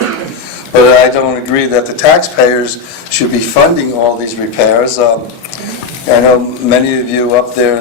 but I don't agree that the taxpayers should be funding all these repairs. I know many of you up there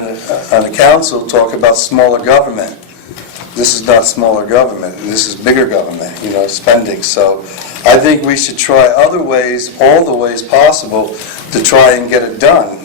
on the council talk about smaller government. This is not smaller government. This is bigger government, spending. So I think we should try other ways, all the ways possible, to try and get it done.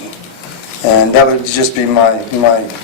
And that would just be my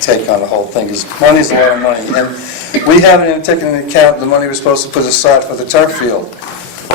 take on the whole thing, is money's a lot of money. And we haven't even taken into account the money we're supposed to put aside for the turf field,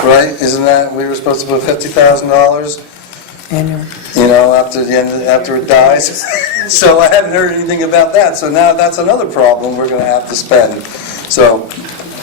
right? Isn't that, we were supposed to put $50,000? Annually. You know, after it dies. So I haven't heard anything about that, so now that's another problem we're going to have to spend. So,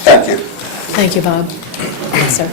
thank you. Thank you, Bob. Yes, sir.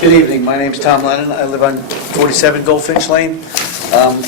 Good evening, my name's Tom Lennon, I live on 47 Goldfinch Lane.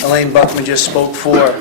Elaine Buckman just spoke for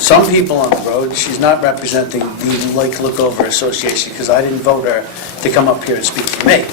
some people on the road. She's not representing the Lake Lookover Association, because I didn't vote her to come up here and speak for me.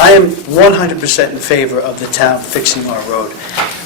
I am 100% in favor of the town fixing our road.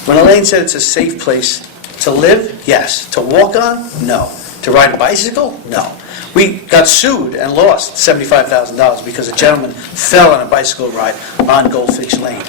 When Elaine said it's a safe place to live, yes. To walk on, no. To ride a bicycle, no. We got sued and lost $75,000 because a gentleman fell on a bicycle ride on Goldfinch Lane.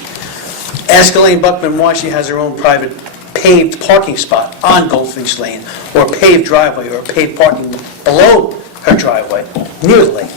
Ask Elaine Buckman why she has her own private paved parking spot on Goldfinch Lane, or a paved driveway, or a paved parking below her driveway, near the lake.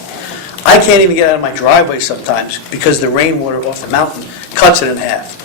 I can't even get out of my driveway sometimes because the rainwater off the mountain cuts it in half.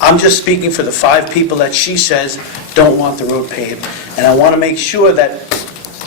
I'm just speaking for the 5 people that she says don't want the road paved, and I want to make sure that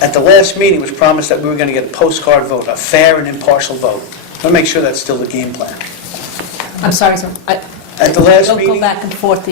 at the last meeting, it was promised that we were going to get a postcard vote, a fair and impartial vote. I want to make sure that's still the game plan. I'm sorry, sir. At the last Don't meeting... go back and forth,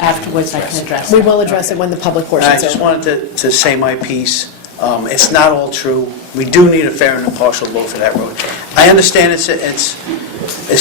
afterwards I can address We that. will address it when the public I portion is just over. wanted to say my piece. It's not all true. We do need a fair and impartial vote for that road. I understand it's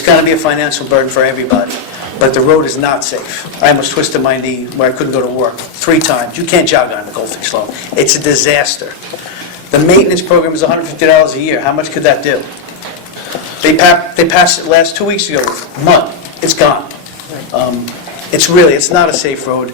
going to be a financial burden for everybody, but the road is not safe. I almost twisted my knee where I couldn't go to work 3 times. You can't jog on the Goldfinch Road. It's a disaster. The maintenance program is $150 a year. How much could that do? They passed it last 2 weeks ago with mud. It's gone. It's not a safe road.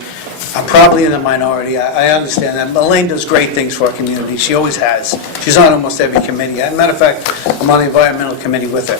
I'm probably in the minority. I understand that. Elaine does great things for our community. She always has. She's on almost every committee. As a matter of fact, I'm on the environmental committee with her.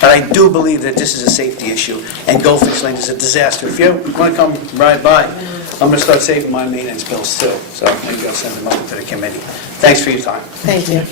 But I do believe that this is a safety issue, and Goldfinch Lane is a disaster. If you want to come ride by, I'm going to start saving my maintenance bills too. So maybe I'll send them over to the committee. Thanks for your time. Thank you.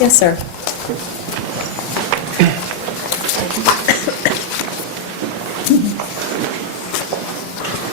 Yes, sir.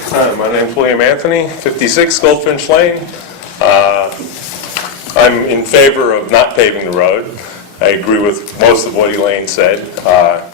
Hi, my name's William Anthony, 56 Goldfinch Lane. I'm in favor of not paving the road. I agree with most of what Elaine said.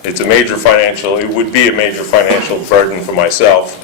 It would be a major financial burden for myself.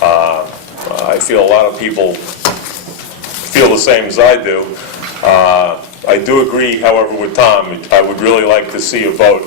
I feel a lot of people feel the same as I do. I do agree, however, with Tom. I would really like to see a vote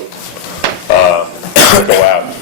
go out,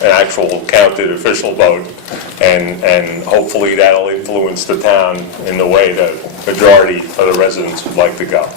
an actual counted official vote, and hopefully that'll influence the town in the way the majority of the residents would like to go.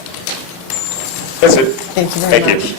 That's it. Thank you very much.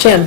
Jim?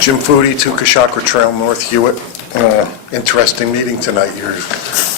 Jim Foodie, 2 Coshocra Trail, North Hewitt. Interesting meeting tonight. You're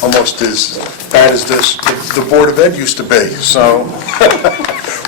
almost as bad as the Board of Ed used to be, so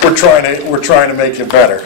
we're trying to make it better.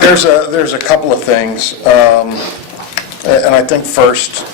There's a couple of things, and I think first,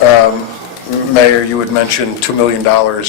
Mayor, you had mentioned $2 million out of that.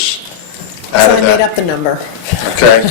So I made up the number. Okay.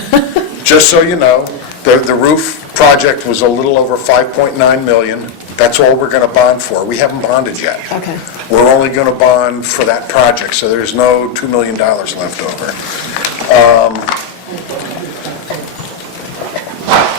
Just so you know, the roof project was a little over $5.9 million. That's all we're going to bond for. We haven't bonded yet. Okay. We're only going to bond for that project, so there's no $2 million left over.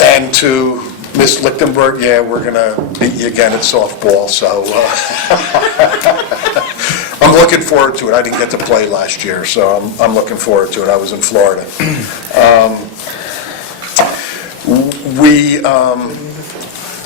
And to Ms. Lichtenberg, yeah, we're going to beat you again at softball, so I'm looking forward to it. I didn't get to play last year, so I'm looking forward to it. I was in Florida. We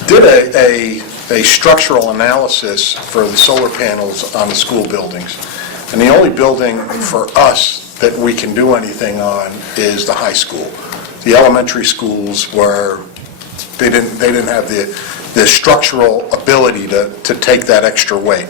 did a structural analysis for the solar panels on the school buildings, and the only building for us that we can do anything on is the high school. The elementary schools they didn't have the structural ability to take that extra weight.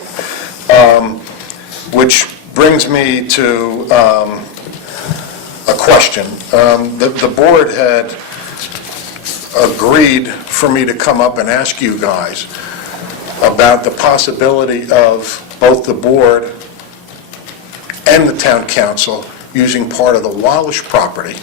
Which brings me to a question. The board had agreed for me to come up and ask you guys about the possibility of both the board and the town council using part of the Wallish property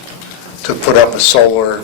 to put up a solar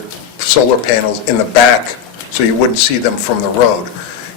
panels in the back so you wouldn't see them from the road.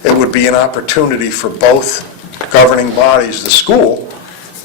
It would be an opportunity for both governing bodies, the school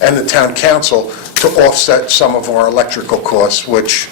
and the town council, to offset some of our electrical costs, which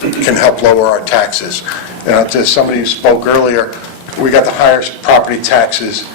can help lower our taxes. To somebody who spoke earlier, we got the highest property taxes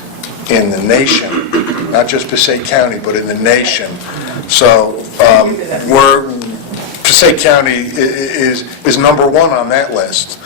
in the nation, not just Passaic County, but in the nation. So Passaic County is number one on that list.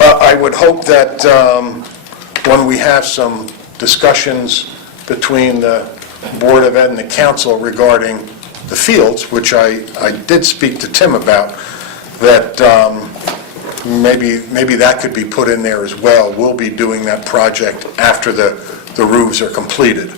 I would hope that when we have some discussions between the Board of Ed and the council regarding the fields, which I did speak to Tim about, that maybe that could be put in there as well. We'll be doing that project after the roofs are completed.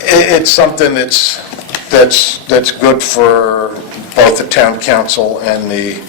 It's something that's good for both the town council and the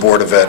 Board of Ed.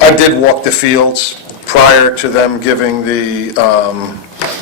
I did walk the fields prior to them giving the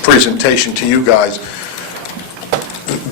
presentation to you guys.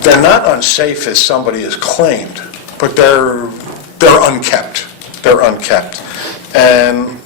They're not unsafe as somebody has claimed, but they're unkept. They're unkept. And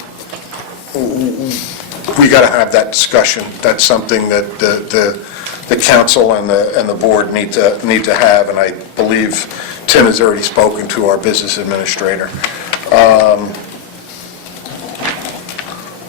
we got to have that discussion. That's something that the council and the board need to have, and I believe Tim has already spoken to our business administrator.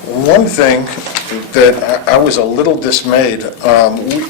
One thing that I was a little dismayed,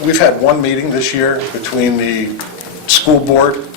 we've had one meeting this year between the school board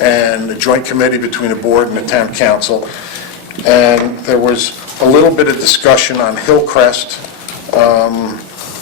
and the joint committee between the board and the town council, and there was a little bit of discussion on Hillcrest.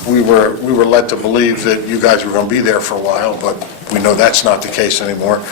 We were led to believe that you guys were going to be there for a while, but we know that's not the case anymore.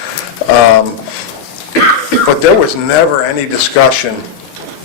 But there was never any discussion,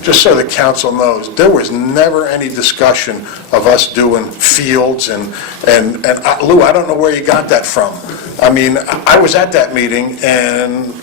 just so the council knows, there was never any discussion of us doing fields and Lou, I don't know where you got that from. I mean, I was at that meeting, and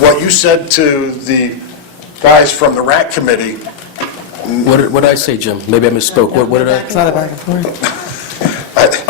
what you said to the guys from the RAC committee. What did I say, Jim? Maybe I misspoke. What did I? It's not a back and forth.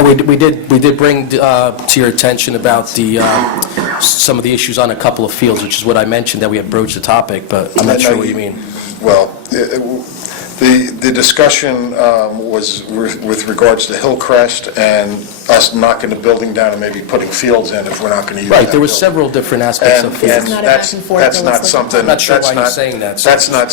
We did bring to your attention about some of the issues on a couple of fields, which is what I mentioned, that we had broached the topic, but I'm not sure what you mean. Well, the discussion was with regards to Hillcrest and us knocking the building down and maybe putting fields in if we're not going to use that. Right, there were several different aspects of fields. This is not a back and forth, That's though, not let's something. I'm not sure why you're saying that. That's not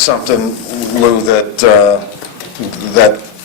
something, Lou, that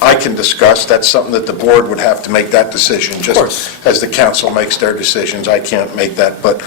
I can discuss. That's something that the board would have to make that decision, just as the council makes their decisions. I can't make that, but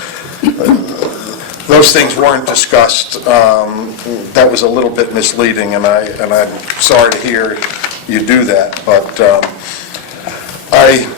those things weren't discussed. That was a little bit misleading, and I'm sorry to hear you do that, but I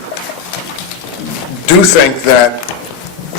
do think that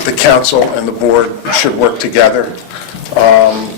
the council and the board should work together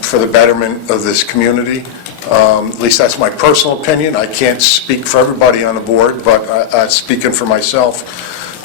for the betterment of this community. At least that's my personal opinion. I can't speak for everybody on the board, but speaking for myself,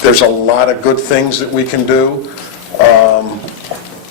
there's a lot of good things that we can do,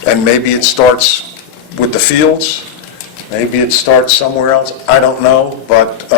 and maybe it starts with the fields, maybe it starts somewhere else, I don't know, but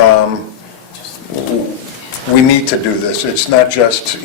we need to do this. It's not just,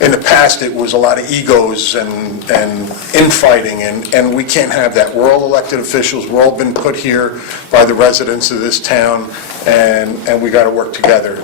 in the past, it was a lot of egos and infighting, and we can't have that. We're all elected officials. We're all been put here by the residents of this town, and we got to work together.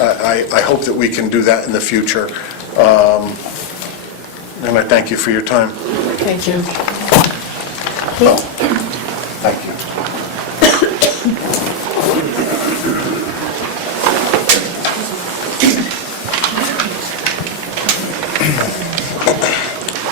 I hope that we can do that in the future. And I thank you for your time. Okay, Jim. Thank you.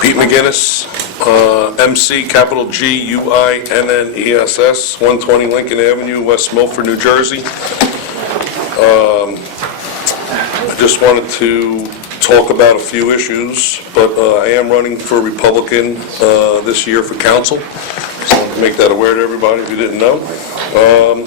Pete McGinnis, MC, capital G-U-I-N-N-E-S-S, 120 Lincoln Avenue, West Milford, New Jersey. I just wanted to talk about a few issues, but I am running for Republican this year for council. So I want to make that aware to everybody if you didn't know.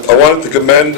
I wanted to commend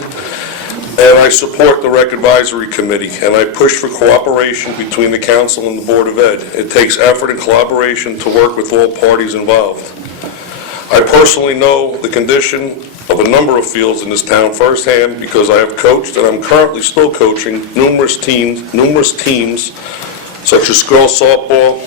and I support the Rec Advisory Committee, and I push for cooperation between the council and the Board of Ed. It takes effort and collaboration to work with all parties involved. I personally know the condition of a number of fields in this town firsthand because I have coached, and I'm currently still coaching, numerous teams such as girls softball,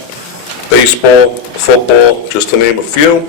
baseball, football, just to name a few.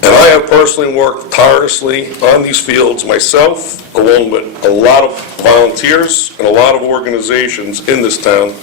And I have personally worked tirelessly on these fields myself, along with a lot of volunteers and a lot of organizations in this town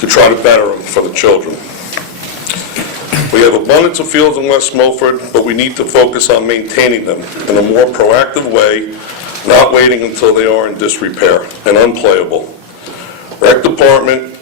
to try to better them for the children. We have abundance of fields in West Milford, but we need to focus on maintaining them in a more proactive way, not waiting until they are in disrepair and unplayable. Rec Department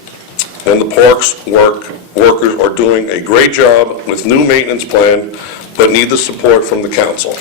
and the Parks workers are doing a great job with new maintenance plan, but need the support from the council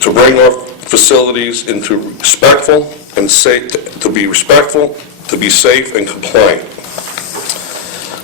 to bring our facilities into respectful and safe, to be respectful, to be safe and compliant.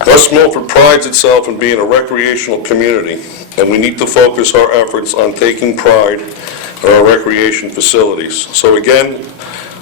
West Milford prides itself in being a recreational community, and we need to focus our efforts on taking pride in our recreation facilities. So again,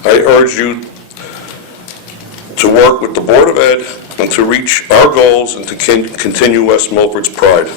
I urge you to work with the Board of Ed and to reach our goals and to continue West Milford's pride.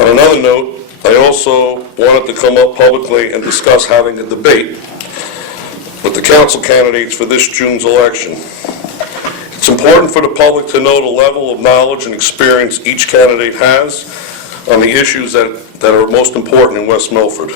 On another note, I also wanted to come up publicly and discuss having a debate with the council candidates for this June's election. It's important for the public to know the level of knowledge and experience each candidate has on the issues that are most important in West Milford.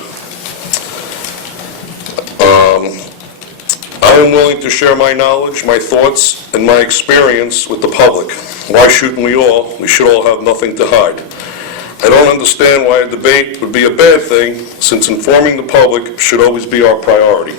I am willing to share my knowledge, my thoughts, and my experience with the public. Why shouldn't we all? We should all have nothing to hide. I don't understand why a debate would be a bad thing, since informing the public should always be our priority.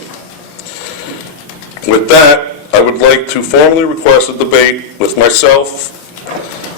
With that, I would like to formally request a debate with myself,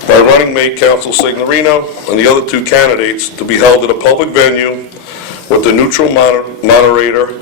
my running mate, Council Signorino, and the other two candidates to be held at a public venue with a neutral moderator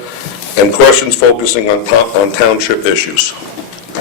and questions focusing on township issues.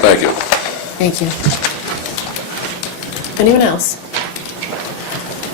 Thank you. Thank you. Anyone else?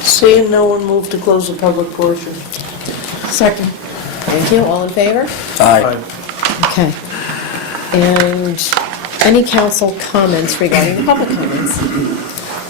Seeing no one, move to close the public portion. Second. Thank you. All in favor? Aye. Okay. And any council comments regarding the public comments?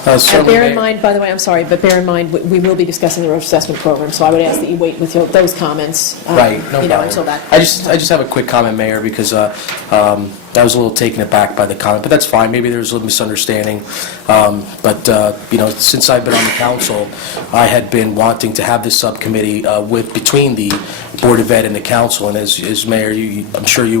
And Certainly, bear in Mayor. mind, by the way, I'm sorry, but bear in mind, we will be discussing the road assessment program, so I would ask that you wait with those comments. Right, no problem. Until that. I just have a quick comment, Mayor, because I was a little taken aback by the comment, but that's fine. Maybe there's a little misunderstanding. Since I've been on the council, I had been wanting to have this subcommittee between the Board of Ed and the council, and as Mayor, I'm sure you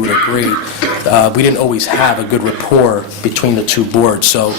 would agree, we didn't always have a good rapport between the two boards. So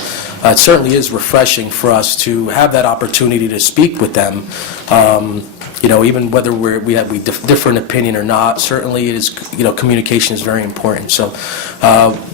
it certainly is refreshing for us to have that opportunity to speak with them. Even whether we have different opinion or not, certainly it is, communication is very important. So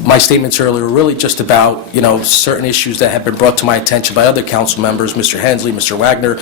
my statements earlier were really just about, certain issues that have been brought to my attention by other council members, Mr. Hensley, Mr. Wagner.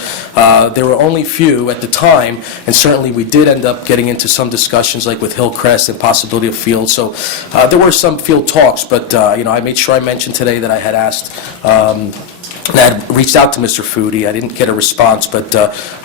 There were only few at the time, and certainly we did end up getting into some discussions like with Hillcrest and possibility of field. So there were some field talks, but, I made sure I mentioned today that I had asked I had reached out to Mr. Foodie. I didn't get a response, but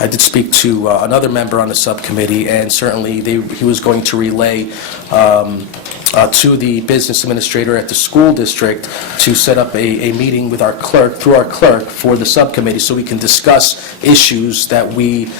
I did speak to another member on the subcommittee, and certainly he was going to relay to the business administrator at the school district to set up a meeting with our clerk, through our clerk, for the subcommittee so we can discuss issues that we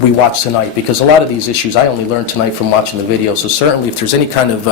watched tonight, because a lot of these issues I only learned tonight from watching the video. So certainly if there's any kind of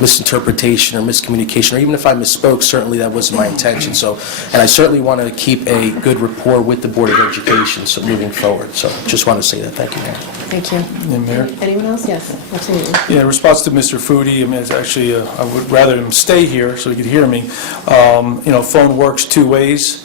misinterpretation or miscommunication, or even if I misspoke, certainly that wasn't my intention. So, and I certainly want to keep a good rapport with the Board of Education, so moving forward. So just want to say that. Thank you, Mayor. Thank you. Yeah, Mayor? Anyone else? Yes, absolutely. Yeah, in response to Mr. Foodie, it's actually, I would rather him stay here so he could hear me. Phone works two ways.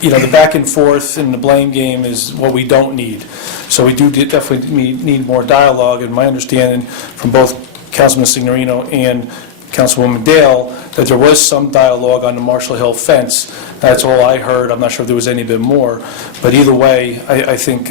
The back and forth and the blame game is what we don't need. So we do definitely need more dialogue, and my understanding from both Councilman Signorino and Councilwoman Dale that there was some dialogue on the Marshall Hill fence. That's all I heard. I'm not sure if there was any bit more. But either way, I think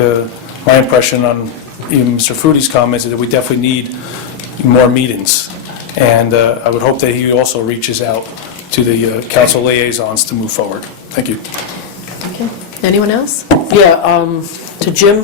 my impression on even Mr. Foodie's comments is that we definitely need more meetings. And I would hope that he also reaches out to the council liaisons to move forward. Thank you. Okay. Anyone else? Yeah, to Jim,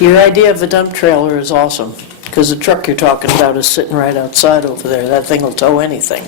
Your idea of a dump trailer is awesome, because the truck you're talking about is sitting right outside over there. That thing will tow anything.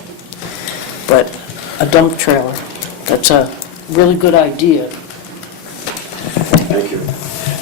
But a dump trailer, that's a really good idea. Thank you.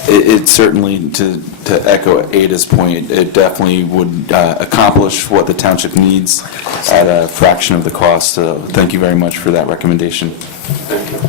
It certainly, to echo Ada's point, it definitely would accomplish what the township needs at a fraction of the cost. So thank you very much for that recommendation. Thank you.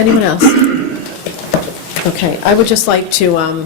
Anyone else? Okay, I would just like to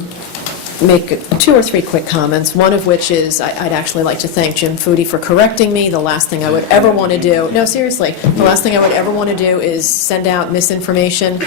make 2 or 3 quick comments, one of which is I'd actually like to thank Jim Foodie for correcting me. The last thing I would ever want to do, no, seriously, the last thing I would ever want to do is send out misinformation.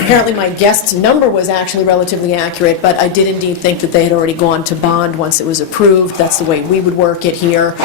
Apparently my guest number was actually relatively accurate, but I did indeed think that they had already gone to bond once it was approved. That's the way we would work it here.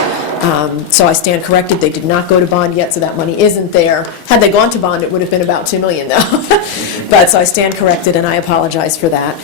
So I stand corrected. They did not go to bond yet, so that money isn't there. Had they gone to bond, it would have been about $2 million though. But so I stand corrected, and I apologize for that.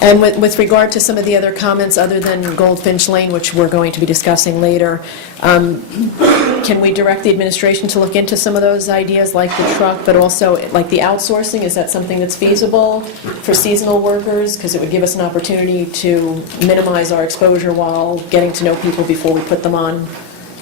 And with regard to some of the other comments, other than Goldfinch Lane, which we're going to be discussing later, can we direct the administration to look into some of those ideas, like the truck, but also like the outsourcing? Is that something that's feasible for seasonal workers? Because it would give us an opportunity to minimize our exposure while getting to know people before we put them on,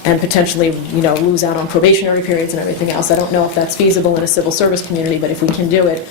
and potentially, lose out on probationary periods and everything else. I don't know if that's feasible in a civil service community, but if we can do it,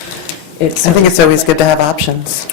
it's... I think it's always good to have options.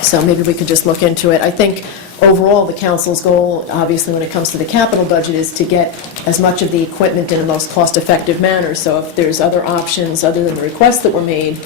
So maybe we could just look into it. I think overall, the council's goal, obviously when it comes to the capital budget, is to get as much of the equipment in a most cost-effective manner. So if there's other options other than the requests that were made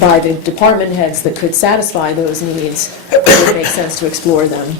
by the department heads that could satisfy those needs, it would make sense to explore them.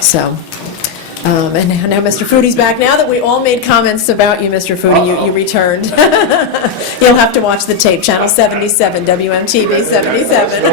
So, and now Mr. Foodie's back. Now that we all made comments about you, Mr. Foodie, you returned. You'll have to watch the tape, Channel 77, WMTV 77.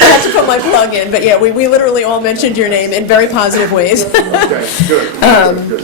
I had to put my plug in, but yeah, we literally all mentioned your name in very positive ways. Okay, good.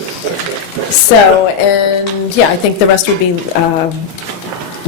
So, and yeah, I think the rest would be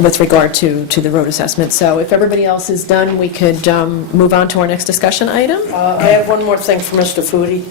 with regard to the road assessment. So if everybody else is done, we could move on to our next discussion item. I have one more thing for Mr. Foodie.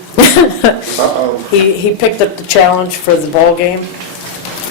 He picked up the challenge for the ball game.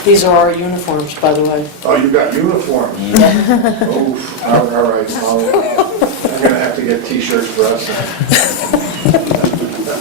These are our uniforms, by the way. Oh, you got uniforms? Oh, all right. I'm going to have to get T-shirts for us.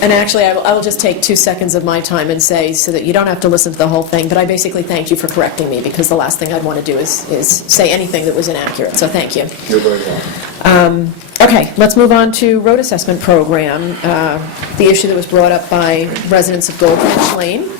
And actually, I will just take 2 seconds of my time and say, so that you don't have to listen to the whole thing, but I basically thank you for correcting me, because the last thing I'd want to do is say anything that was inaccurate, so thank you. You're very welcome. Okay, let's move on to road assessment program, the issue that was brought up by residents of Goldfinch Lane.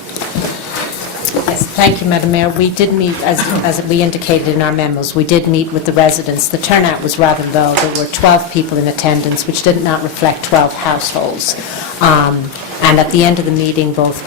Yes, thank you, Madam Mayor. We did meet, as we indicated in our memos, we did meet with the residents. The turnout was rather low. There were 12 people in attendance, which did not reflect 12 households. And at the end of the meeting, both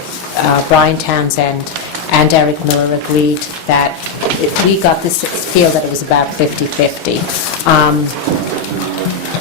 Brian Townsend and Eric Miller agreed that we got this feel that it was about 50-50.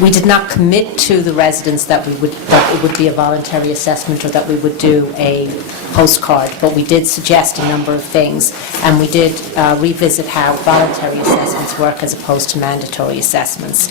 We did not commit to the residents that it would be a voluntary assessment or that we would do a postcard, but we did suggest a number of things, and we did revisit how voluntary assessments work as opposed to mandatory assessments.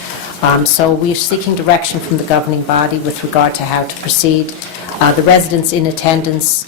So we're seeking direction from the governing body with regard to how to proceed. The residents in attendance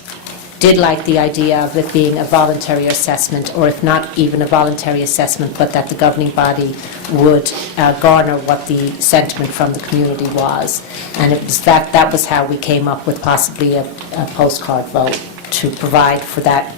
did like the idea of it being a voluntary assessment, or if not even a voluntary assessment, but that the governing body would garner what the sentiment from the community was. And it was that was how we came up with possibly a postcard vote, to provide for that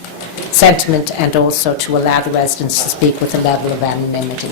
sentiment and also to allow the residents to speak with a level of anonymity.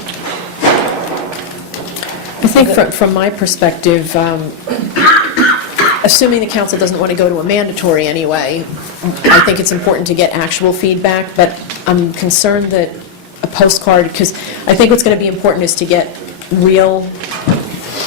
I think from my perspective, assuming the council doesn't want to go to a mandatory anyway, I think it's important to get actual feedback, but I'm concerned that a postcard, because I think what's going to be important is to get real,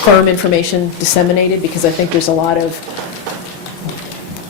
firm information disseminated, because I think there's a lot of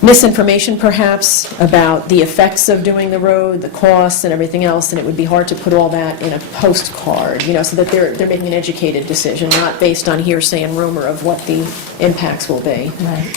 misinformation perhaps about the effects of doing the road, the costs and everything else, and it would be hard to put all that in a postcard, so that they're making an educated decision, not based on hearsay and rumor of what the impacts will be. Right.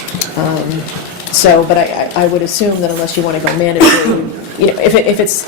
But I would assume that unless you want to go mandatory, if it's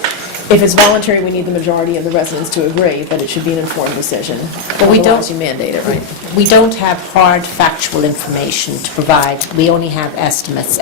if it's voluntary, we need the majority of the residents to agree, but it should be an informed decision. But we don't- Otherwise, you mandate it, right? We don't have hard factual information to provide. We only have estimates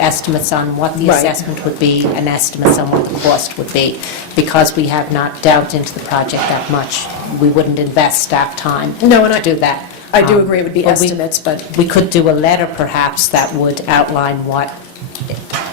on what the Right. assessment would be and estimates on what the cost would be. Because we have not delved into the project that much, we wouldn't invest staff time No, and to do that. I do agree it would be But we- estimates, but... We could do a letter perhaps that would outline what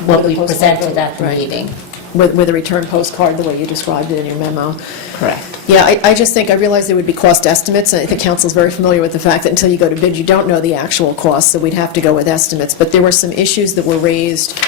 With a we postcard presented vote, at the right. meeting. With a return postcard, the way you described it in your memo. Correct. Yeah, I just think, I realize there would be cost estimates, and I think council's very familiar with the fact that until you go to bid, you don't know the actual cost, so we'd have to go with estimates. But there were some issues that were raised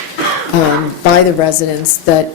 by the residents that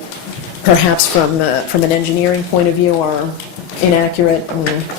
perhaps from an engineering point of view are inaccurate.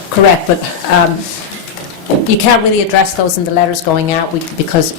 Correct, but you can't really address those in the letters going out because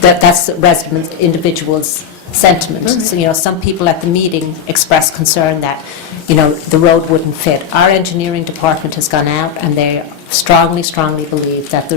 that's the residents, individuals' sentiment. So, some people at the meeting expressed concern that, the road wouldn't fit. Our engineering department has gone out and they strongly, strongly believe that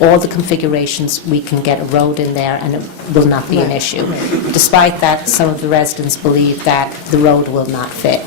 all the configurations, we can get a road in there and it will not be an issue. Despite that, some of the residents believe that the road will not fit.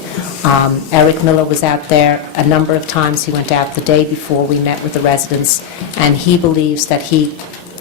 Eric Miller was out there a number of times. He went out the day before we met with the residents, and he believes that he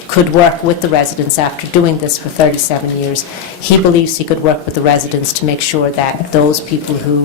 could work with the residents after doing this for 37 years. He believes he could work with the residents to make sure that those people who,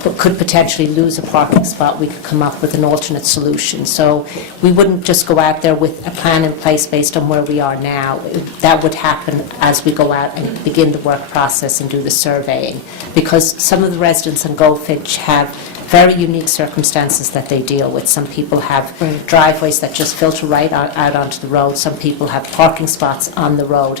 could potentially lose a parking spot, we could come up with an alternate solution. So we wouldn't just go out there with a plan in place based on where we are now. That would happen as we go out and begin the work process and do the surveying. Because some of the residents in Goldfinch have very unique circumstances that they deal with. Some people have driveways that just filter right out onto the road. Some people have parking spots on the road,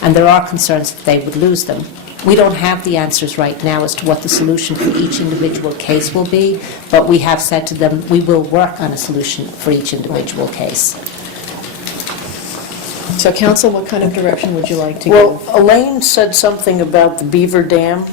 and there are concerns that they would lose them. We don't have the answers right now as to what the solution for each individual case will be, but we have said to them, we will work on a solution for each individual case. So council, what kind of direction would you like to go? Well, Elaine said something about the Beaver Dam.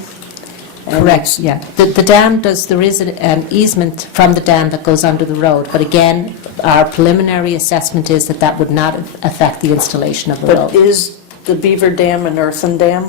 Correct, yeah. The dam there is an easement from the dam that goes under the road, but again, our preliminary assessment is that would not affect the installation of the road. But is the Beaver Dam an earthen dam?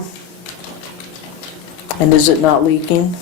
And is it not leaking?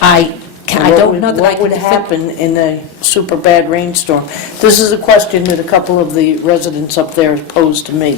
I don't know that I What would can happen in a super bad rainstorm? This is a question that a couple of the residents up there posed to me.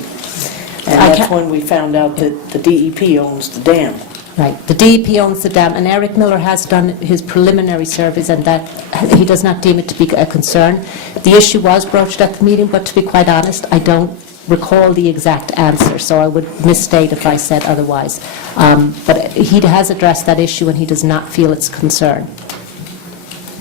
And that's when we found out that the DEP owns the dam. Right. The DEP owns the dam, and Eric Miller has done his preliminary surveys, and that he does not deem it to be a concern. The issue was broached at the meeting, but to be quite honest, I don't recall the exact answer, so I would misstate if I said otherwise. But he has addressed that issue, and he does not feel it's a concern.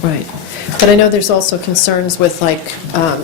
Right. But I know there's also concerns with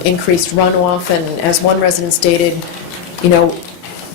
increased runoff, and as one resident stated,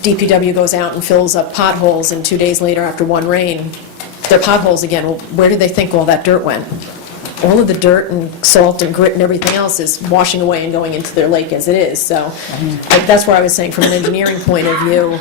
DPW goes out and fills up potholes, and 2 days later, after one rain, they're potholes again. Well, where do they think all that dirt went? All of the dirt and salt and grit and everything else is washing away and going into their lake as it is. So that's where I was saying, from an engineering point of view,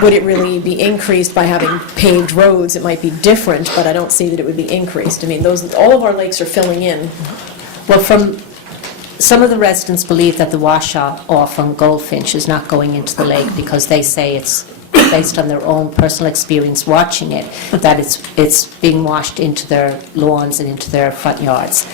would it really be increased by having paved roads? It might be different, but I don't see that it would be increased. I mean, all of our lakes are filling in. Well, some of the residents believe that the wash-off on Goldfinch is not going into the lake because they say it's based on their own personal experience watching it, that it's being washed into their lawns and into their front yards.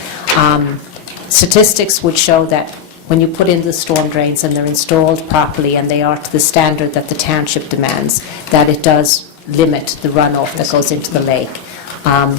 Statistics would show that when you put in the storm drains and they're installed properly and they are to the standard that the township demands, that it does limit the runoff that goes into the lake.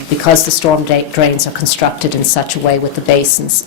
Because the storm drains are constructed in such a way with the basins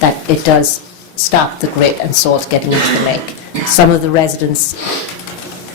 that it does stop the grit and salt getting into the lake. Some of the residents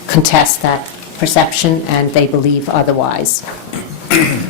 contest that perception, and they believe otherwise.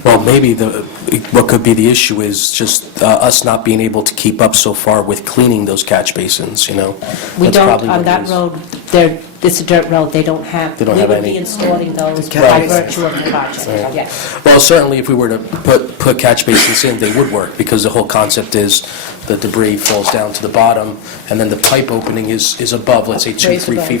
Well, maybe what could be the issue is just us not being able to keep up so far with cleaning those catch basins, We That's don't, probably on what it that is. road, it's a dirt road, they don't have, They don't we have would any. be installing those by Right. virtue of the project, Right. yes. Well, certainly if we were to put catch basins in, they would work, because the whole concept is the debris falls down to the bottom, and then the pipe opening is above, let's say 2-3 feet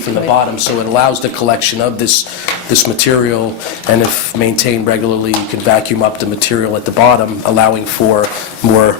from the bottom, so it allows the collection of this material, and if maintained regularly, you can vacuum up the material at the bottom, allowing for more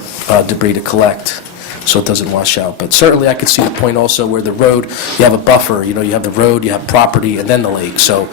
debris to collect, so it doesn't wash out. But certainly I could see the point also where the road, you have a buffer, you have the road, you have property, and then the lake, so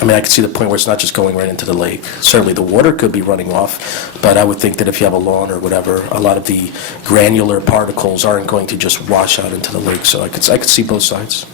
I mean, I could see the point where it's not just going right into the lake. Certainly, the water could be running off, but I would think that if you have a lawn or whatever, a lot of the granular particles aren't going to just wash out into the lake, so I could see both sides.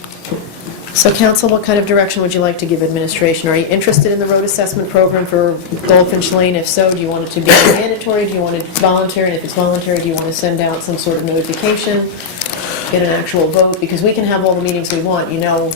So council, what kind of direction would you like to give administration? Are you interested in the road assessment program for Goldfinch Lane? If so, do you want it to be mandatory? Do you want it voluntary? And if it's voluntary, do you want to send out some sort of notification? Get an actual vote? Because we can have all the meetings we want, you know,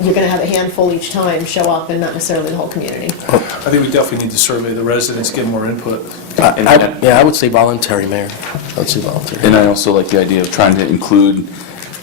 you're going to have a handful each time show up and not necessarily the whole community. I think we definitely need to survey the residents, get more input. Yeah, I would say voluntary, Mayor. I would say voluntary. And I also like the idea of trying to include,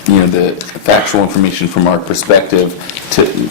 the factual information from our perspective,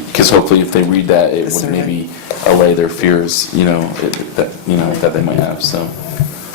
because hopefully if they read that, it would maybe allay their fears, that they might have, so.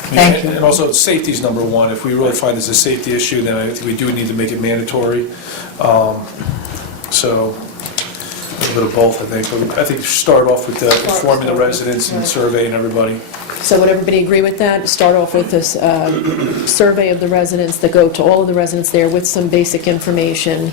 Thank you. And also, safety is number one. If we really find it's a safety issue, then I think we do need to make it mandatory. So, a little bit of both, I think. But I think start off with informing the residents and surveying everybody. So would everybody agree with that? Start off with this survey of the residents that go to all of the residents there with some basic information.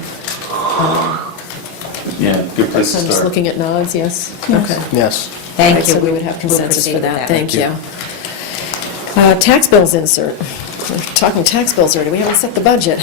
Yeah, good place to I'm just start. looking at nods, yes? Yes. Okay. Yes. Thank Okay, you. so we would have We'll consensus proceed for with that. that. Thank you. Tax bills insert. We're talking tax bills already. We haven't set the budget.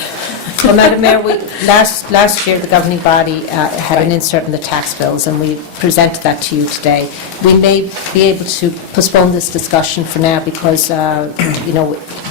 Well, Madam Mayor, last year, the governing body had an insert in the tax bills, and we presented that to you today. We may be able to postpone this discussion for now because,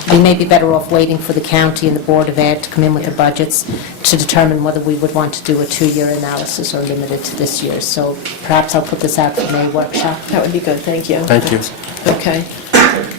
we may be better off waiting for the county and the Board of Ed to come in with their budgets to determine whether we would want to do a 2-year analysis or limit it to this year. So perhaps I'll put this out for May workshop. That would be good, thank you. Thank you. Okay.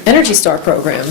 Energy Star program.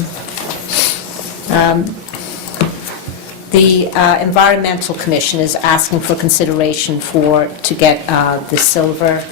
The Environmental Commission is asking for consideration to get the silver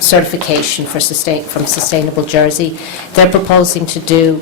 certification from Sustainable Jersey. They're proposing to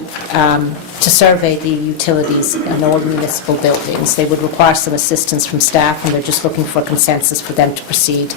survey the utilities in all municipal buildings. They would require some assistance from staff, and they're just looking for consensus for them to proceed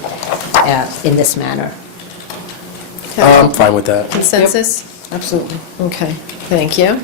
in this manner. I'm fine with that. Consensus? Absolutely. Okay, thank you.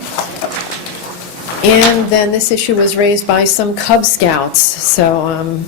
And then this issue was raised by some Cub Scouts. So,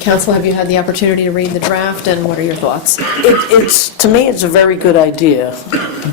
Council, have you had the opportunity to read the draft, and what are your thoughts? To me, it's a very good idea,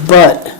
but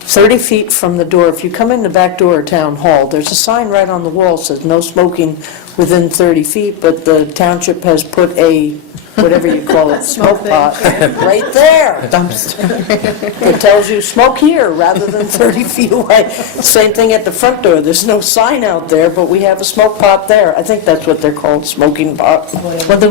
30 feet from the door, if you come in the back door of Town Hall, there's a sign right on the wall that says no smoking within 30 feet, but the township has put a, whatever you call it, smoke pot, right there. It tells you smoke here rather than 30 feet away. Same thing at the front door. There's no sign out there, but we have a smoke pot there. I think that's what they're called, smoking pot. Well, the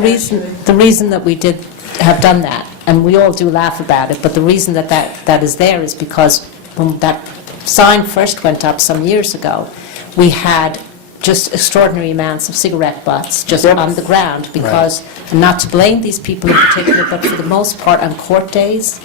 reason that we did have done that, and we all do laugh about it, but the reason that is there is because when that sign first went up some years ago, we had just extraordinary amounts of cigarette butts just on the ground because, and not to blame these people in particular, but for the most part on court days,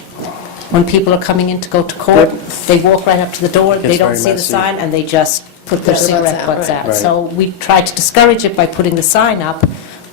when people are coming in to go to court, they walk right up to the door, they don't see the sign, and they just put their cigarette butts out. So we tried to discourage it by putting the sign up,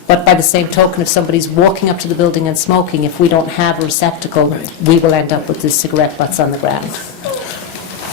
but by the same token, if somebody's walking up to the building and smoking, if we don't have a receptacle, we will end up with the cigarette butts on the ground.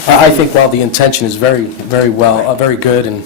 I think while the intention is very, very well, very good, and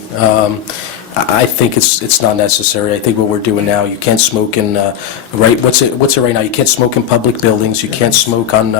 I think it's not necessary. I think what we're doing now, you can't smoke in, what's it right now? You can't smoke in public buildings, you can't smoke on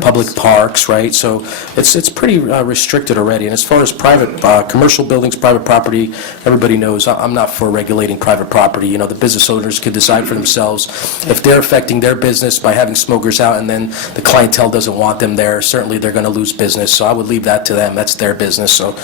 public parks, right? So it's pretty restricted already. And as far as private, commercial buildings, private property, everybody knows I'm not for regulating private property. The business owners can decide for themselves. If they're affecting their business by having smokers out and then the clientele doesn't want them there, certainly they're going to lose business. So I would leave that to them. That's their business. So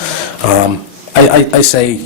I say,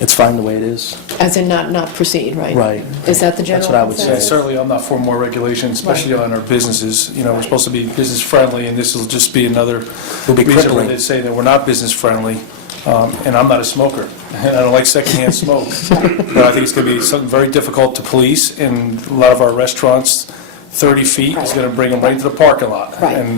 it's fine the way it is. As in not proceed, right? Right. Is that the general? That's what I would say. Certainly, I'm not for more regulation, especially on our businesses. We're supposed to be business-friendly, and this will just be another reason where crippling. they say that we're not business-friendly. And I'm not a smoker, and I don't like secondhand smoke. But I think it's going to be something very difficult to police, and a lot of our restaurants, 30 feet is going to bring them right into the parking lot. Right. And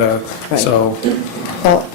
so... Well,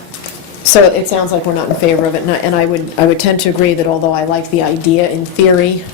so it sounds like we're not in favor of it, and I would tend to agree that although I like the idea in theory,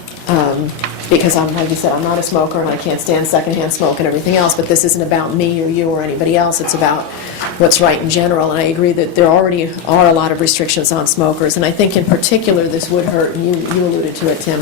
because like you said, I'm not a smoker and I can't stand secondhand smoke and everything else, but this isn't about me or you or anybody else, it's about what's right in general, and I agree that there already are a lot of restrictions on smokers, and I think in particular this would hurt, and you alluded to it, Tim,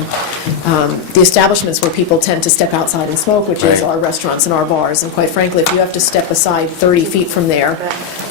the establishments where people tend to step outside and smoke, which is Right. our restaurants and our bars, and quite frankly, if you have to step aside 30 feet from there,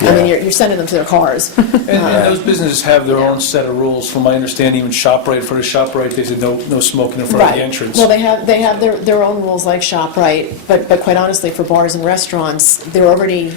I mean, you're sending them to their cars. And those businesses have their own set of rules. From my understanding, even ShopRite, for the ShopRite, they said no smoking in front of the entrance. Well, they have their own rules like ShopRite, but quite honestly, for bars and restaurants, they're already,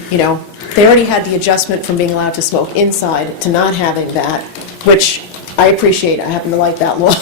they already had the adjustment from being allowed to smoke inside to not having that, which I appreciate. I happen to like that law.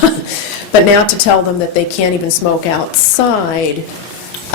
But now to tell them that they can't even smoke outside,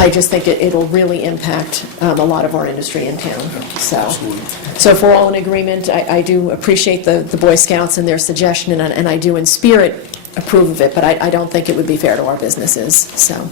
I just think it'll really impact a lot of our industry in town. So if we're all in agreement, I do appreciate the Boy Scouts and their suggestion, and I do in spirit approve of it, but I don't think it would be fair to our businesses, so.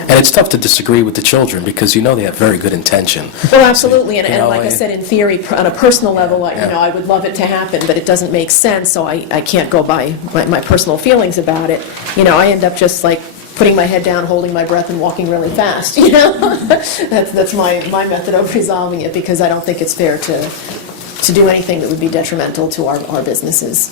And it's tough to disagree with the children, because they have very good intention. Well, absolutely, and like I I- said, in theory, on a personal level, I would love it to happen, but it doesn't make sense, so I can't go by my personal feelings about it. I end up just like putting my head down, holding my breath, and walking really fast, That's my method of resolving it, because I don't think it's fair to do anything that would be detrimental to our businesses.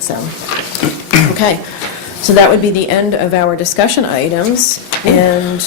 So, okay. So that would be the end of our discussion items, and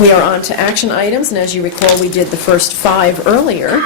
we are on to action items, and as you recall, we did the first 5 earlier.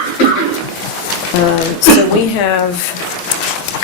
So we have,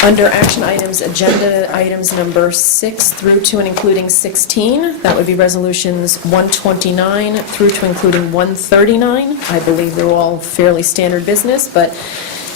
under action items, agenda items number 6 through to and including 16. That would be resolutions 129 through to including 139. I believe they're all fairly standard business, but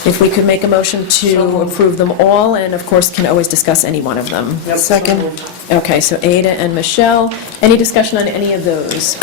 if we could make a motion to approve them all, and of course can always discuss any one of them. Second. Okay, so Ada and Michelle, any discussion on any of those?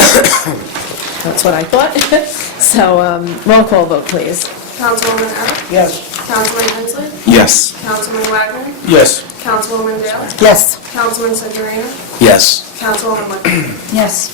That's what I thought. So, roll call vote, please. Councilwoman Earl? Yes. Councilman Hensley? Yes. Councilman Wagner? Yes. Councilwoman Dale? Yes. Councilman Sedorino? Yes. Councilwoman Lichtenberg? Yes.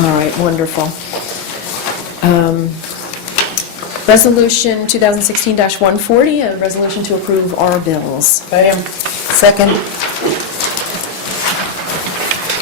All right, wonderful. Resolution 2016-140, a resolution to approve our bills. Second.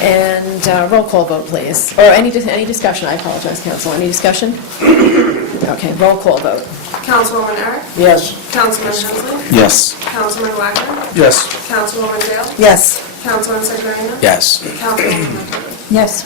And roll call vote, please. Or any discussion, I apologize, council. Any discussion? Okay, roll call vote. Councilwoman Earl? Yes. Councilman Hensley? Yes. Councilman Wagner? Yes. Councilwoman Dale? Yes. Councilman Sedorino? Yes. Councilwoman Lichtenberg? Yes.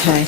Okay.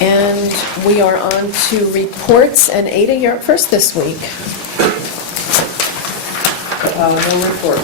And we are on to reports, and Ada, you're up first this week. No report.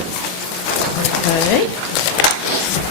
Okay.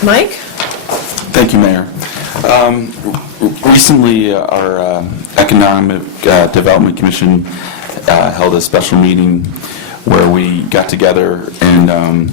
Mike? Thank you, Mayor. Recently, our Economic Development Commission held a special meeting where we got together and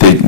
they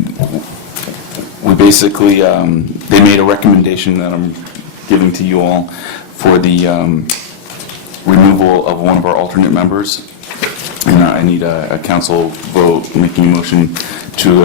made a recommendation that I'm giving to you all for the removal of one of our alternate members. And I need a council vote making a motion to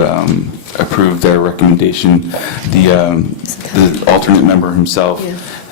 approve their recommendation. The alternate member himself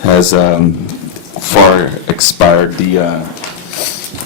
has far expired the,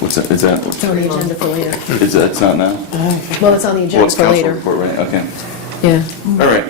what's that, is that? It's on the agenda for later. It's not now? Well, it's on the Well, agenda it's for council later. report, right? Okay. Yeah. All right.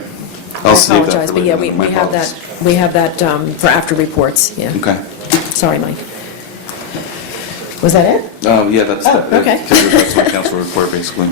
I I'll save that apologize, for but yeah, later. we have that, for after reports, yeah. Okay. Sorry, Mike. Was that it? Yeah, that's okay. that's my council report, basically.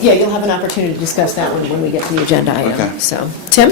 Yeah, you'll have an opportunity to discuss that one when we get to the agenda item. Okay. So, Tim?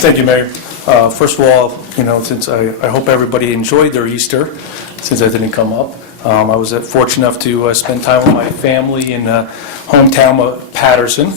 Thank you, Mayor. First of all, since I hope everybody enjoyed their Easter, since I didn't come up. I was fortunate enough to spend time with my family in hometown of Patterson.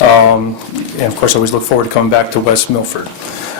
And of course, I always look forward to coming back to West Milford.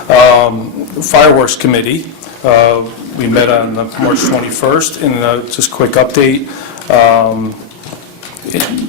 Fireworks Committee, we met on March 21st, and just a quick update.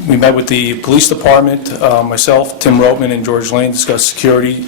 We met with the police department, myself, Tim Rotman, and George Lane, discussed security,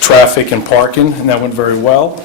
traffic, and parking, and that went very well.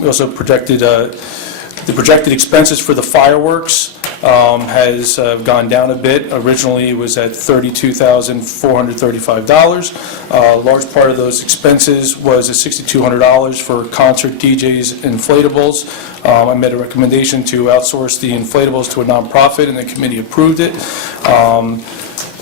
We also projected the projected expenses for the fireworks has gone down a bit. Originally, it was at $32,435. A large part of those expenses was at $6,200 for concert DJs, inflatables. I made a recommendation to outsource the inflatables to a nonprofit, and the committee approved it.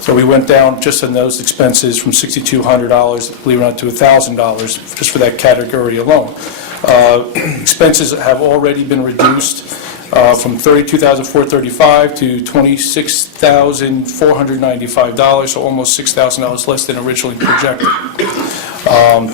So we went down just on those expenses from $6,200, believe it or not, to $1,000 just for that category alone. Expenses have already been reduced from $32,435 to $26,495, so almost $6,000 less than originally projected.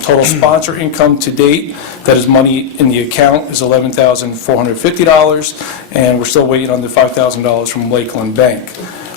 Total sponsor income to date, that is money in the account, is $11,450, and we're still waiting on the $5,000 from Lakeland Bank.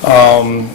And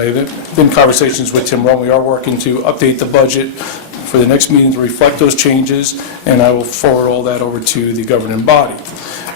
I've been in conversations with Tim Rohn. We are working to update the budget for the next meeting to reflect those changes, and I will forward all that over to the governing body.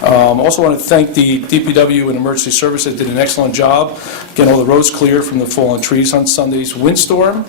Also want to thank the DPW and Emergency Services that did an excellent job getting all the roads cleared from the fallen trees on Sunday's windstorm.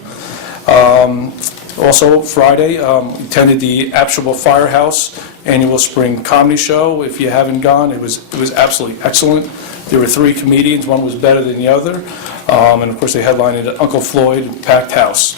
Also, Friday, attended the Apshable Firehouse annual spring comedy show. If you haven't gone, it was absolutely excellent. There were 3 comedians, one was better than the other, and of course they headlined at Uncle Floyd, packed house.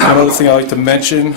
Another thing I'd like to mention,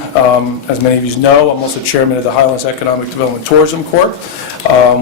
as many of you know, I'm also chairman of the Highlands Economic Development Tourism Corp.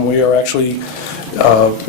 We are actually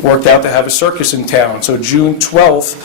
worked out to have a circus in town. So June 12th,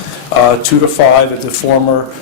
2 to 5 at the former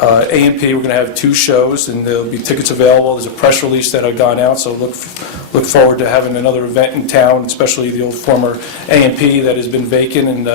A&P, we're going to have 2 shows, and there'll be tickets available. There's a press release that I've gone out, so look forward to having another event in town, especially the old former A&P that has been vacant, and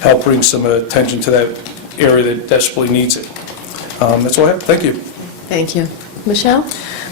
help bring some attention to that area that desperately needs it. That's all I have. Thank you. Thank you. Michelle?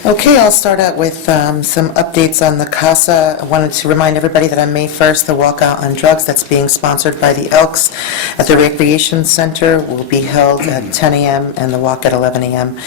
Okay, I'll start out with some updates on the CASA. I wanted to remind everybody that on May 1st, the Walkout on Drugs that's being sponsored by the Elks at the Recreation Center will be held at 10 a.m. and the walk at 11 a.m.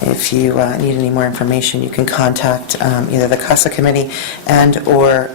If you need any more information, you can contact either the CASA committee and or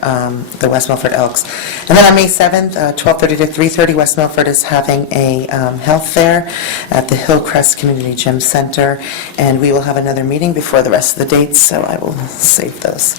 the West Milford Elks. And then on May 7th, 12:30 to 3:30, West Milford is having a health fair at the Hillcrest Community Gym Center, and we will have another meeting before the rest of the dates, so I will save those.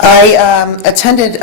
I attended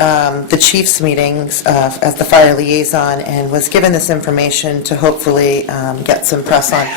the chief's meetings as the fire liaison and was given this information to hopefully get some press on.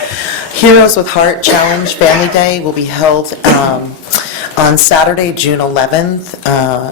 Heroes with Heart Challenge Family Day will be held on Saturday, June 11th.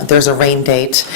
There's a rain date,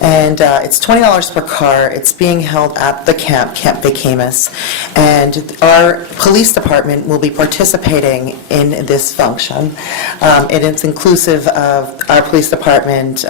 and it's $20 per car. It's being held at the Camp Vacamus, and our police department will be participating in this function. It is inclusive of our police departments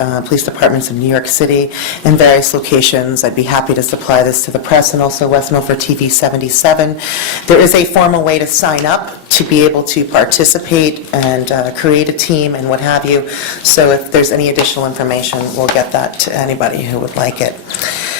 in New York City and various locations. I'd be happy to supply this to the press and also West Milford TV 77. There is a formal way to sign up to be able to participate and create a team and what have you. So if there's any additional information, we'll get that to anybody who would like it.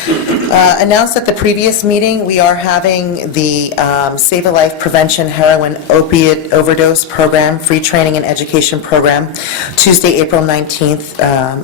Announced at the previous meeting, we are having the Save a Life Prevention Heroin Opiate Overdose Program, free training and education program, Tuesday, April 19th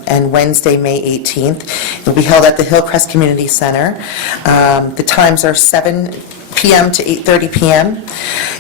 and Wednesday, May 18th. It will be held at the Hillcrest Community Center. The times are 7 p.m. to 8:30 p.m.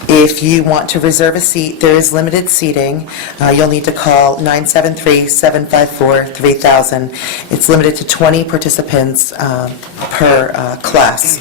If you want to reserve a seat, there is limited seating. You'll need to call 973-754-3000. It's limited to 20 participants per class.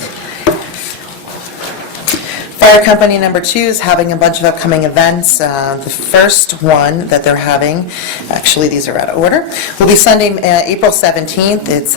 Fire Company number 2 is having a bunch of upcoming events. The first one that they're having, actually these are out of order, will be Sunday, April 17th. It's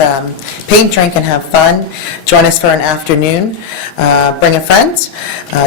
paint, drink, and have fun. Join us for an afternoon. Bring a friend.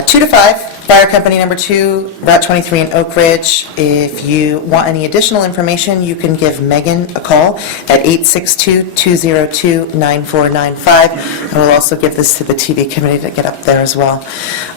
2 to 5. Fire Company number 2, Route 23 in Oak Ridge. If you want any additional information, you can give Megan a call at 862-202-9495. And we'll also give this to the TV committee to get up there as well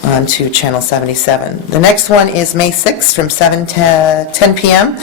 onto Channel 77. The next one is May 6th from 7 to 10 p.m.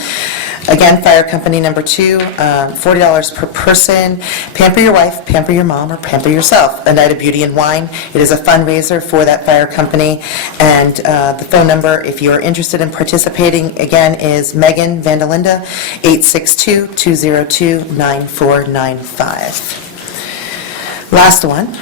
Again, Fire Company number 2, $40 per person. Pamper your wife, pamper your mom, or pamper yourself. A night of beauty and wine. It is a fundraiser for that fire company. And the phone number, if you are interested in participating, again, is Megan Vandelinda, 862-202-9495. Last one.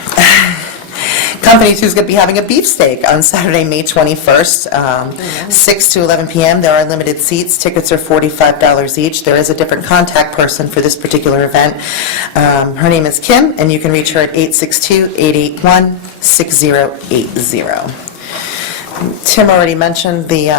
Company 2 is going to be having a beefsteak on Saturday, May 21st, 6 to 11 p.m. There are limited seats. Tickets are $45 each. There is a different contact person for this particular event. Her name is Kim, and you can reach her at 862-881-6080. Tim already mentioned the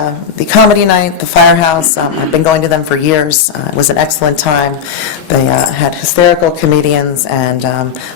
comedy night, the Firehouse. I've been going to them for years. It was an excellent time. They had hysterical comedians, and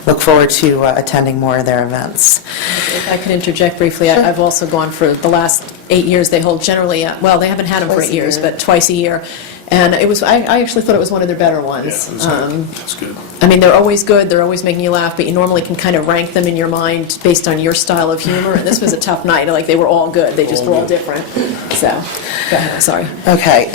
look forward to attending more of their events. If I could interject briefly, I've also gone for the last 8 years. They hold generally, well, they haven't had them for 8 years, but twice a year. And I actually thought it was one of their better ones. That's good. I mean, they're always good, they're always making you laugh, but you normally can kind of rank them in your mind based on your style of humor, and this was a tough night, like, they were all good, they just were all different. So, go ahead, I'm sorry. Okay,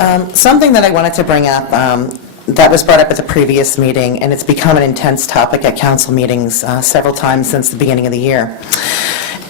something that I wanted to bring up, that was brought up at the previous meeting, and it's become an intense topic at council meetings several times since the beginning of the year.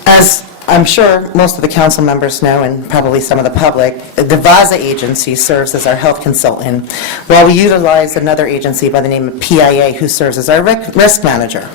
As I'm sure most of the council members know, and probably some of the public, the VAZA agency serves as our health consultant, while we utilize another agency by the name of PIA, who serves as our risk manager.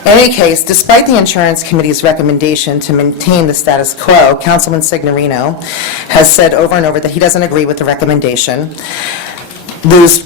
In any case, despite the Insurance Committee's recommendation to maintain the status quo, Councilman Signorino has said over and over that he doesn't agree with the recommendation. Lou's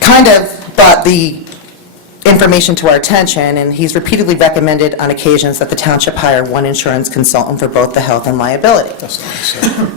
kind of brought the information to our attention, and he's repeatedly recommended on occasions that the township hire one insurance consultant for both the health and liability.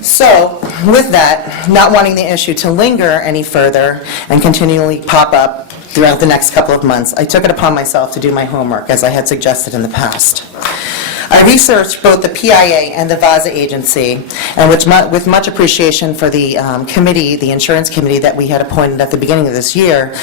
So, with that, not wanting the issue to linger any further and continually pop up throughout the next couple of months, I took it upon myself to do my homework, as I had suggested in the past. I researched both the PIA and the VAZA agency, and with much appreciation for the committee, the insurance committee that we had appointed at the beginning of this year,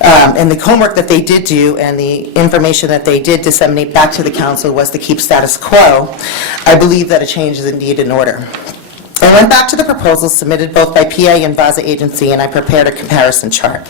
and the homework that they did do and the information that they did disseminate back to the council was to keep status quo, I believe that a change is indeed in order. I went back to the proposals submitted both by PIA and VAZA agency, and I prepared a comparison chart.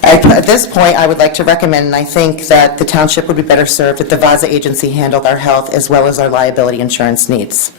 At this point, I would like to recommend, and I think that the township would be better served if the VAZA agency handled our health as well as our liability insurance needs.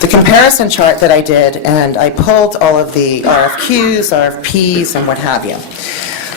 The comparison chart that I did, and I pulled all of the RFQs, RFPs, and what have you.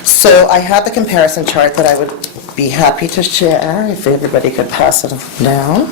So I have the comparison chart that I would be happy to share, if everybody could pass it down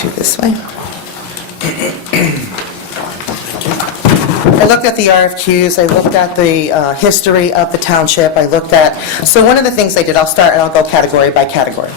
to this way. I looked at the RFQs, I looked at the history of the township, so one of the things I did, I'll start and I'll go category by category.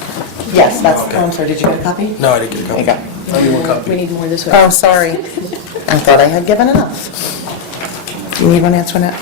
Yes, that's, Okay. I'm sorry, did you get a copy? No, I didn't get a copy. There you go. We need more this way. Oh, sorry. I thought I had given enough. Do you need one, Antoinette?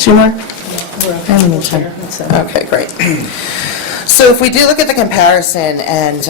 Two more? I only need 10. Okay, great. So if we do look at the comparison, and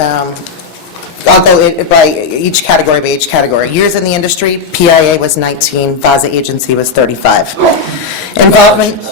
I'll go by each category. Years in the industry, PIA was 19, VAZA agency was 35. Involvement,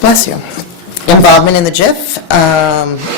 bless you. Involvement in the JIF,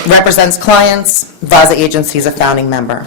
represents clients, VAZA agency is a founding member.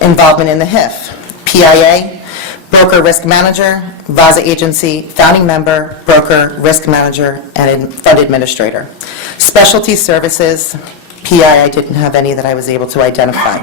Involvement in the HIF, PIA, broker risk manager, VAZA agency, founding member, broker, risk manager, and fund administrator. Specialty services, PIA didn't have any that I was able to identify.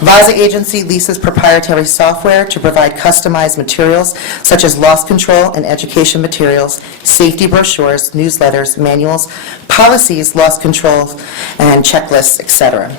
VAZA agency leases proprietary software to provide customized materials such as loss control and education materials, safety brochures, newsletters, manuals, policies, loss control, and checklists, etc.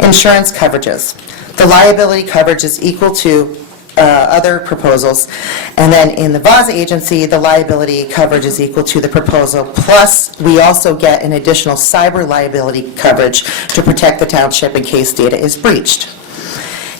Insurance coverages. The liability coverage is equal to other proposals, and then in the VAZA agency, the liability coverage is equal to the proposal, plus we also get an additional cyber liability coverage to protect the township in case data is breached.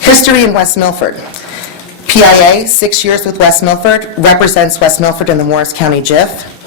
History in West Milford. PIA, 6 years with West Milford, represents West Milford in the Morris County JIF.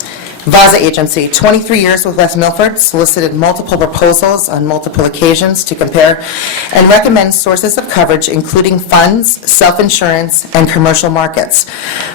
VAZA agency, 23 years with West Milford, solicited multiple proposals on multiple occasions to compare and recommend sources of coverage including funds, self-insurance, and commercial markets.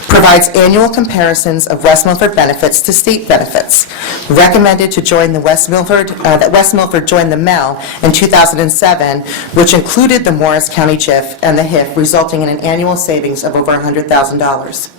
Provides annual comparisons of West Milford benefits to state benefits. Recommended to join the that West Milford join the MEL in 2007, which included the Morris County JIF and the HIF, resulting in an annual savings of over $100,000.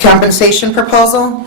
Compensation proposal,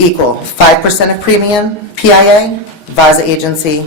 equal 5% of premium, PIA, VAZA agency,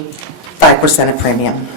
5% of premium.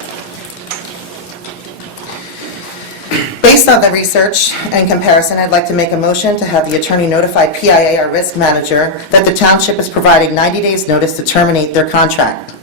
Based on the research and comparison, I'd like to make a motion to have the attorney notify PIA, our risk manager, that the township is providing 90 days' notice to terminate their contract.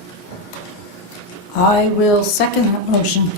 I will second that motion.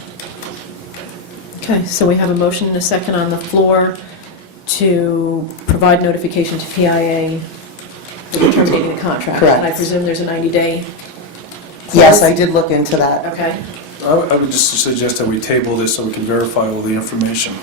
Okay, so we have a motion and a second on the floor to provide notification to PIA for terminating the contract. Correct. And I presume there's a 90-day? Yes, I did look into that. Okay. I would just suggest that we table this so we can verify all the information.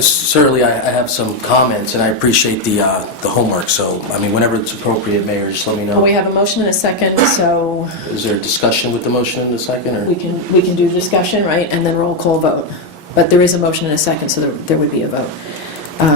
Certainly, I have some comments, and I appreciate the homework, so, I mean, whenever it's appropriate, Mayor, just let me know. Well, we have a motion and a second, so Is there a discussion with the motion in a second, or? we can do discussion, right, and then roll call vote. But there is a motion and a second, so there would be a vote.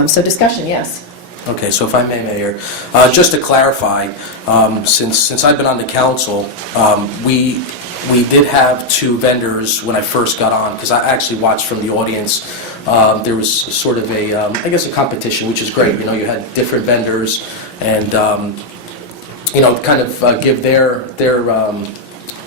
So discussion, yes. Okay, so if I may, Mayor, just to clarify, since I've been on the council, we did have two vendors when I first got on, because I actually watched from the audience. There was sort of a, I guess, a competition, which is great. You know, you had different vendors and, you know, kind of give their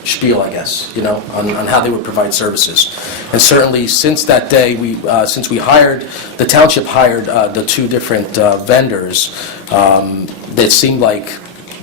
spiel, I guess, you know, on how they would provide services. And certainly since that day, since we hired, the township hired the two different vendors, that seemed like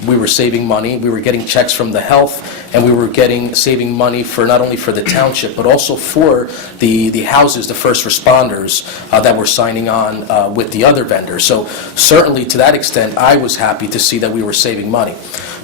we were saving money, we were getting checks from the health, and we were saving money for not only for the township, but also for the houses, the first responders that were signing on with the other vendors. So certainly to that extent, I was happy to see that we were saving money.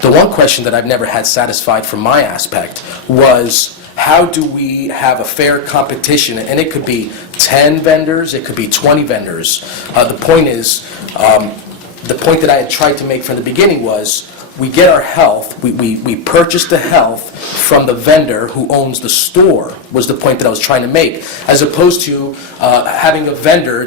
The one question that I've never had satisfied from my aspect was, how do we have a fair competition? And it could be 10 vendors, it could be 20 vendors. The point is, the point that I had tried to make from the beginning was, we get our health, we purchase the health from the vendor who owns the store, was the point that I was trying to make, as opposed to having a vendor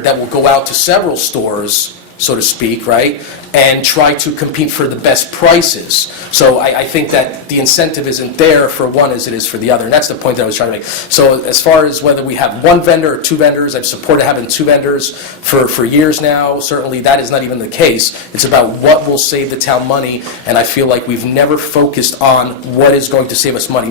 that will go out to several stores, so to speak, right, and try to compete for the best prices. So I think that the incentive isn't there for one as it is for the other, and that's the point that I was trying to make. So as far as whether we have one vendor or two vendors, I've supported having two vendors for years now. Certainly that is not even the case. It's about what will save the town money, and I feel like we've never focused on what is going to save us money.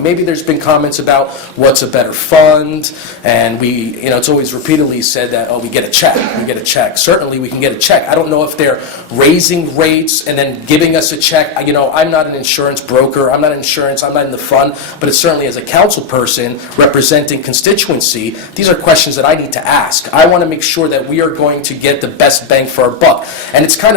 Maybe there's been comments about what's a better fund, and we, you know, it's always repeatedly said that, oh, we get a check, we get a check. Certainly we can get a check. I don't know if they're raising rates and then giving us a check. You know, I'm not an insurance broker, I'm not insurance, I'm not in the fund, but it's certainly as a council person representing constituency, these are questions that I need to ask. I want to make sure that we are going to get the best bang for our buck. And it's kind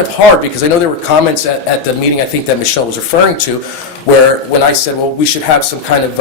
of hard because I know there were comments at the meeting I think that Michelle was referring to, where when I said, well, we should have some kind of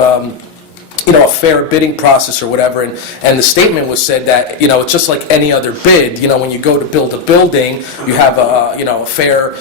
you know, a fair bidding process or whatever, and the statement was said that, you know, it's just like any other bid. You know, when you go to build a building, you have a, you know, a fair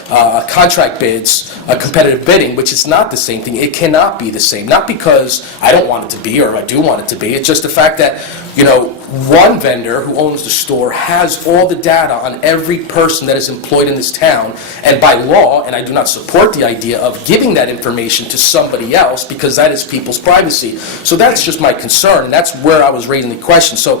contract bids, a competitive bidding, which is not the same thing. It cannot be the same. Not because I don't want it to be or I do want it to be. It's just the fact that, you know, one vendor who owns the store has all the data on every person that is employed in this town, and by law, and I do not support the idea of giving that information to somebody else because that is people's privacy. So that's just my concern, and that's where I was raising the question. So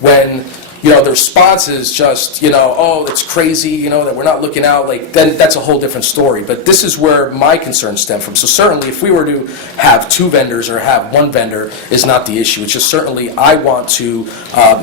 when, you know, the response is just, you know, oh, that's crazy, you know, that we're not looking out, like, then that's a whole different story. But this is where my concerns stem from. So certainly if we were to have two vendors or have one vendor is not the issue. It's just certainly I want to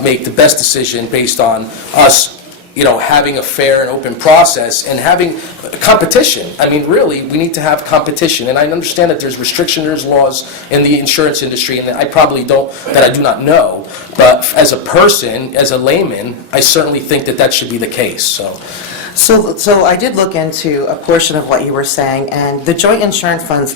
make the best decision based on us, you know, having a fair and open process and having competition. I mean, really, we need to have competition. And I understand that there's restrictions, there's laws in the insurance industry, and that I do not know. But as a person, as a layman, I certainly think that that should be the case, So I did look into a portion of what you were saying, and the joint insurance funds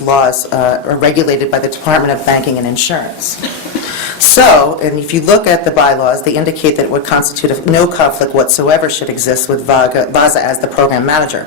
laws are regulated by the Department of Banking and Insurance. So, and if you look at the bylaws, they indicate that it would constitute no conflict whatsoever should exist with Vaza as the program manager,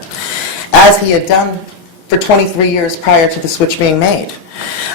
as he had done for 23 years prior to the switch being made.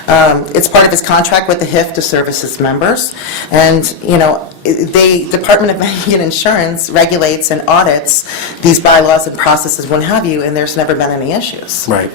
It's part of his contract with the HIF to service his members, and, you know, the Department of Banking and Insurance regulates and audits these bylaws and processes, what have you, and there's never been any issues. Right.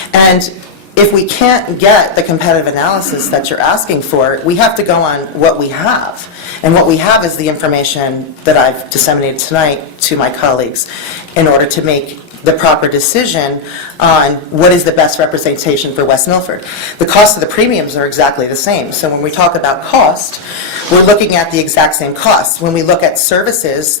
And if we can't get the competitive analysis that you're asking for, we have to go on what we have. And what we have is the information that I've disseminated tonight to my colleagues in order to make the proper decision on what is the best representation for West Milford. The cost of the premiums are exactly the same. So when we talk about cost, we're looking at the exact same cost. When we look at services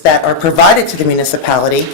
that are provided to the municipality,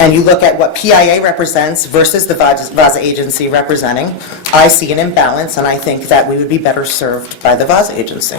and you look at what PIA represents versus the Vaza agency representing, I see an imbalance, and I think that we would be better served by the Vaza agency.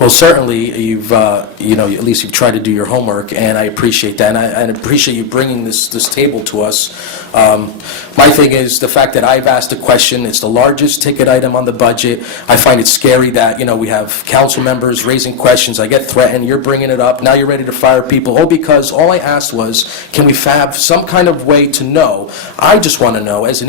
Well, certainly, you've, you know, at least you've tried to do your homework, and I appreciate that, and I appreciate you bringing this table to us. My thing is the fact that I've asked a question, it's the largest ticket item on the budget. I find it scary that, you know, we have council members raising questions, I get threatened, you're bringing it up, now you're ready to fire people, because all I asked was, can we have some kind of way to know? I just want to know, as an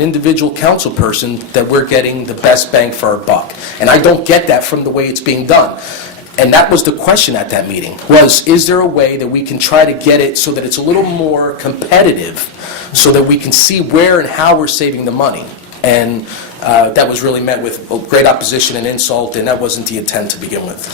individual council person, that we're getting the best bang for our buck. And I don't get that from the way it's being done. And that was the question at that meeting, was, is there a way that we can try to get it so that it's a little more competitive, so that we can see where and how we're saving the money? And that was really met with great opposition and insult, and that wasn't the intent to begin with.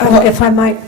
If I might,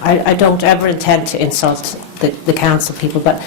I don't ever intend to insult the council people, but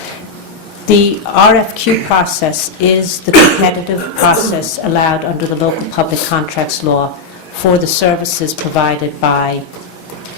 the RFQ process is the competitive process allowed under the local public contracts law for the services provided by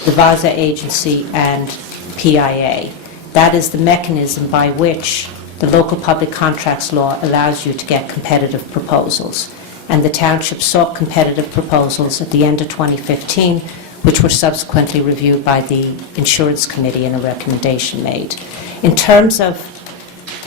the VASA agency and PIA. That is the mechanism by which the local public contracts law allows you to get competitive proposals. And the township sought competitive proposals at the end of 2015, which were subsequently reviewed by the insurance committee and a recommendation made. In terms of,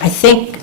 I think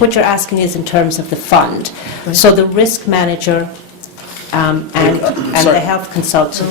what you're asking is in terms of the fund. So the risk manager and the health consultant,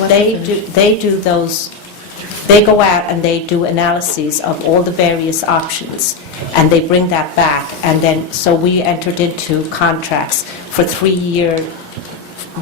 they go out and they do analyses of all the various options, and they bring that back, and then, so we entered into contracts for 3 year.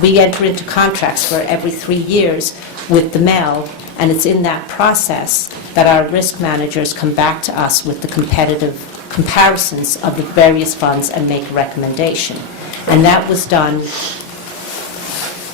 We enter into contracts for every 3 years with the MEL, and it's in that process that our risk managers come back to us with the competitive comparisons of the various funds and make a recommendation. And that was done,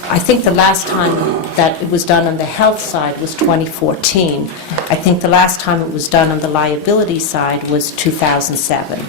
I think the last time that it was done on the health side was 2014. I think the last time it was done on the liability side was 2007,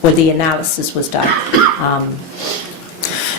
where the analysis was done.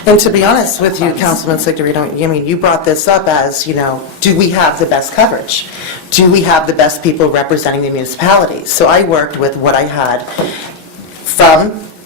And to be honest with you, Councilman Signorino, I mean, you brought this up as, do we have the best coverage? Do we have the best people representing the municipalities? So I worked with what I had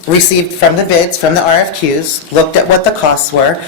received from the bids, from the RFQs, looked at what the costs were,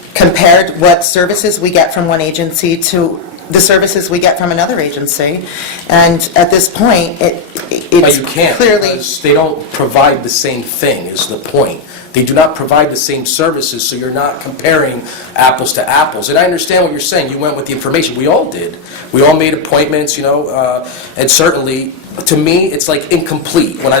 compared what services we get from one agency to the services we get from another agency, and at this point, But it's you can't, clearly... because they don't provide the same thing, is the point. They do not provide the same services, so you're not comparing apples to apples. And I understand what you're saying. You went with the information. We all did. We all made appointments, and certainly, to me, it's like incomplete. When I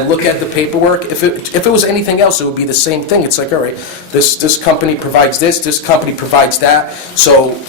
look at the paperwork, if it was anything else, it would be the same thing. It's like, all right, this company provides this company provides that. So,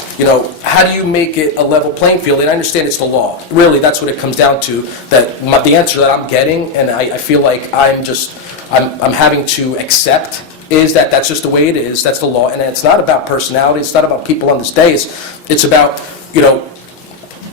how do you make it a level playing field? And I understand it's the law. Really, that's what it comes down to. The answer that I'm getting, and I feel like I'm having to accept, is that that's just the way it is. That's the law, and it's not about personality. It's not about people on this day. It's about,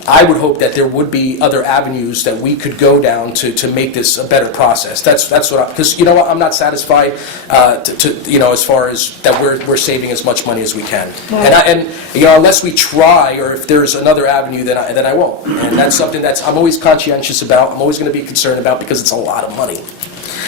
I would hope that there would be other avenues that we could go down to make this a better process. That's what because I'm not satisfied as far as that we're saving as much money as we can. And unless we try, or if there's another avenue, then I won't. And that's something I'm always conscientious about. I'm always going to be concerned about, because it's a lot of money.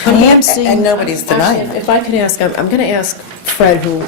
And nobody's denying Actually, it. if I could ask, I'm going to ask Fred, who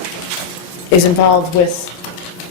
is involved with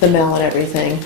the MEL and everything,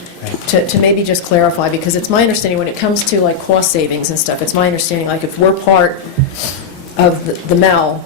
to maybe just clarify, because it's my understanding when it comes to like cost savings and stuff, it's my understanding like if we're part of the MEL,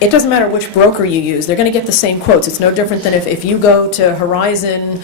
it doesn't matter which broker you use, they're going to get the same quotes. It's no different than if you go to Horizon,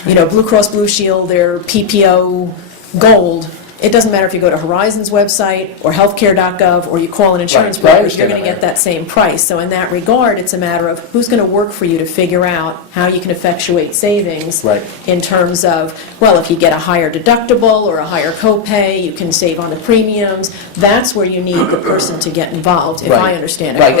Blue Cross Blue Shield, their PPO Gold. It doesn't matter if you go to Horizon's website or healthcare.gov or you call an insurance Right, I broker, you're understand going to that, get that same price. So in that regard, it's a matter of who's going to work for you to figure out how you can effectuate savings in terms of, well, if you get a higher deductible or a higher copay, you can save on the premiums. That's where you need the person to get involved, if I understand it correctly.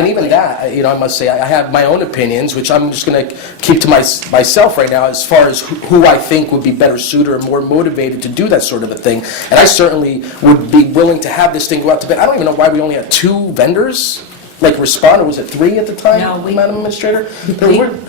And even that, I must say, I have my own opinions, which I'm just going to keep to myself right now, as far as who I think would be better suited or more motivated to do that sort of a thing. And I certainly would be willing to have this thing go out to bid. I don't even know why we only had 2 vendors respond, or was it 3 at the time, Madam Administrator?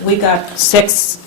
We got six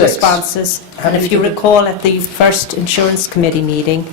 responses. And if you recall, at the first insurance committee meeting,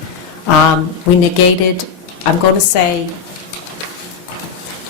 we negated, I'm going to say,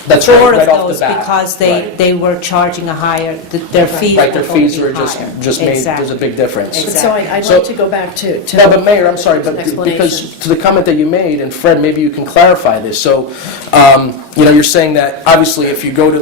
That's 4 right of off the those bat. because they were charging a higher, their fees Right, their were going fees to were be higher. just made, there's a big difference. So I'd like to go back to No, but Mayor, I'm sorry, but explanation. because to the comment that you made, and Fred, maybe you can clarify this. So, you're saying that obviously if you go to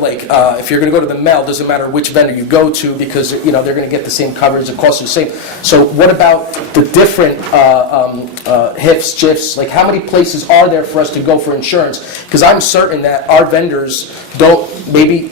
if you're going to go to the MEL, doesn't matter which vendor you go to, because they're going to get the same coverage, the cost is the same. So what about the different HIFs, JIFs? Like, how many places are there for us to go for insurance? Because I'm certain that our vendors don't maybe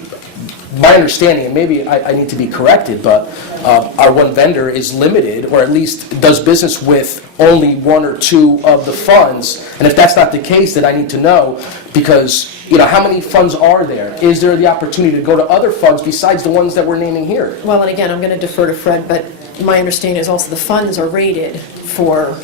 my understanding, and maybe I need to be corrected, but our one vendor is limited, or at least does business with only one or two of the funds. And if that's not the case, then I need to know, because, how many funds are there? Is there the opportunity to go to other funds besides the ones that we're naming here? Well, and again, I'm going to defer to Fred, but my understanding is also the funds are rated for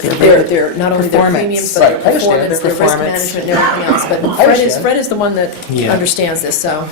their not only their premiums, but their performance, their risk management and everything else. But Fred is the one that understands this, so.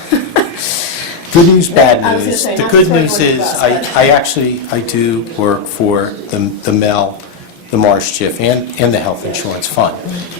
Good news, bad I was gonna news. say, The not good to throw news you under is, the bus, I do work for the MEL, the Marsh Jiff, and the Health Insurance Fund.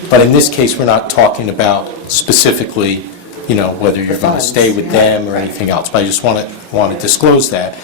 But in this case, we're not talking about specifically, whether you're going to stay with them or anything else. But I just want to disclose that.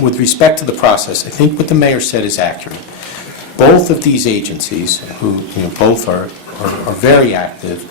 With respect to the process, I think what the mayor said is accurate. Both of these agencies, who both are very active,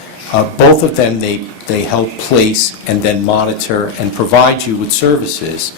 both of them, they help place and then monitor and provide you with services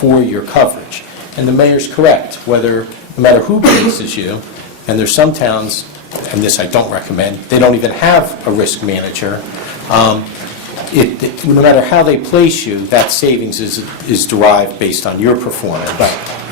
for your coverage. And the mayor's correct, no matter who places you, and there's some towns, and this I don't recommend, they don't even have a risk manager. No matter how they place you, that savings is derived based on your performance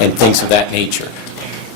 and things of that nature.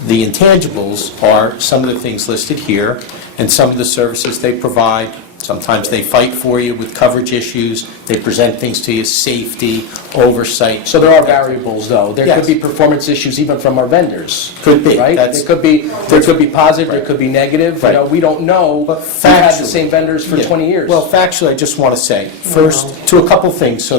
The intangibles are some of the things listed here and some of the services they provide. Sometimes they fight for you with coverage issues. They present things to you, safety, oversight. So there are variables, though. There Yes. could be performance issues even from our vendors. Could be. Right? There could be positive, there could be negative. Right. We don't know. But We've had the factually- same vendors for 20 years. Well, factually, I just want to say, first, to a couple things so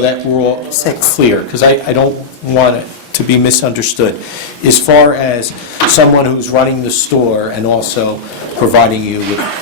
that we're all clear, because I don't want it to be misunderstood. As far as someone who's running the store and also providing you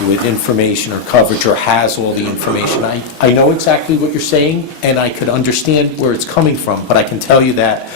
with information or coverage or has all the information, I know exactly what you're saying, and I could understand where it's coming from, but I can tell you that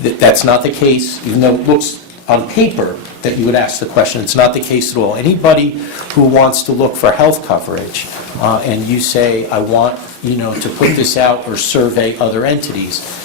that's not the case, even though it looks on paper that you would ask the question. It's not the case at all. Anybody who wants to look for health coverage and you say, I want to put this out or survey other entities,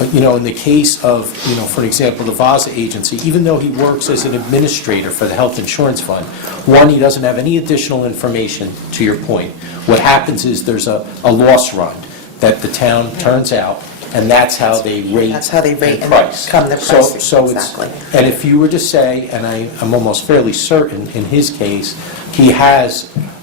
in the case of, for example, the VASA agency, even though he works as an administrator for the Health Insurance Fund, one, he doesn't have any additional information, to your point. What happens is there's a loss run that the town turns out, and that's how they rate and price. Come the pricing, So exactly. and if you were to say, and I'm almost fairly certain in his case, he has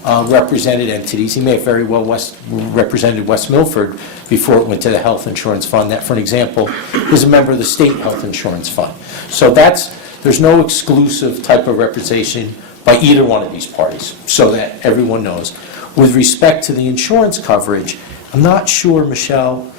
represented entities, he may have very well represented West Milford before it went to the Health Insurance Fund, that, for an example, is a member of the State Health Insurance Fund. So there's no exclusive type of representation by either one of these parties, so that everyone knows. With respect to the insurance coverage, I'm not sure, Michelle,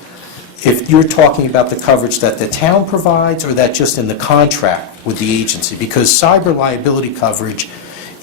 if you're talking about the coverage that the town provides or that just in the contract with the agency, because cyber liability coverage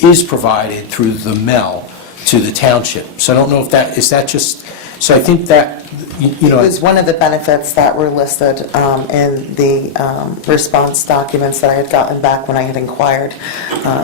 is provided through the MEL to the township. So I don't know if is that just, so I think that, It was one of the benefits that were listed in the response documents that I had gotten back when I had inquired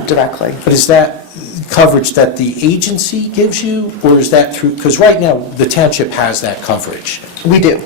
directly. But is that coverage that the agency gives you, or is that through, because right now, the township has that coverage. We do.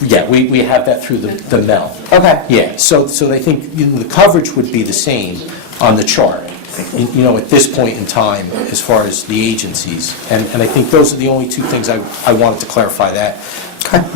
Yeah, we have that through the MEL. Okay. Yeah, so I think the coverage would be the same on the chart, at this point in time, as far as the agencies. And I think those are the only two things I wanted to clarify that.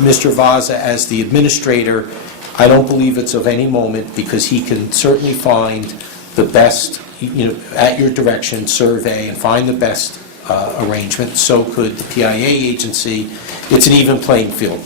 Mr. Vaza, as the administrator, I don't believe it's of any moment, because he can certainly find the best, at your direction, survey and find the best arrangement. So could the PIA agency. It's an even playing field.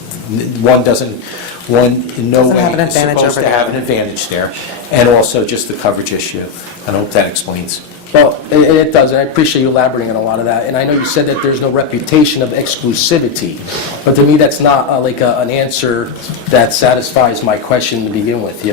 One in no Doesn't way have an is advantage supposed over to have there. an advantage there. And also just the coverage issue. I hope that explains. Well, it does, and I appreciate you elaborating on a lot of that. And I know you said that there's no reputation of exclusivity, but to me, that's not an answer that satisfies my question to begin with,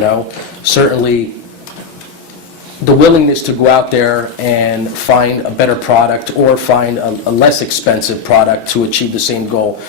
Certainly, the willingness to go out there and find a better product or find a less expensive product to achieve the same goal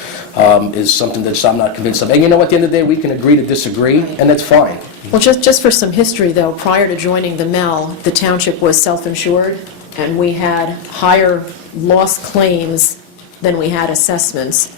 is something that I'm not convinced of. And at the end of the day, we can agree to disagree, and that's fine. Well, just for some history, though, prior to joining the MEL, the township was self-insured, and we had higher loss claims than we had assessments.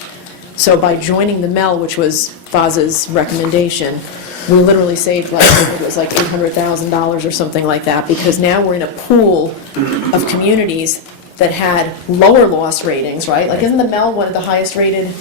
So by joining the MEL, which was Vaza's recommendation, we literally saved it was like $800,000 or something like that, because now we're in a pool of communities that had lower loss ratings, right? Like, isn't the Mel one of the highest rated?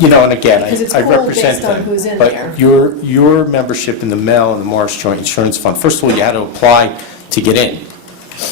You know, and again, Because it's I polled represent based on them. who's in there. But your membership in the Mel and the Morris Joint Insurance Fund, first of all, you had to apply to get in.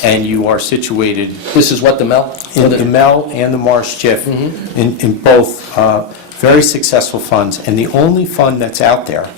And you are situated. This is what, the Mel? In the Mel and the Morris JIF, in both very successful funds. And the only fund that's out there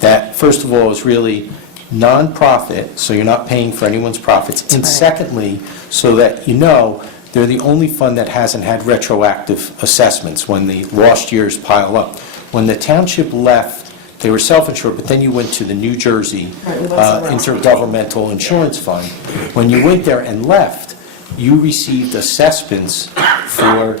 that, first of all, is really nonprofit, so you're not paying for anyone's profits. And secondly, so that you know, they're the only fund that hasn't had retroactive assessments when the lost years pile up. When the township left, they were self-insured, but then you went to the New Jersey Intergovernmental Insurance Fund. When you went there and left, you received assessments for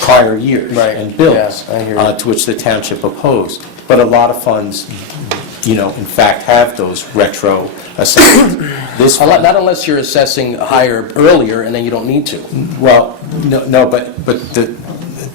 prior years and bills, to which the township opposed. But a lot of funds, you know, in fact, have those retro assessments. Not unless you're assessing higher earlier, and then you don't need to. Well, no, but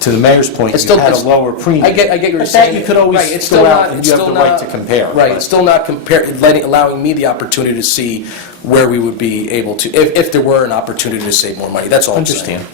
to the mayor's point, you had a lower premium. I get what you're But saying. that you could always go out and you have the right to compare. Right, it's still not allowing me the opportunity to see where we would be able to, if there were an opportunity to save more money, that's all I'm saying.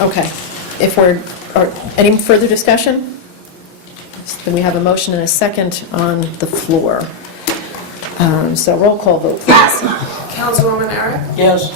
Okay. Any further discussion? Then we have a motion and a second on the floor. So roll call vote, please. Councilwoman Eric? Yes.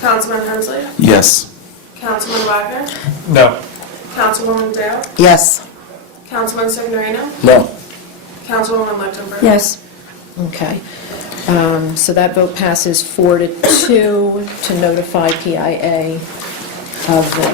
Councilman Hensley? Yes. Councilman Wagner? No. Councilwoman Dale? Yes. Councilman Signorino? No. Councilwoman Lichtenberg? Yes. Okay. So that vote passes 4-2 to notify PIA of the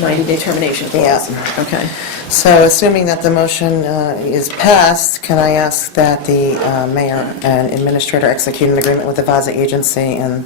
90-day termination clause. Yeah. Okay. So assuming that the motion is passed, can I ask that the mayor and administrator execute an agreement with the VASA agency and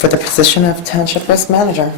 for the position of township risk manager?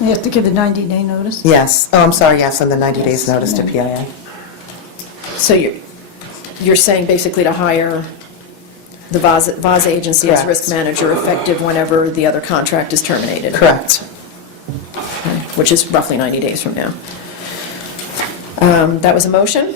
You have to give a 90-day notice? Yes. Oh, I'm sorry, yes, and the 90 days notice to PIA. So you're saying basically to hire the VASA agency as Correct. risk manager effective whenever the other contract is terminated? Correct. Okay, which is roughly 90 days from now. That was a motion?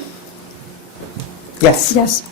Yes. Yes.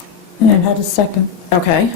And it had a second. Okay.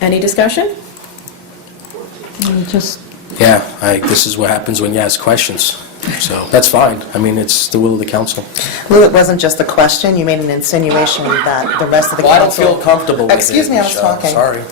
Any discussion? You just, Yeah, this is what happens when you ask questions, so that's fine. I mean, it's the will of the council. Lou, it wasn't just a question, you made an insinuation that the rest of the council... Well, I don't feel comfortable with it, Excuse me, I was Michelle. talking. Sorry.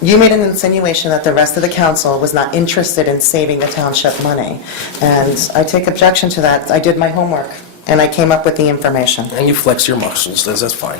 You made an insinuation that the rest of the council was not interested in saving the township money, and I take objection to that. I did my homework, and I came up with the information. And you flex your muscles, that's fine.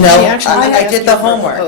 No, I did the homework,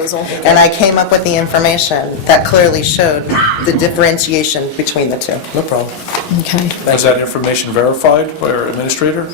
and I came up with the information that clearly showed the differentiation between the two. No problem. Okay. Is that information verified by our administrator?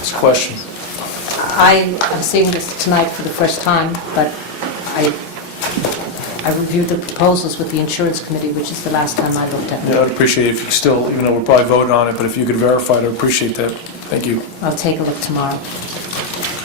It's a question. I'm seeing this tonight for the first time, but I reviewed the proposals with the insurance committee, which is the last time I looked at Yeah, them. I'd appreciate it if you still, even though we're probably voting on it, but if you could verify it, I'd appreciate that. Thank you. I'll take a look tomorrow.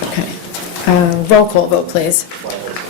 Okay. Roll call vote, please.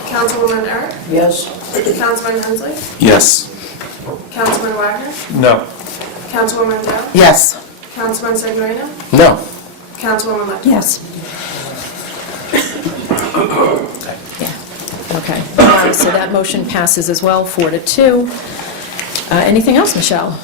Councilwoman Eric? Yes. Councilman Hensley? Yes. Councilman Wagner? No. Councilwoman Dale? Yes. Councilman Signorino? No. Councilwoman Lichtenberg? yes. Okay. So that motion passes as well, 4-2. Anything else, Michelle?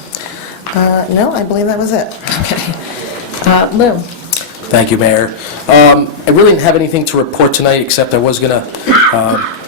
No, I believe that was it. Okay. Lou? Thank you, Mayor. I really didn't have anything to report tonight, except I was going to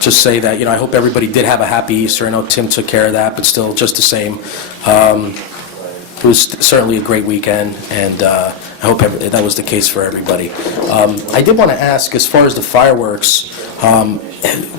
just say that, I hope everybody did have a happy Easter. I know Tim took care of that, but still, just the same. It was certainly a great weekend, and I hope that was the case for everybody. I did want to ask, as far as the fireworks,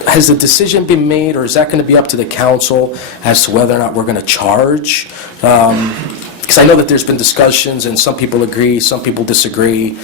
has the decision been made, or is that going to be up to the council as to whether or not we're going to charge? Because I know that there's been discussions, and some people agree, some people disagree.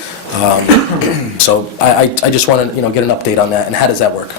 So I just want to, get an update on that, and how does that work?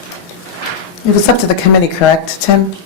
It was up to the committee, correct, Tim?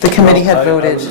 The committee had voted.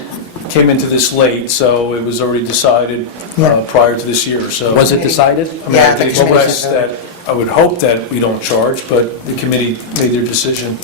Came into this late, so it was already decided prior to this year, so... Was it decided? I mean, Yeah, I the did committee express did that I would hope that we don't charge, but the committee made their decision.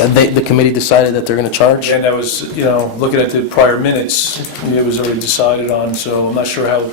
And the committee decided that they're going to charge? And I was, looking at the prior minutes, it was already decided on, so I'm not sure how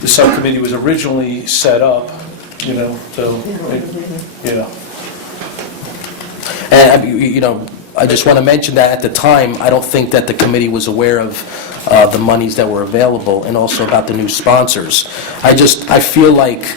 the subcommittee was originally set up, so, And, I just want to mention that at the time, I don't think that the committee was aware of the monies that were available and also about the new sponsors. I feel like,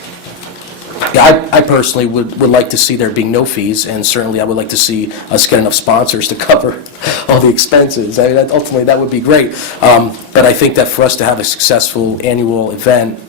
I personally would like to see there being no fees, and certainly I would like to see us get enough sponsors to cover all the expenses. Ultimately, that would be great. But I think that for us to have a successful annual event,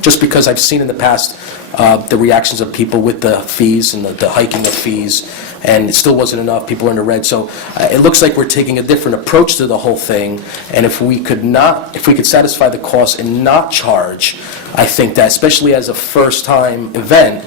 just because I've seen in the past the reactions of people with the fees and the hiking of fees, and it still wasn't enough, people were in the red. So it looks like we're taking a different approach to the whole thing, and if we could satisfy the cost and not charge, I think that, especially as a first-time event,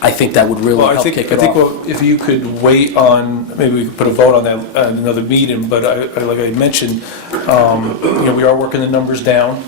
I think that would really help kick it off. I think if you could wait on, maybe we could put a vote on that at another meeting, but like I mentioned, we are working the numbers down.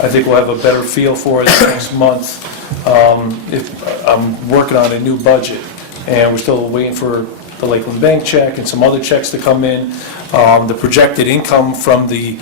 I think we'll have a better feel for it next month. I'm working on a new budget, and we're still waiting for the Lakeland Bank check and some other checks to come in. The projected income from the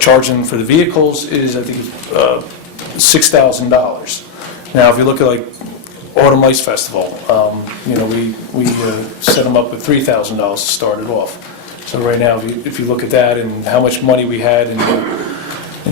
charging for the vehicles is, I think, $6,000. Now, if you look at like Autumn Ice Festival, we set them up with $3,000 to start it off. So right now, if you look at that and how much money we had in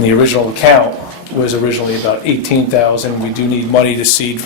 the original account was originally about $18,000. We do need money to seed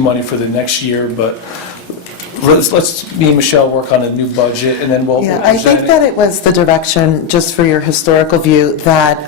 money for the next year, but let's me and Michelle work on a new budget, and then we'll Yeah, I think that it was the direction, just for your historical view, that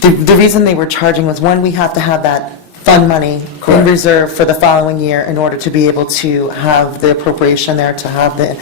the reason they were charging was, one, we have to have that fund money in reserve for the following year in order to be able to have the appropriation there to have the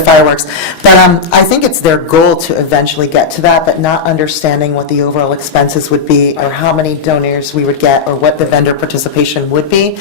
fireworks. But I think it's their goal to eventually get to that, but not understanding what the overall expenses would be, or how many donors we would get, or what the vendor participation would be,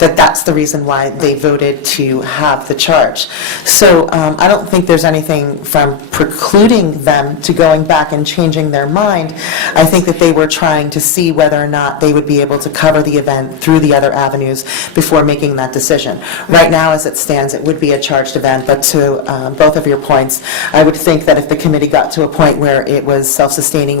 that's the reason why they voted to have the charge. So I don't think there's anything from precluding them to going back and changing their mind. I think that they were trying to see whether or not they would be able to cover the event through the other avenues before making that decision. Right now, as it stands, it would be a charged event, but to both of your points, I would think that if the committee got to a point where it was self-sustaining,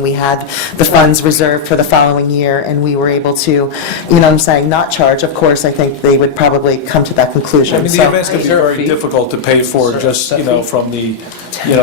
we had the funds reserved for the following year, and we were able to, not charge, of course, I think they would probably come to that conclusion. I mean, the event's going to be very difficult to pay for, just, from the,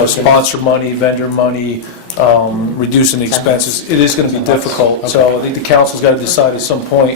sponsor money, vendor money, reducing the expenses. It is going to be difficult, so I think the council's got to decide at some point,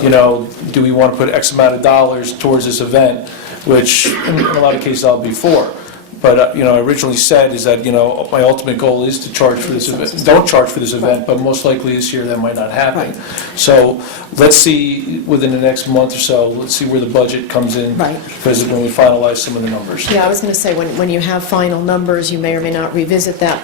do we want to put X amount of dollars towards this event, which in a lot of cases I'll be for. But, I originally said is that, my ultimate goal is to charge for this event. Don't charge for this event, but most likely this year that might not happen. So let's see, within the next month or so, let's see where the budget comes in. Because when we finalize some of the numbers. Yeah, I was going to say, when you have final numbers, you may or may not revisit that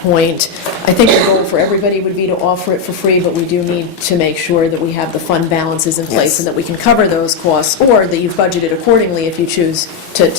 point. I think the goal for everybody would be to offer it for free, but we do need to make sure that we have the fund balances in place and that we can cover those costs, or that you've budgeted accordingly if you choose to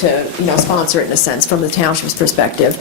sponsor it in a sense from the township's perspective.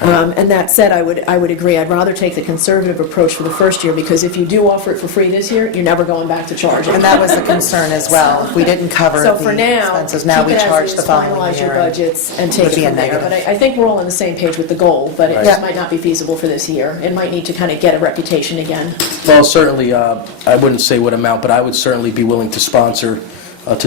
And that said, I would agree. I'd rather take the conservative approach for the first year, because if you do offer it for free this year, you're never going back to charging. And that was the concern as well. If we didn't cover the expenses, now we charge the following year. Finalize your budgets and take it from there. But I think we're all on the same page with the goal, but it just might not be feasible for this year. It might need to kind of get a reputation again. Well, certainly, I wouldn't say what amount, but I would certainly be willing to sponsor, to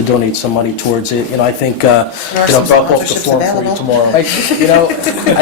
donate some money towards it. I think, I'll drop off the form for you tomorrow. I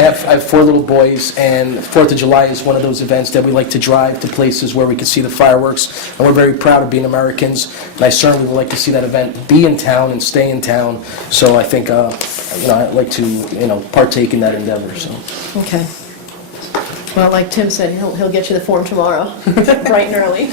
have 4 little boys, and 4th of July is one of those events that we like to drive to places where we can see the fireworks, and we're very proud of being Americans, and I certainly would like to see that event be in town and stay in town. So I think, I'd like to, partake in that endeavor, so. Okay. Well, like Tim said, he'll get you the form tomorrow, bright and early.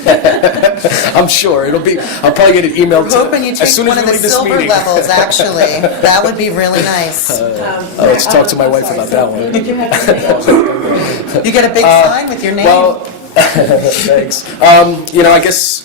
I'm sure. I'll probably get an email We're hoping you take one of the silver levels, actually. That would be really nice. Let's talk to my wife about that one. Did you have anything? You get a big sign with your name? Well, thanks. I guess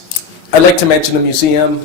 I'd like to mention the museum.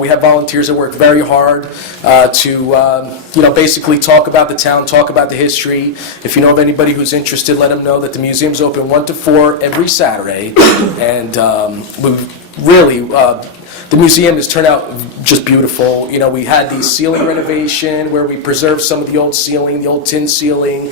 We have volunteers that work very hard to, basically talk about the town, talk about the history. If you know of anybody who's interested, let them know that the museum's open 1 to 4 every Saturday. And the museum has turned out just beautiful. We had the ceiling renovation where we preserved some of the old ceiling, the old tin ceiling.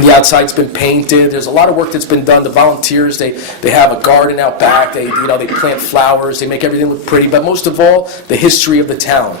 The outside's been painted. There's a lot of work that's been done. The volunteers, they have a garden out back. They plant flowers. They make everything look pretty. But most of all, the history of the town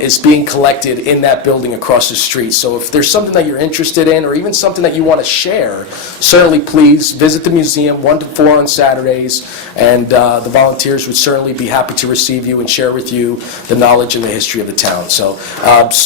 is being collected in that building across the street. So if there's something that you're interested in, or even something that you want to share, certainly please visit the museum 1 to 4 on Saturdays, and the volunteers would certainly be happy to receive you and share with you the knowledge and the history of the town. So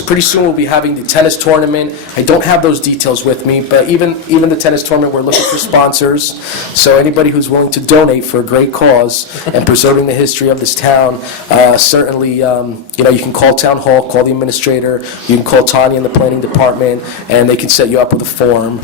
pretty soon we'll be having the tennis tournament. I don't have those details with me, but even the tennis tournament, we're looking for sponsors. So anybody who's willing to donate for a great cause and preserving the history of this town, certainly, you can call Town Hall, call the administrator, you can call Tanya in the planning department, and they can set you up with a form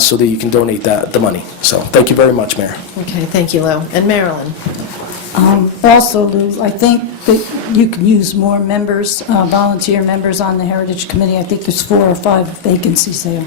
so that you can donate the money. So thank you very much, Mayor. Okay, thank you, Lou. And Marilyn? Also, Lou, I think that you can use more members, volunteer members on the Heritage Committee. I think there's 4 or 5 vacancies there.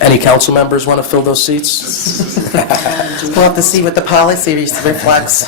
Any council members want to fill those seats? We'll have to see what the policy reflects.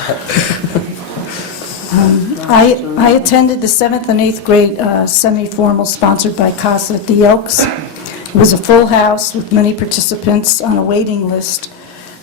I attended the 7th and 8th grade semi-formal sponsored by CASA at the Elks. It was a full house with many participants on a waiting list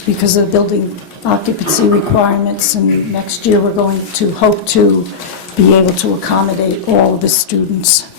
because of building occupancy requirements, and next year we're going to hope to be able to accommodate all of the students.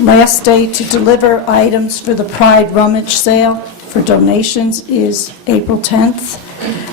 Last day to deliver items for the Pride Rummage Sale for donations is April 10th,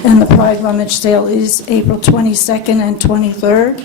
and the Pride Rummage Sale is April 22nd and 23rd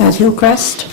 at Hillcrest.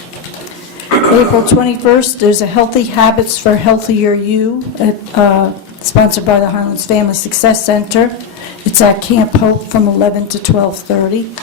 April 21st, there's a Healthy Habits for Healthier You sponsored by the Highlands Family Success Center. It's at Camp Hope from 11 to 12:30.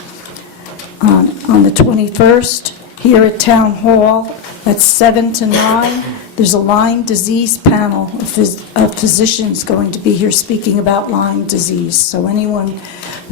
On the 21st, here at Town Hall, at 7 to 9, there's a Lyme disease panel of physicians going to be here speaking about Lyme disease. So anyone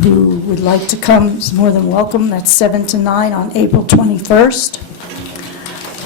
who would like to come is more than welcome. That's 7 to 9 on April 21st.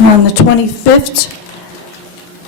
On the 25th,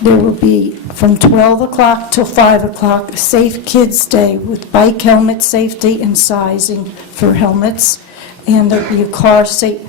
there will be from 12 o'clock till 5 o'clock, Safe Kids Day with bike helmet safety and sizing for helmets. And there'll be a car seat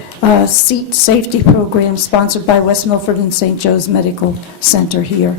safety program sponsored by West Milford and St. Joe's Medical Center here.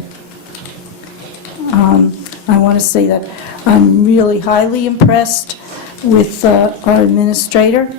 I want to say that I'm really highly impressed with our administrator.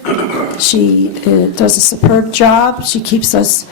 She does a superb job. She keeps us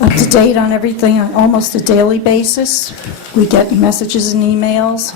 up to date on everything on almost a daily basis. We get messages and emails,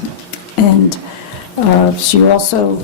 and she also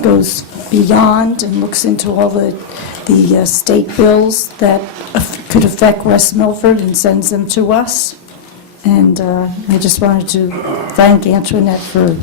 goes beyond and looks into all the state bills that could affect West Milford and sends them to us. And I just wanted to thank Antoinette for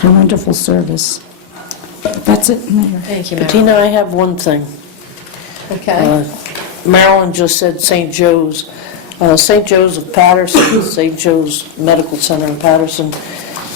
her wonderful service. That's it, Mayor. Thank you, Marilyn. Bettina, I have one thing. Okay. Marilyn just said St. Joe's. St. Joe's of Patterson, St. Joe's Medical Center in Patterson,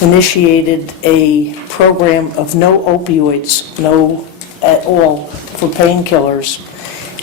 initiated a program of no opioids, no at all, for painkillers.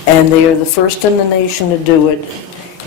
And they are the first in the nation to do it.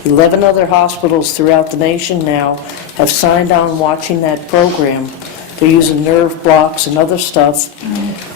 11 other hospitals throughout the nation now have signed on watching that program. They're using nerve blocks and other stuff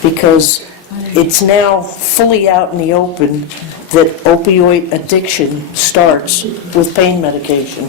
because it's now fully out in the open that opioid addiction starts with pain medication.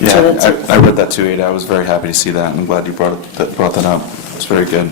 Yeah, I read that too, Ada. I was very happy to see that, and I'm glad you brought that up. It's very good.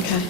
Okay.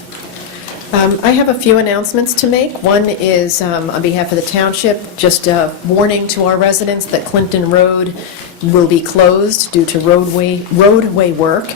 I have a few announcements to make. One is on behalf of the township, just a warning to our residents that Clinton Road will be closed due to roadway work.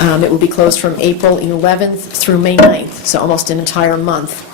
It will be closed from April 11th through May 9th, so almost an entire month,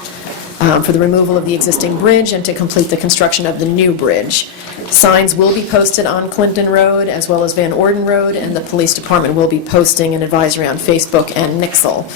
for the removal of the existing bridge and to complete the construction of the new bridge. Signs will be posted on Clinton Road as well as Van Orden Road, and the police department will be posting an advisory on Facebook and Nixle.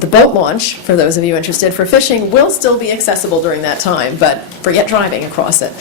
The boat launch, for those of you interested for fishing, will still be accessible during that time, but forget driving across it.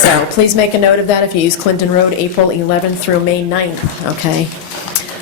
So please make a note of that if you use Clinton Road, April 11th through May 9th, okay?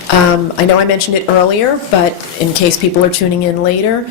I know I mentioned it earlier, but in case people are tuning in later,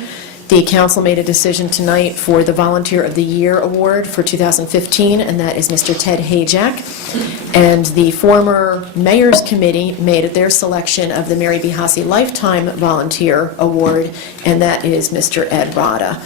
the council made a decision tonight for the Volunteer of the Year Award for 2015, and that is Mr. Ted Hajak. And the former Mayor's Committee made it their selection of the Mary B. Hasse Lifetime Volunteer Award, and that is Mr. Ed Rada.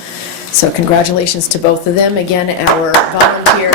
So congratulations to both of them. Again, our volunteer...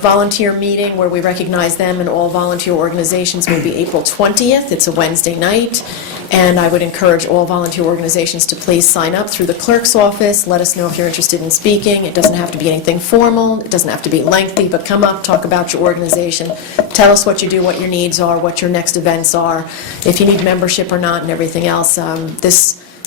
volunteer meeting where we recognize them and all volunteer organizations will be April 20th. It's a Wednesday night, and I would encourage all volunteer organizations to please sign up through the clerk's office. Let us know if you're interested in speaking. It doesn't have to be anything formal. It doesn't have to be lengthy, but come up, talk about your organization. Tell us what you do, what your needs are, what your next events are, if you need membership or not, and everything else.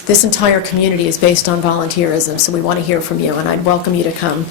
This entire community is based on volunteerism, so we want to hear from you, and I'd welcome you to come.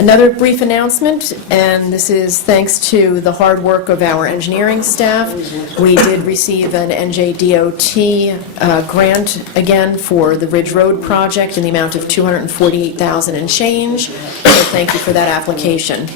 Another brief announcement, and this is thanks to the hard work of our engineering staff. We did receive an NJDOT grant again for the Ridge Road project in the amount of $248,000 and change, so thank you for that application.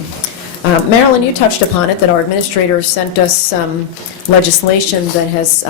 Marilyn, you touched upon it, that our administrator sent us some legislation that has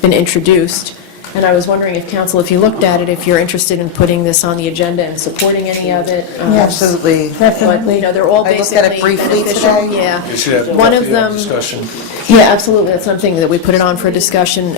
been introduced, and I was wondering if council, if you looked at it, if you're interested in putting this on the agenda and supporting any of it. Absolutely. But, you know, they're all I looked basically at it briefly beneficial. today. Yeah. You should have One of definitely have them. discussion. Yeah, absolutely, that's something that we put it on for a discussion,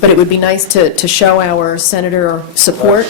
but it would be nice to show our senator support.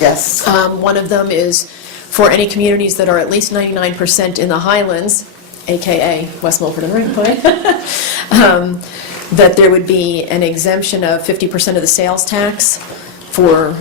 Yes. One of them is for any communities that are at least 99% in the Highlands, AKA West Milford and Ridgeway, that there would be an exemption of 50% of the sales tax for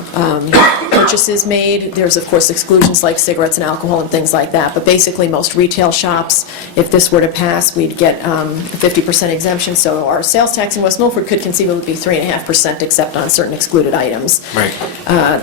purchases made. There's, of course, exclusions like cigarettes and alcohol and things like that, but basically most retail shops, if this were to pass, we'd get a 50% exemption, so our sales tax in West Milford could conceivably be 3.5% except on certain excluded items. Right.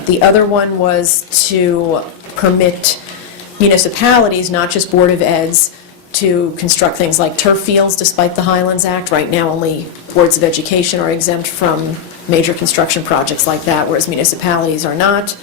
The other one was to permit municipalities, not just Board of Eds, to construct things like turf fields despite the Highlands Act. Right now, only boards of education are exempt from major construction projects like that, whereas municipalities are not.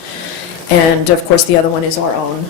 And of course, the other one is our own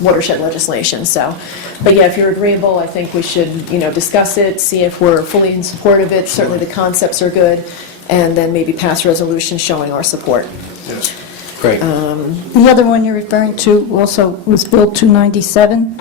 watershed legislation. So, but yeah, if you're agreeable, I think we should, discuss it, see if we're fully in support of it. Certainly the concepts are good, and then maybe pass a resolution showing our support. Yes. Great. The other one you're referring to also was Bill 297.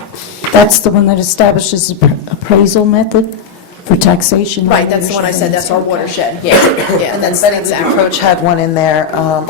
That's the one that establishes the appraisal method for taxation. Right, that's the one I said, that's our watershed, yeah, And then that's Betty Lou exactly. Croce had one in there on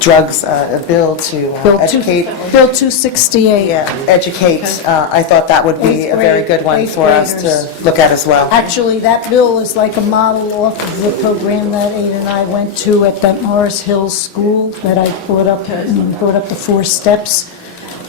drugs, a bill to educate. Bill 268. Yeah, educate. I thought that would be a very good one for us to look at as well. Actually, that bill is like a model off of the program that Ada and I went to at that Morris Hills School that I brought up the 4 steps.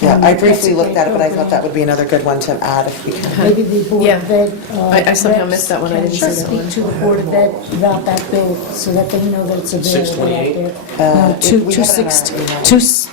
Yeah, I That's a briefly looked great at it, but I thought program. that would be another good one to add if we can. Maybe the Board of Ed. I somehow reps missed that one. I didn't see can that one. speak to the Board of Ed about that bill so that they know that it's available out 628? there. No, We have it in our email.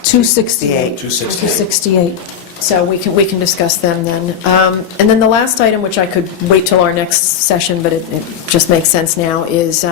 268. 268. So we can discuss them then. And then the last item, which I could wait till our next session, but it just makes sense now, is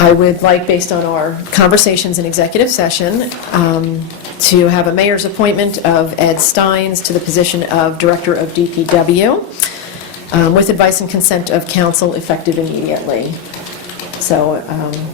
I would like, based on our conversations in executive session, to have a mayor's appointment of Ed Steins to the position of Director of DPW, with advice and consent of council effective immediately. So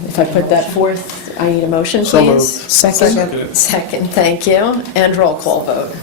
if I put that forth, I need a motion, So moved. please. Second. Second, thank you. And roll call vote.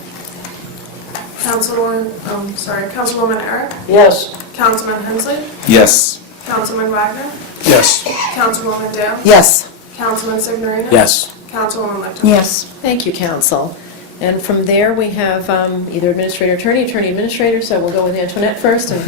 Councilwoman Eric, Yes. Councilman Hensley, Yes. Councilman Wagner, Yes. Councilwoman Dale, Yes. Councilman Signorino. Yes. Councilwoman Licton. Yes. Thank you, council. And from there, we have either administrator, attorney, administrator, so we'll go with Antoinette first and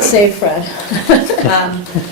save Fred.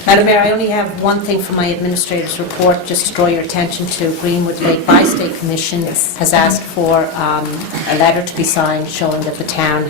Madam Mayor, I only have one thing from my administrator's report, just to draw your attention to Greenwood Lake Bi-State Commission has asked for a letter to be signed showing that the town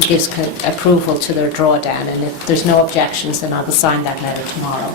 gives approval to their drawdown, and if there's no objections, then I will sign that letter tomorrow.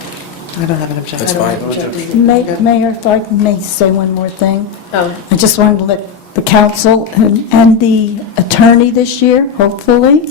I don't have an objection. That's fine. Mayor, if I may say one more thing. Oh. I just wanted to let the council and the attorney this year, hopefully,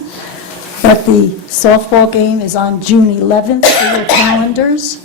that the softball game is on June 11th for your calendars.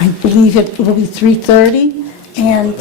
I believe it will be 3:30, and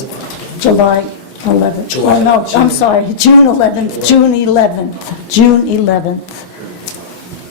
July 11th. Oh, no, I'm sorry, June 11th.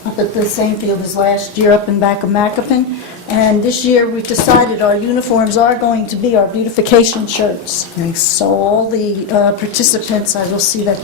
Up at the same field as last year, up in back of Macapan. And this year, we've decided our uniforms are going to be our beautification shirts. Nice. So all the participants, I will see that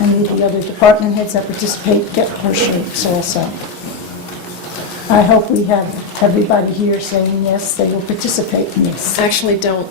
any of the other department heads that participate get our shirts also. I hope we have everybody here saying yes, they will participate in this. Actually, don't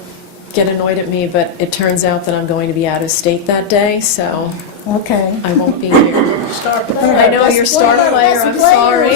get annoyed at me, but it turns out that I'm going to be out of state that day, so Okay. I won't be here. I know you're star player, I'm sorry.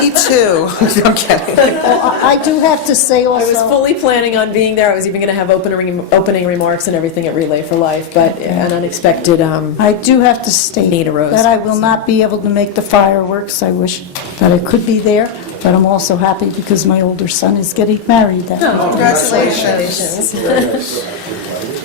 Me too. I'm kidding. I do have to say I was also, fully planning on being there. I was even going to have opening remarks and everything at Relay for Life, but an unexpected I do have to state need arose. that I will not be able to make the fireworks. I wish that I could be there, but I'm also happy because my older son is getting married that weekend. Congratulations.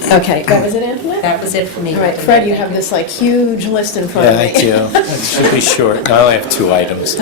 Okay, that was it, Anthony? That was it for me. All right, Fred, you have this like huge list in front of me. Yeah, I do. It should be short. I only have 2 items.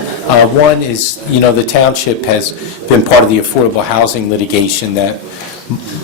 One is, the township has been part of the affordable housing litigation that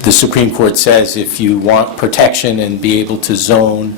the Supreme Court says if you want protection and be able to zone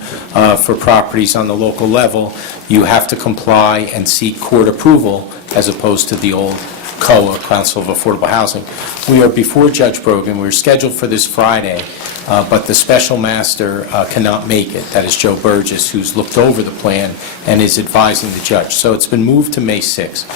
for properties on the local level, you have to comply and seek court approval as opposed to the old COA, Council of Affordable Housing. We are before Judge Brogan. We're scheduled for this Friday, but the special master cannot make it. That is Joe Burgess, who's looked over the plan and is advising the judge. So it's been moved to May 6th.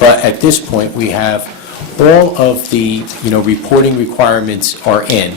But at this point, we have all of the, reporting requirements are in.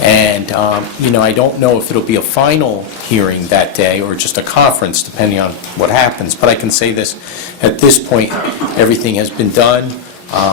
And, I don't know if it'll be a final hearing that day or just a conference, depending on what happens. But I can say this, at this point, everything has been done,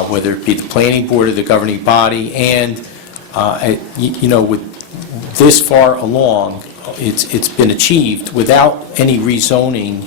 whether it be the planning board or the governing body. And, with this far along, it's been achieved without any rezoning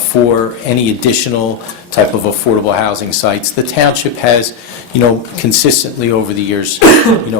for any additional type of affordable housing sites. The township has, consistently over the years,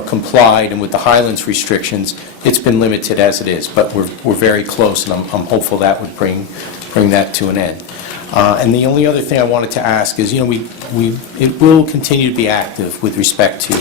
complied, and with the Highlands restrictions, it's been limited as it is, but we're very close, and I'm hopeful that would bring that to an end. And the only other thing I wanted to ask is, it will continue to be active with respect to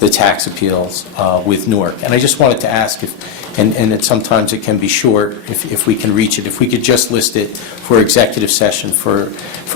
the tax appeals with Newark. And I just wanted to ask if, and that sometimes it can be short, if we can reach it, if we could just list it for executive session for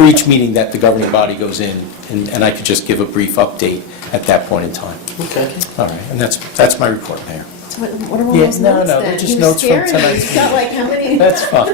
each meeting that the governing body goes in, and I could just give a brief update at that point in time. Okay. All right, and that's my report, Mayor. So what are all Yeah, those no, notes no, then? they're just You notes from scared me. tonight's You've got like how many? That's fine.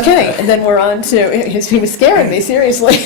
Okay, and then we're on to, he was scaring me, seriously.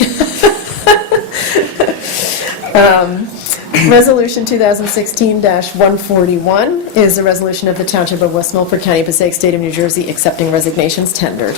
Resolution 2016-141 is a resolution of the Township of West Milford, County of Passaic, State of New Jersey, accepting resignations tendered.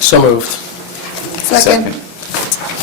So moved. Second.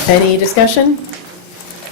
Any discussion?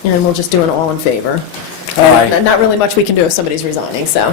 And we'll just do an all in favor. Aye. Not really much we can do if somebody's resigning, so.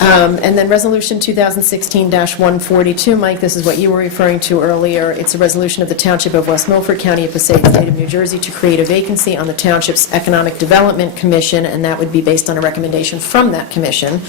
And then Resolution 2016-142, Mike, this is what you were referring to earlier. It's a resolution of the Township of West Milford, County of Passaic, State of New Jersey, to create a vacancy on the Township's Economic Development Commission, and that would be based on a recommendation from that commission.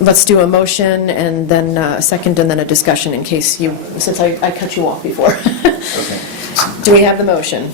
Let's do a motion, and then a second, and then a discussion in case you, since I cut you off before. Okay. Do we have the motion?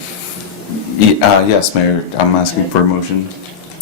Yes, Mayor, I'm asking for a motion.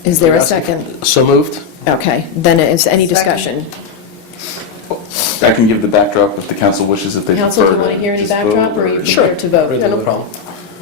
Is there a second? So moved. Okay, then is any discussion? I can give the backdrop if the council wishes, if they prefer. Council, do you want to hear any just backdrop, vote, or are you Sure. prepared to vote? Yeah, no problem.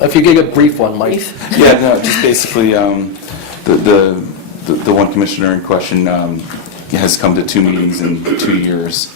If you give a brief one, Mike. Yeah, no, just basically, the one commissioner in question has come to 2 meetings in 2 years.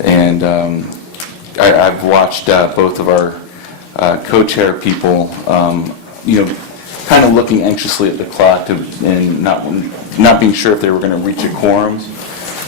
And I've watched both of our co-chair people, kind of looking anxiously at the clock and not being sure if they were going to reach a quorum.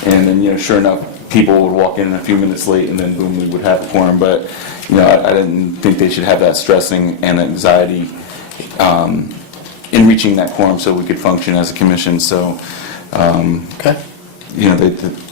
And then, sure enough, people would walk in a few minutes late, and then boom, we would have a quorum. But, I didn't think they should have that stressing and anxiety in reaching that quorum so we could function as a commission. So, Okay.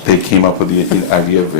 they came up with the idea of,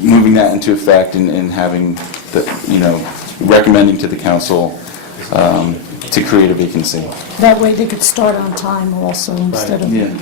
moving that into effect and having the, recommending to the council to create a vacancy. That way they could start on time also instead of... Yeah.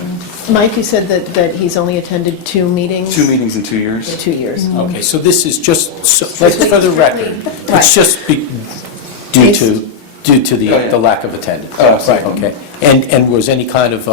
Mike, you said that he's only attended 2 meetings? 2 meetings in 2 years. 2 years. Okay, so this is just, for the record, it's just due to the lack of attendance. Oh, Right, okay. And was any kind of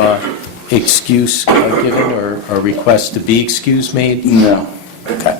excuse given or request to be excused made? No. Okay.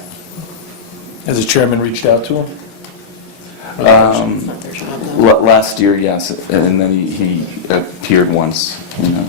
Has the chairman reached out to him? Last year, yes, and then he appeared once. you know.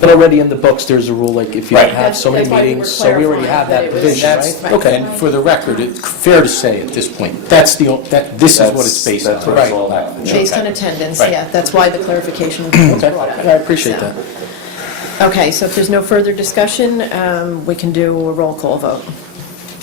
But already in the books, there's a rule, like, if you Right. have so many That's why we were meetings, so we already have that clarifying that it was- provision, right? Okay, and for the record, it's fair to say at this point, this is what it's based on. That's what it's all about. Based on attendance, Right. yeah, that's why the clarification was Okay, brought up. I appreciate So- that. Okay, so if there's no further discussion, we can do a roll call vote.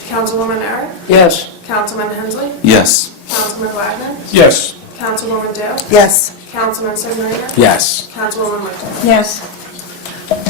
Councilwoman Eric, Yes. Councilman Hensley, Yes. Councilman Wagner, Yes. Councilwoman Dale, Yes. Councilman Signorina, Yes. Councilwoman Lichtenstein. Yes.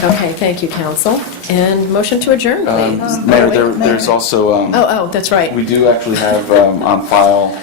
Okay, thank you, council. And motion to adjourn, please. Mayor, wait, there's also, Oh, that's right. we do actually have on file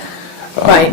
Right.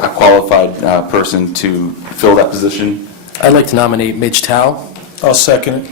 a qualified person to fill that position. I'd like to nominate Midge Tao. I'll second it.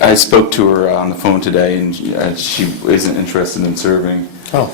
I spoke to her on the phone today, and she isn't interested in serving. Oh.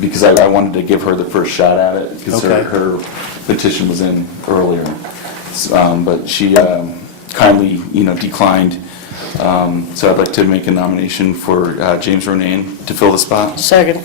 Because I wanted to give her the first shot at it, because Okay. her petition was in earlier. But she kindly, declined. So I'd like to make a nomination for James Ronayne to fill the spot. Second.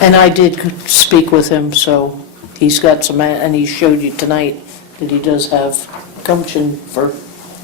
And I did speak with him, so he's got some, and he showed you tonight that he does have gumption for...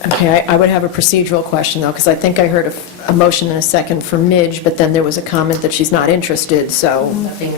Okay, I would have a procedural question, though, because I think I heard a motion and a second for Midge, but then there was a comment that she's not interested, so...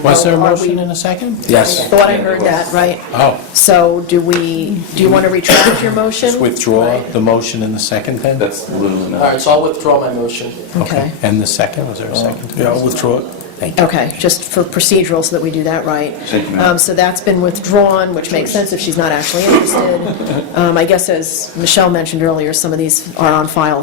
Was there a Are motion we- in a second? Yes. I thought I heard that, right? Oh, So do you want to retract your motion? just withdraw the motion in the second then? That's literally All enough. right, so I'll withdraw my motion. Okay. And the second, was there a second? Yeah, I'll withdraw it. Thank you. Okay, just for procedural, so that we do that right. Thank you, ma'am. So that's been withdrawn, which makes sense if she's not actually interested. I guess, as Michelle mentioned earlier, some of these are on file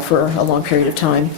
for a long period of time.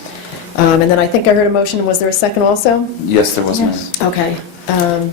And then I think I heard a motion, was there a second also? Yes, there was, ma'am. Okay,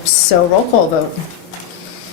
so roll call vote.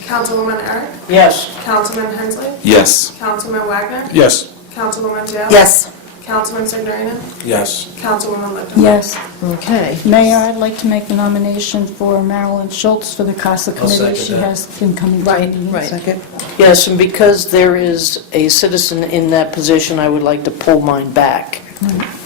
Councilwoman Eric, Yes. Councilman Hensley, Yes. Councilman Wagner, Yes. Councilwoman Dale. Yes. Councilman Signorina, Yes. Councilwoman Lichtenstein. Yes. Okay. Mayor, I'd like to make the nomination for Marilyn Schultz for the CASA committee. second She that. has been coming to the Right, meetings. right. Second. Yes, and because there is a citizen in that position, I would like to pull mine back.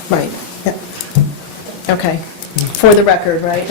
Right. Okay. For the record, right?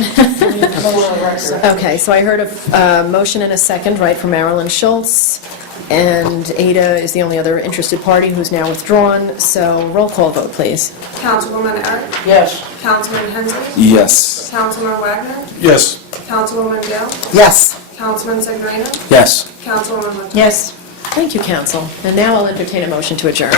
Okay, so I heard a motion and a second, right, for Marilyn Schultz, and Ada is the only other interested party who's now withdrawn, so roll call vote, please. Councilwoman Eric, Yes. Councilman Hensley, Yes. Councilman Wagner, Yes. Councilwoman Dale, Yes. Councilman Signorina, Yes. Councilwoman Lichtenstein. Yes. Thank you, council. And now I'll entertain a motion to adjourn.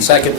Second.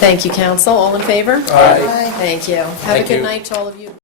Thank you, council. All in favor? Aye. Thank you. Have a Thank good you. night to all of you.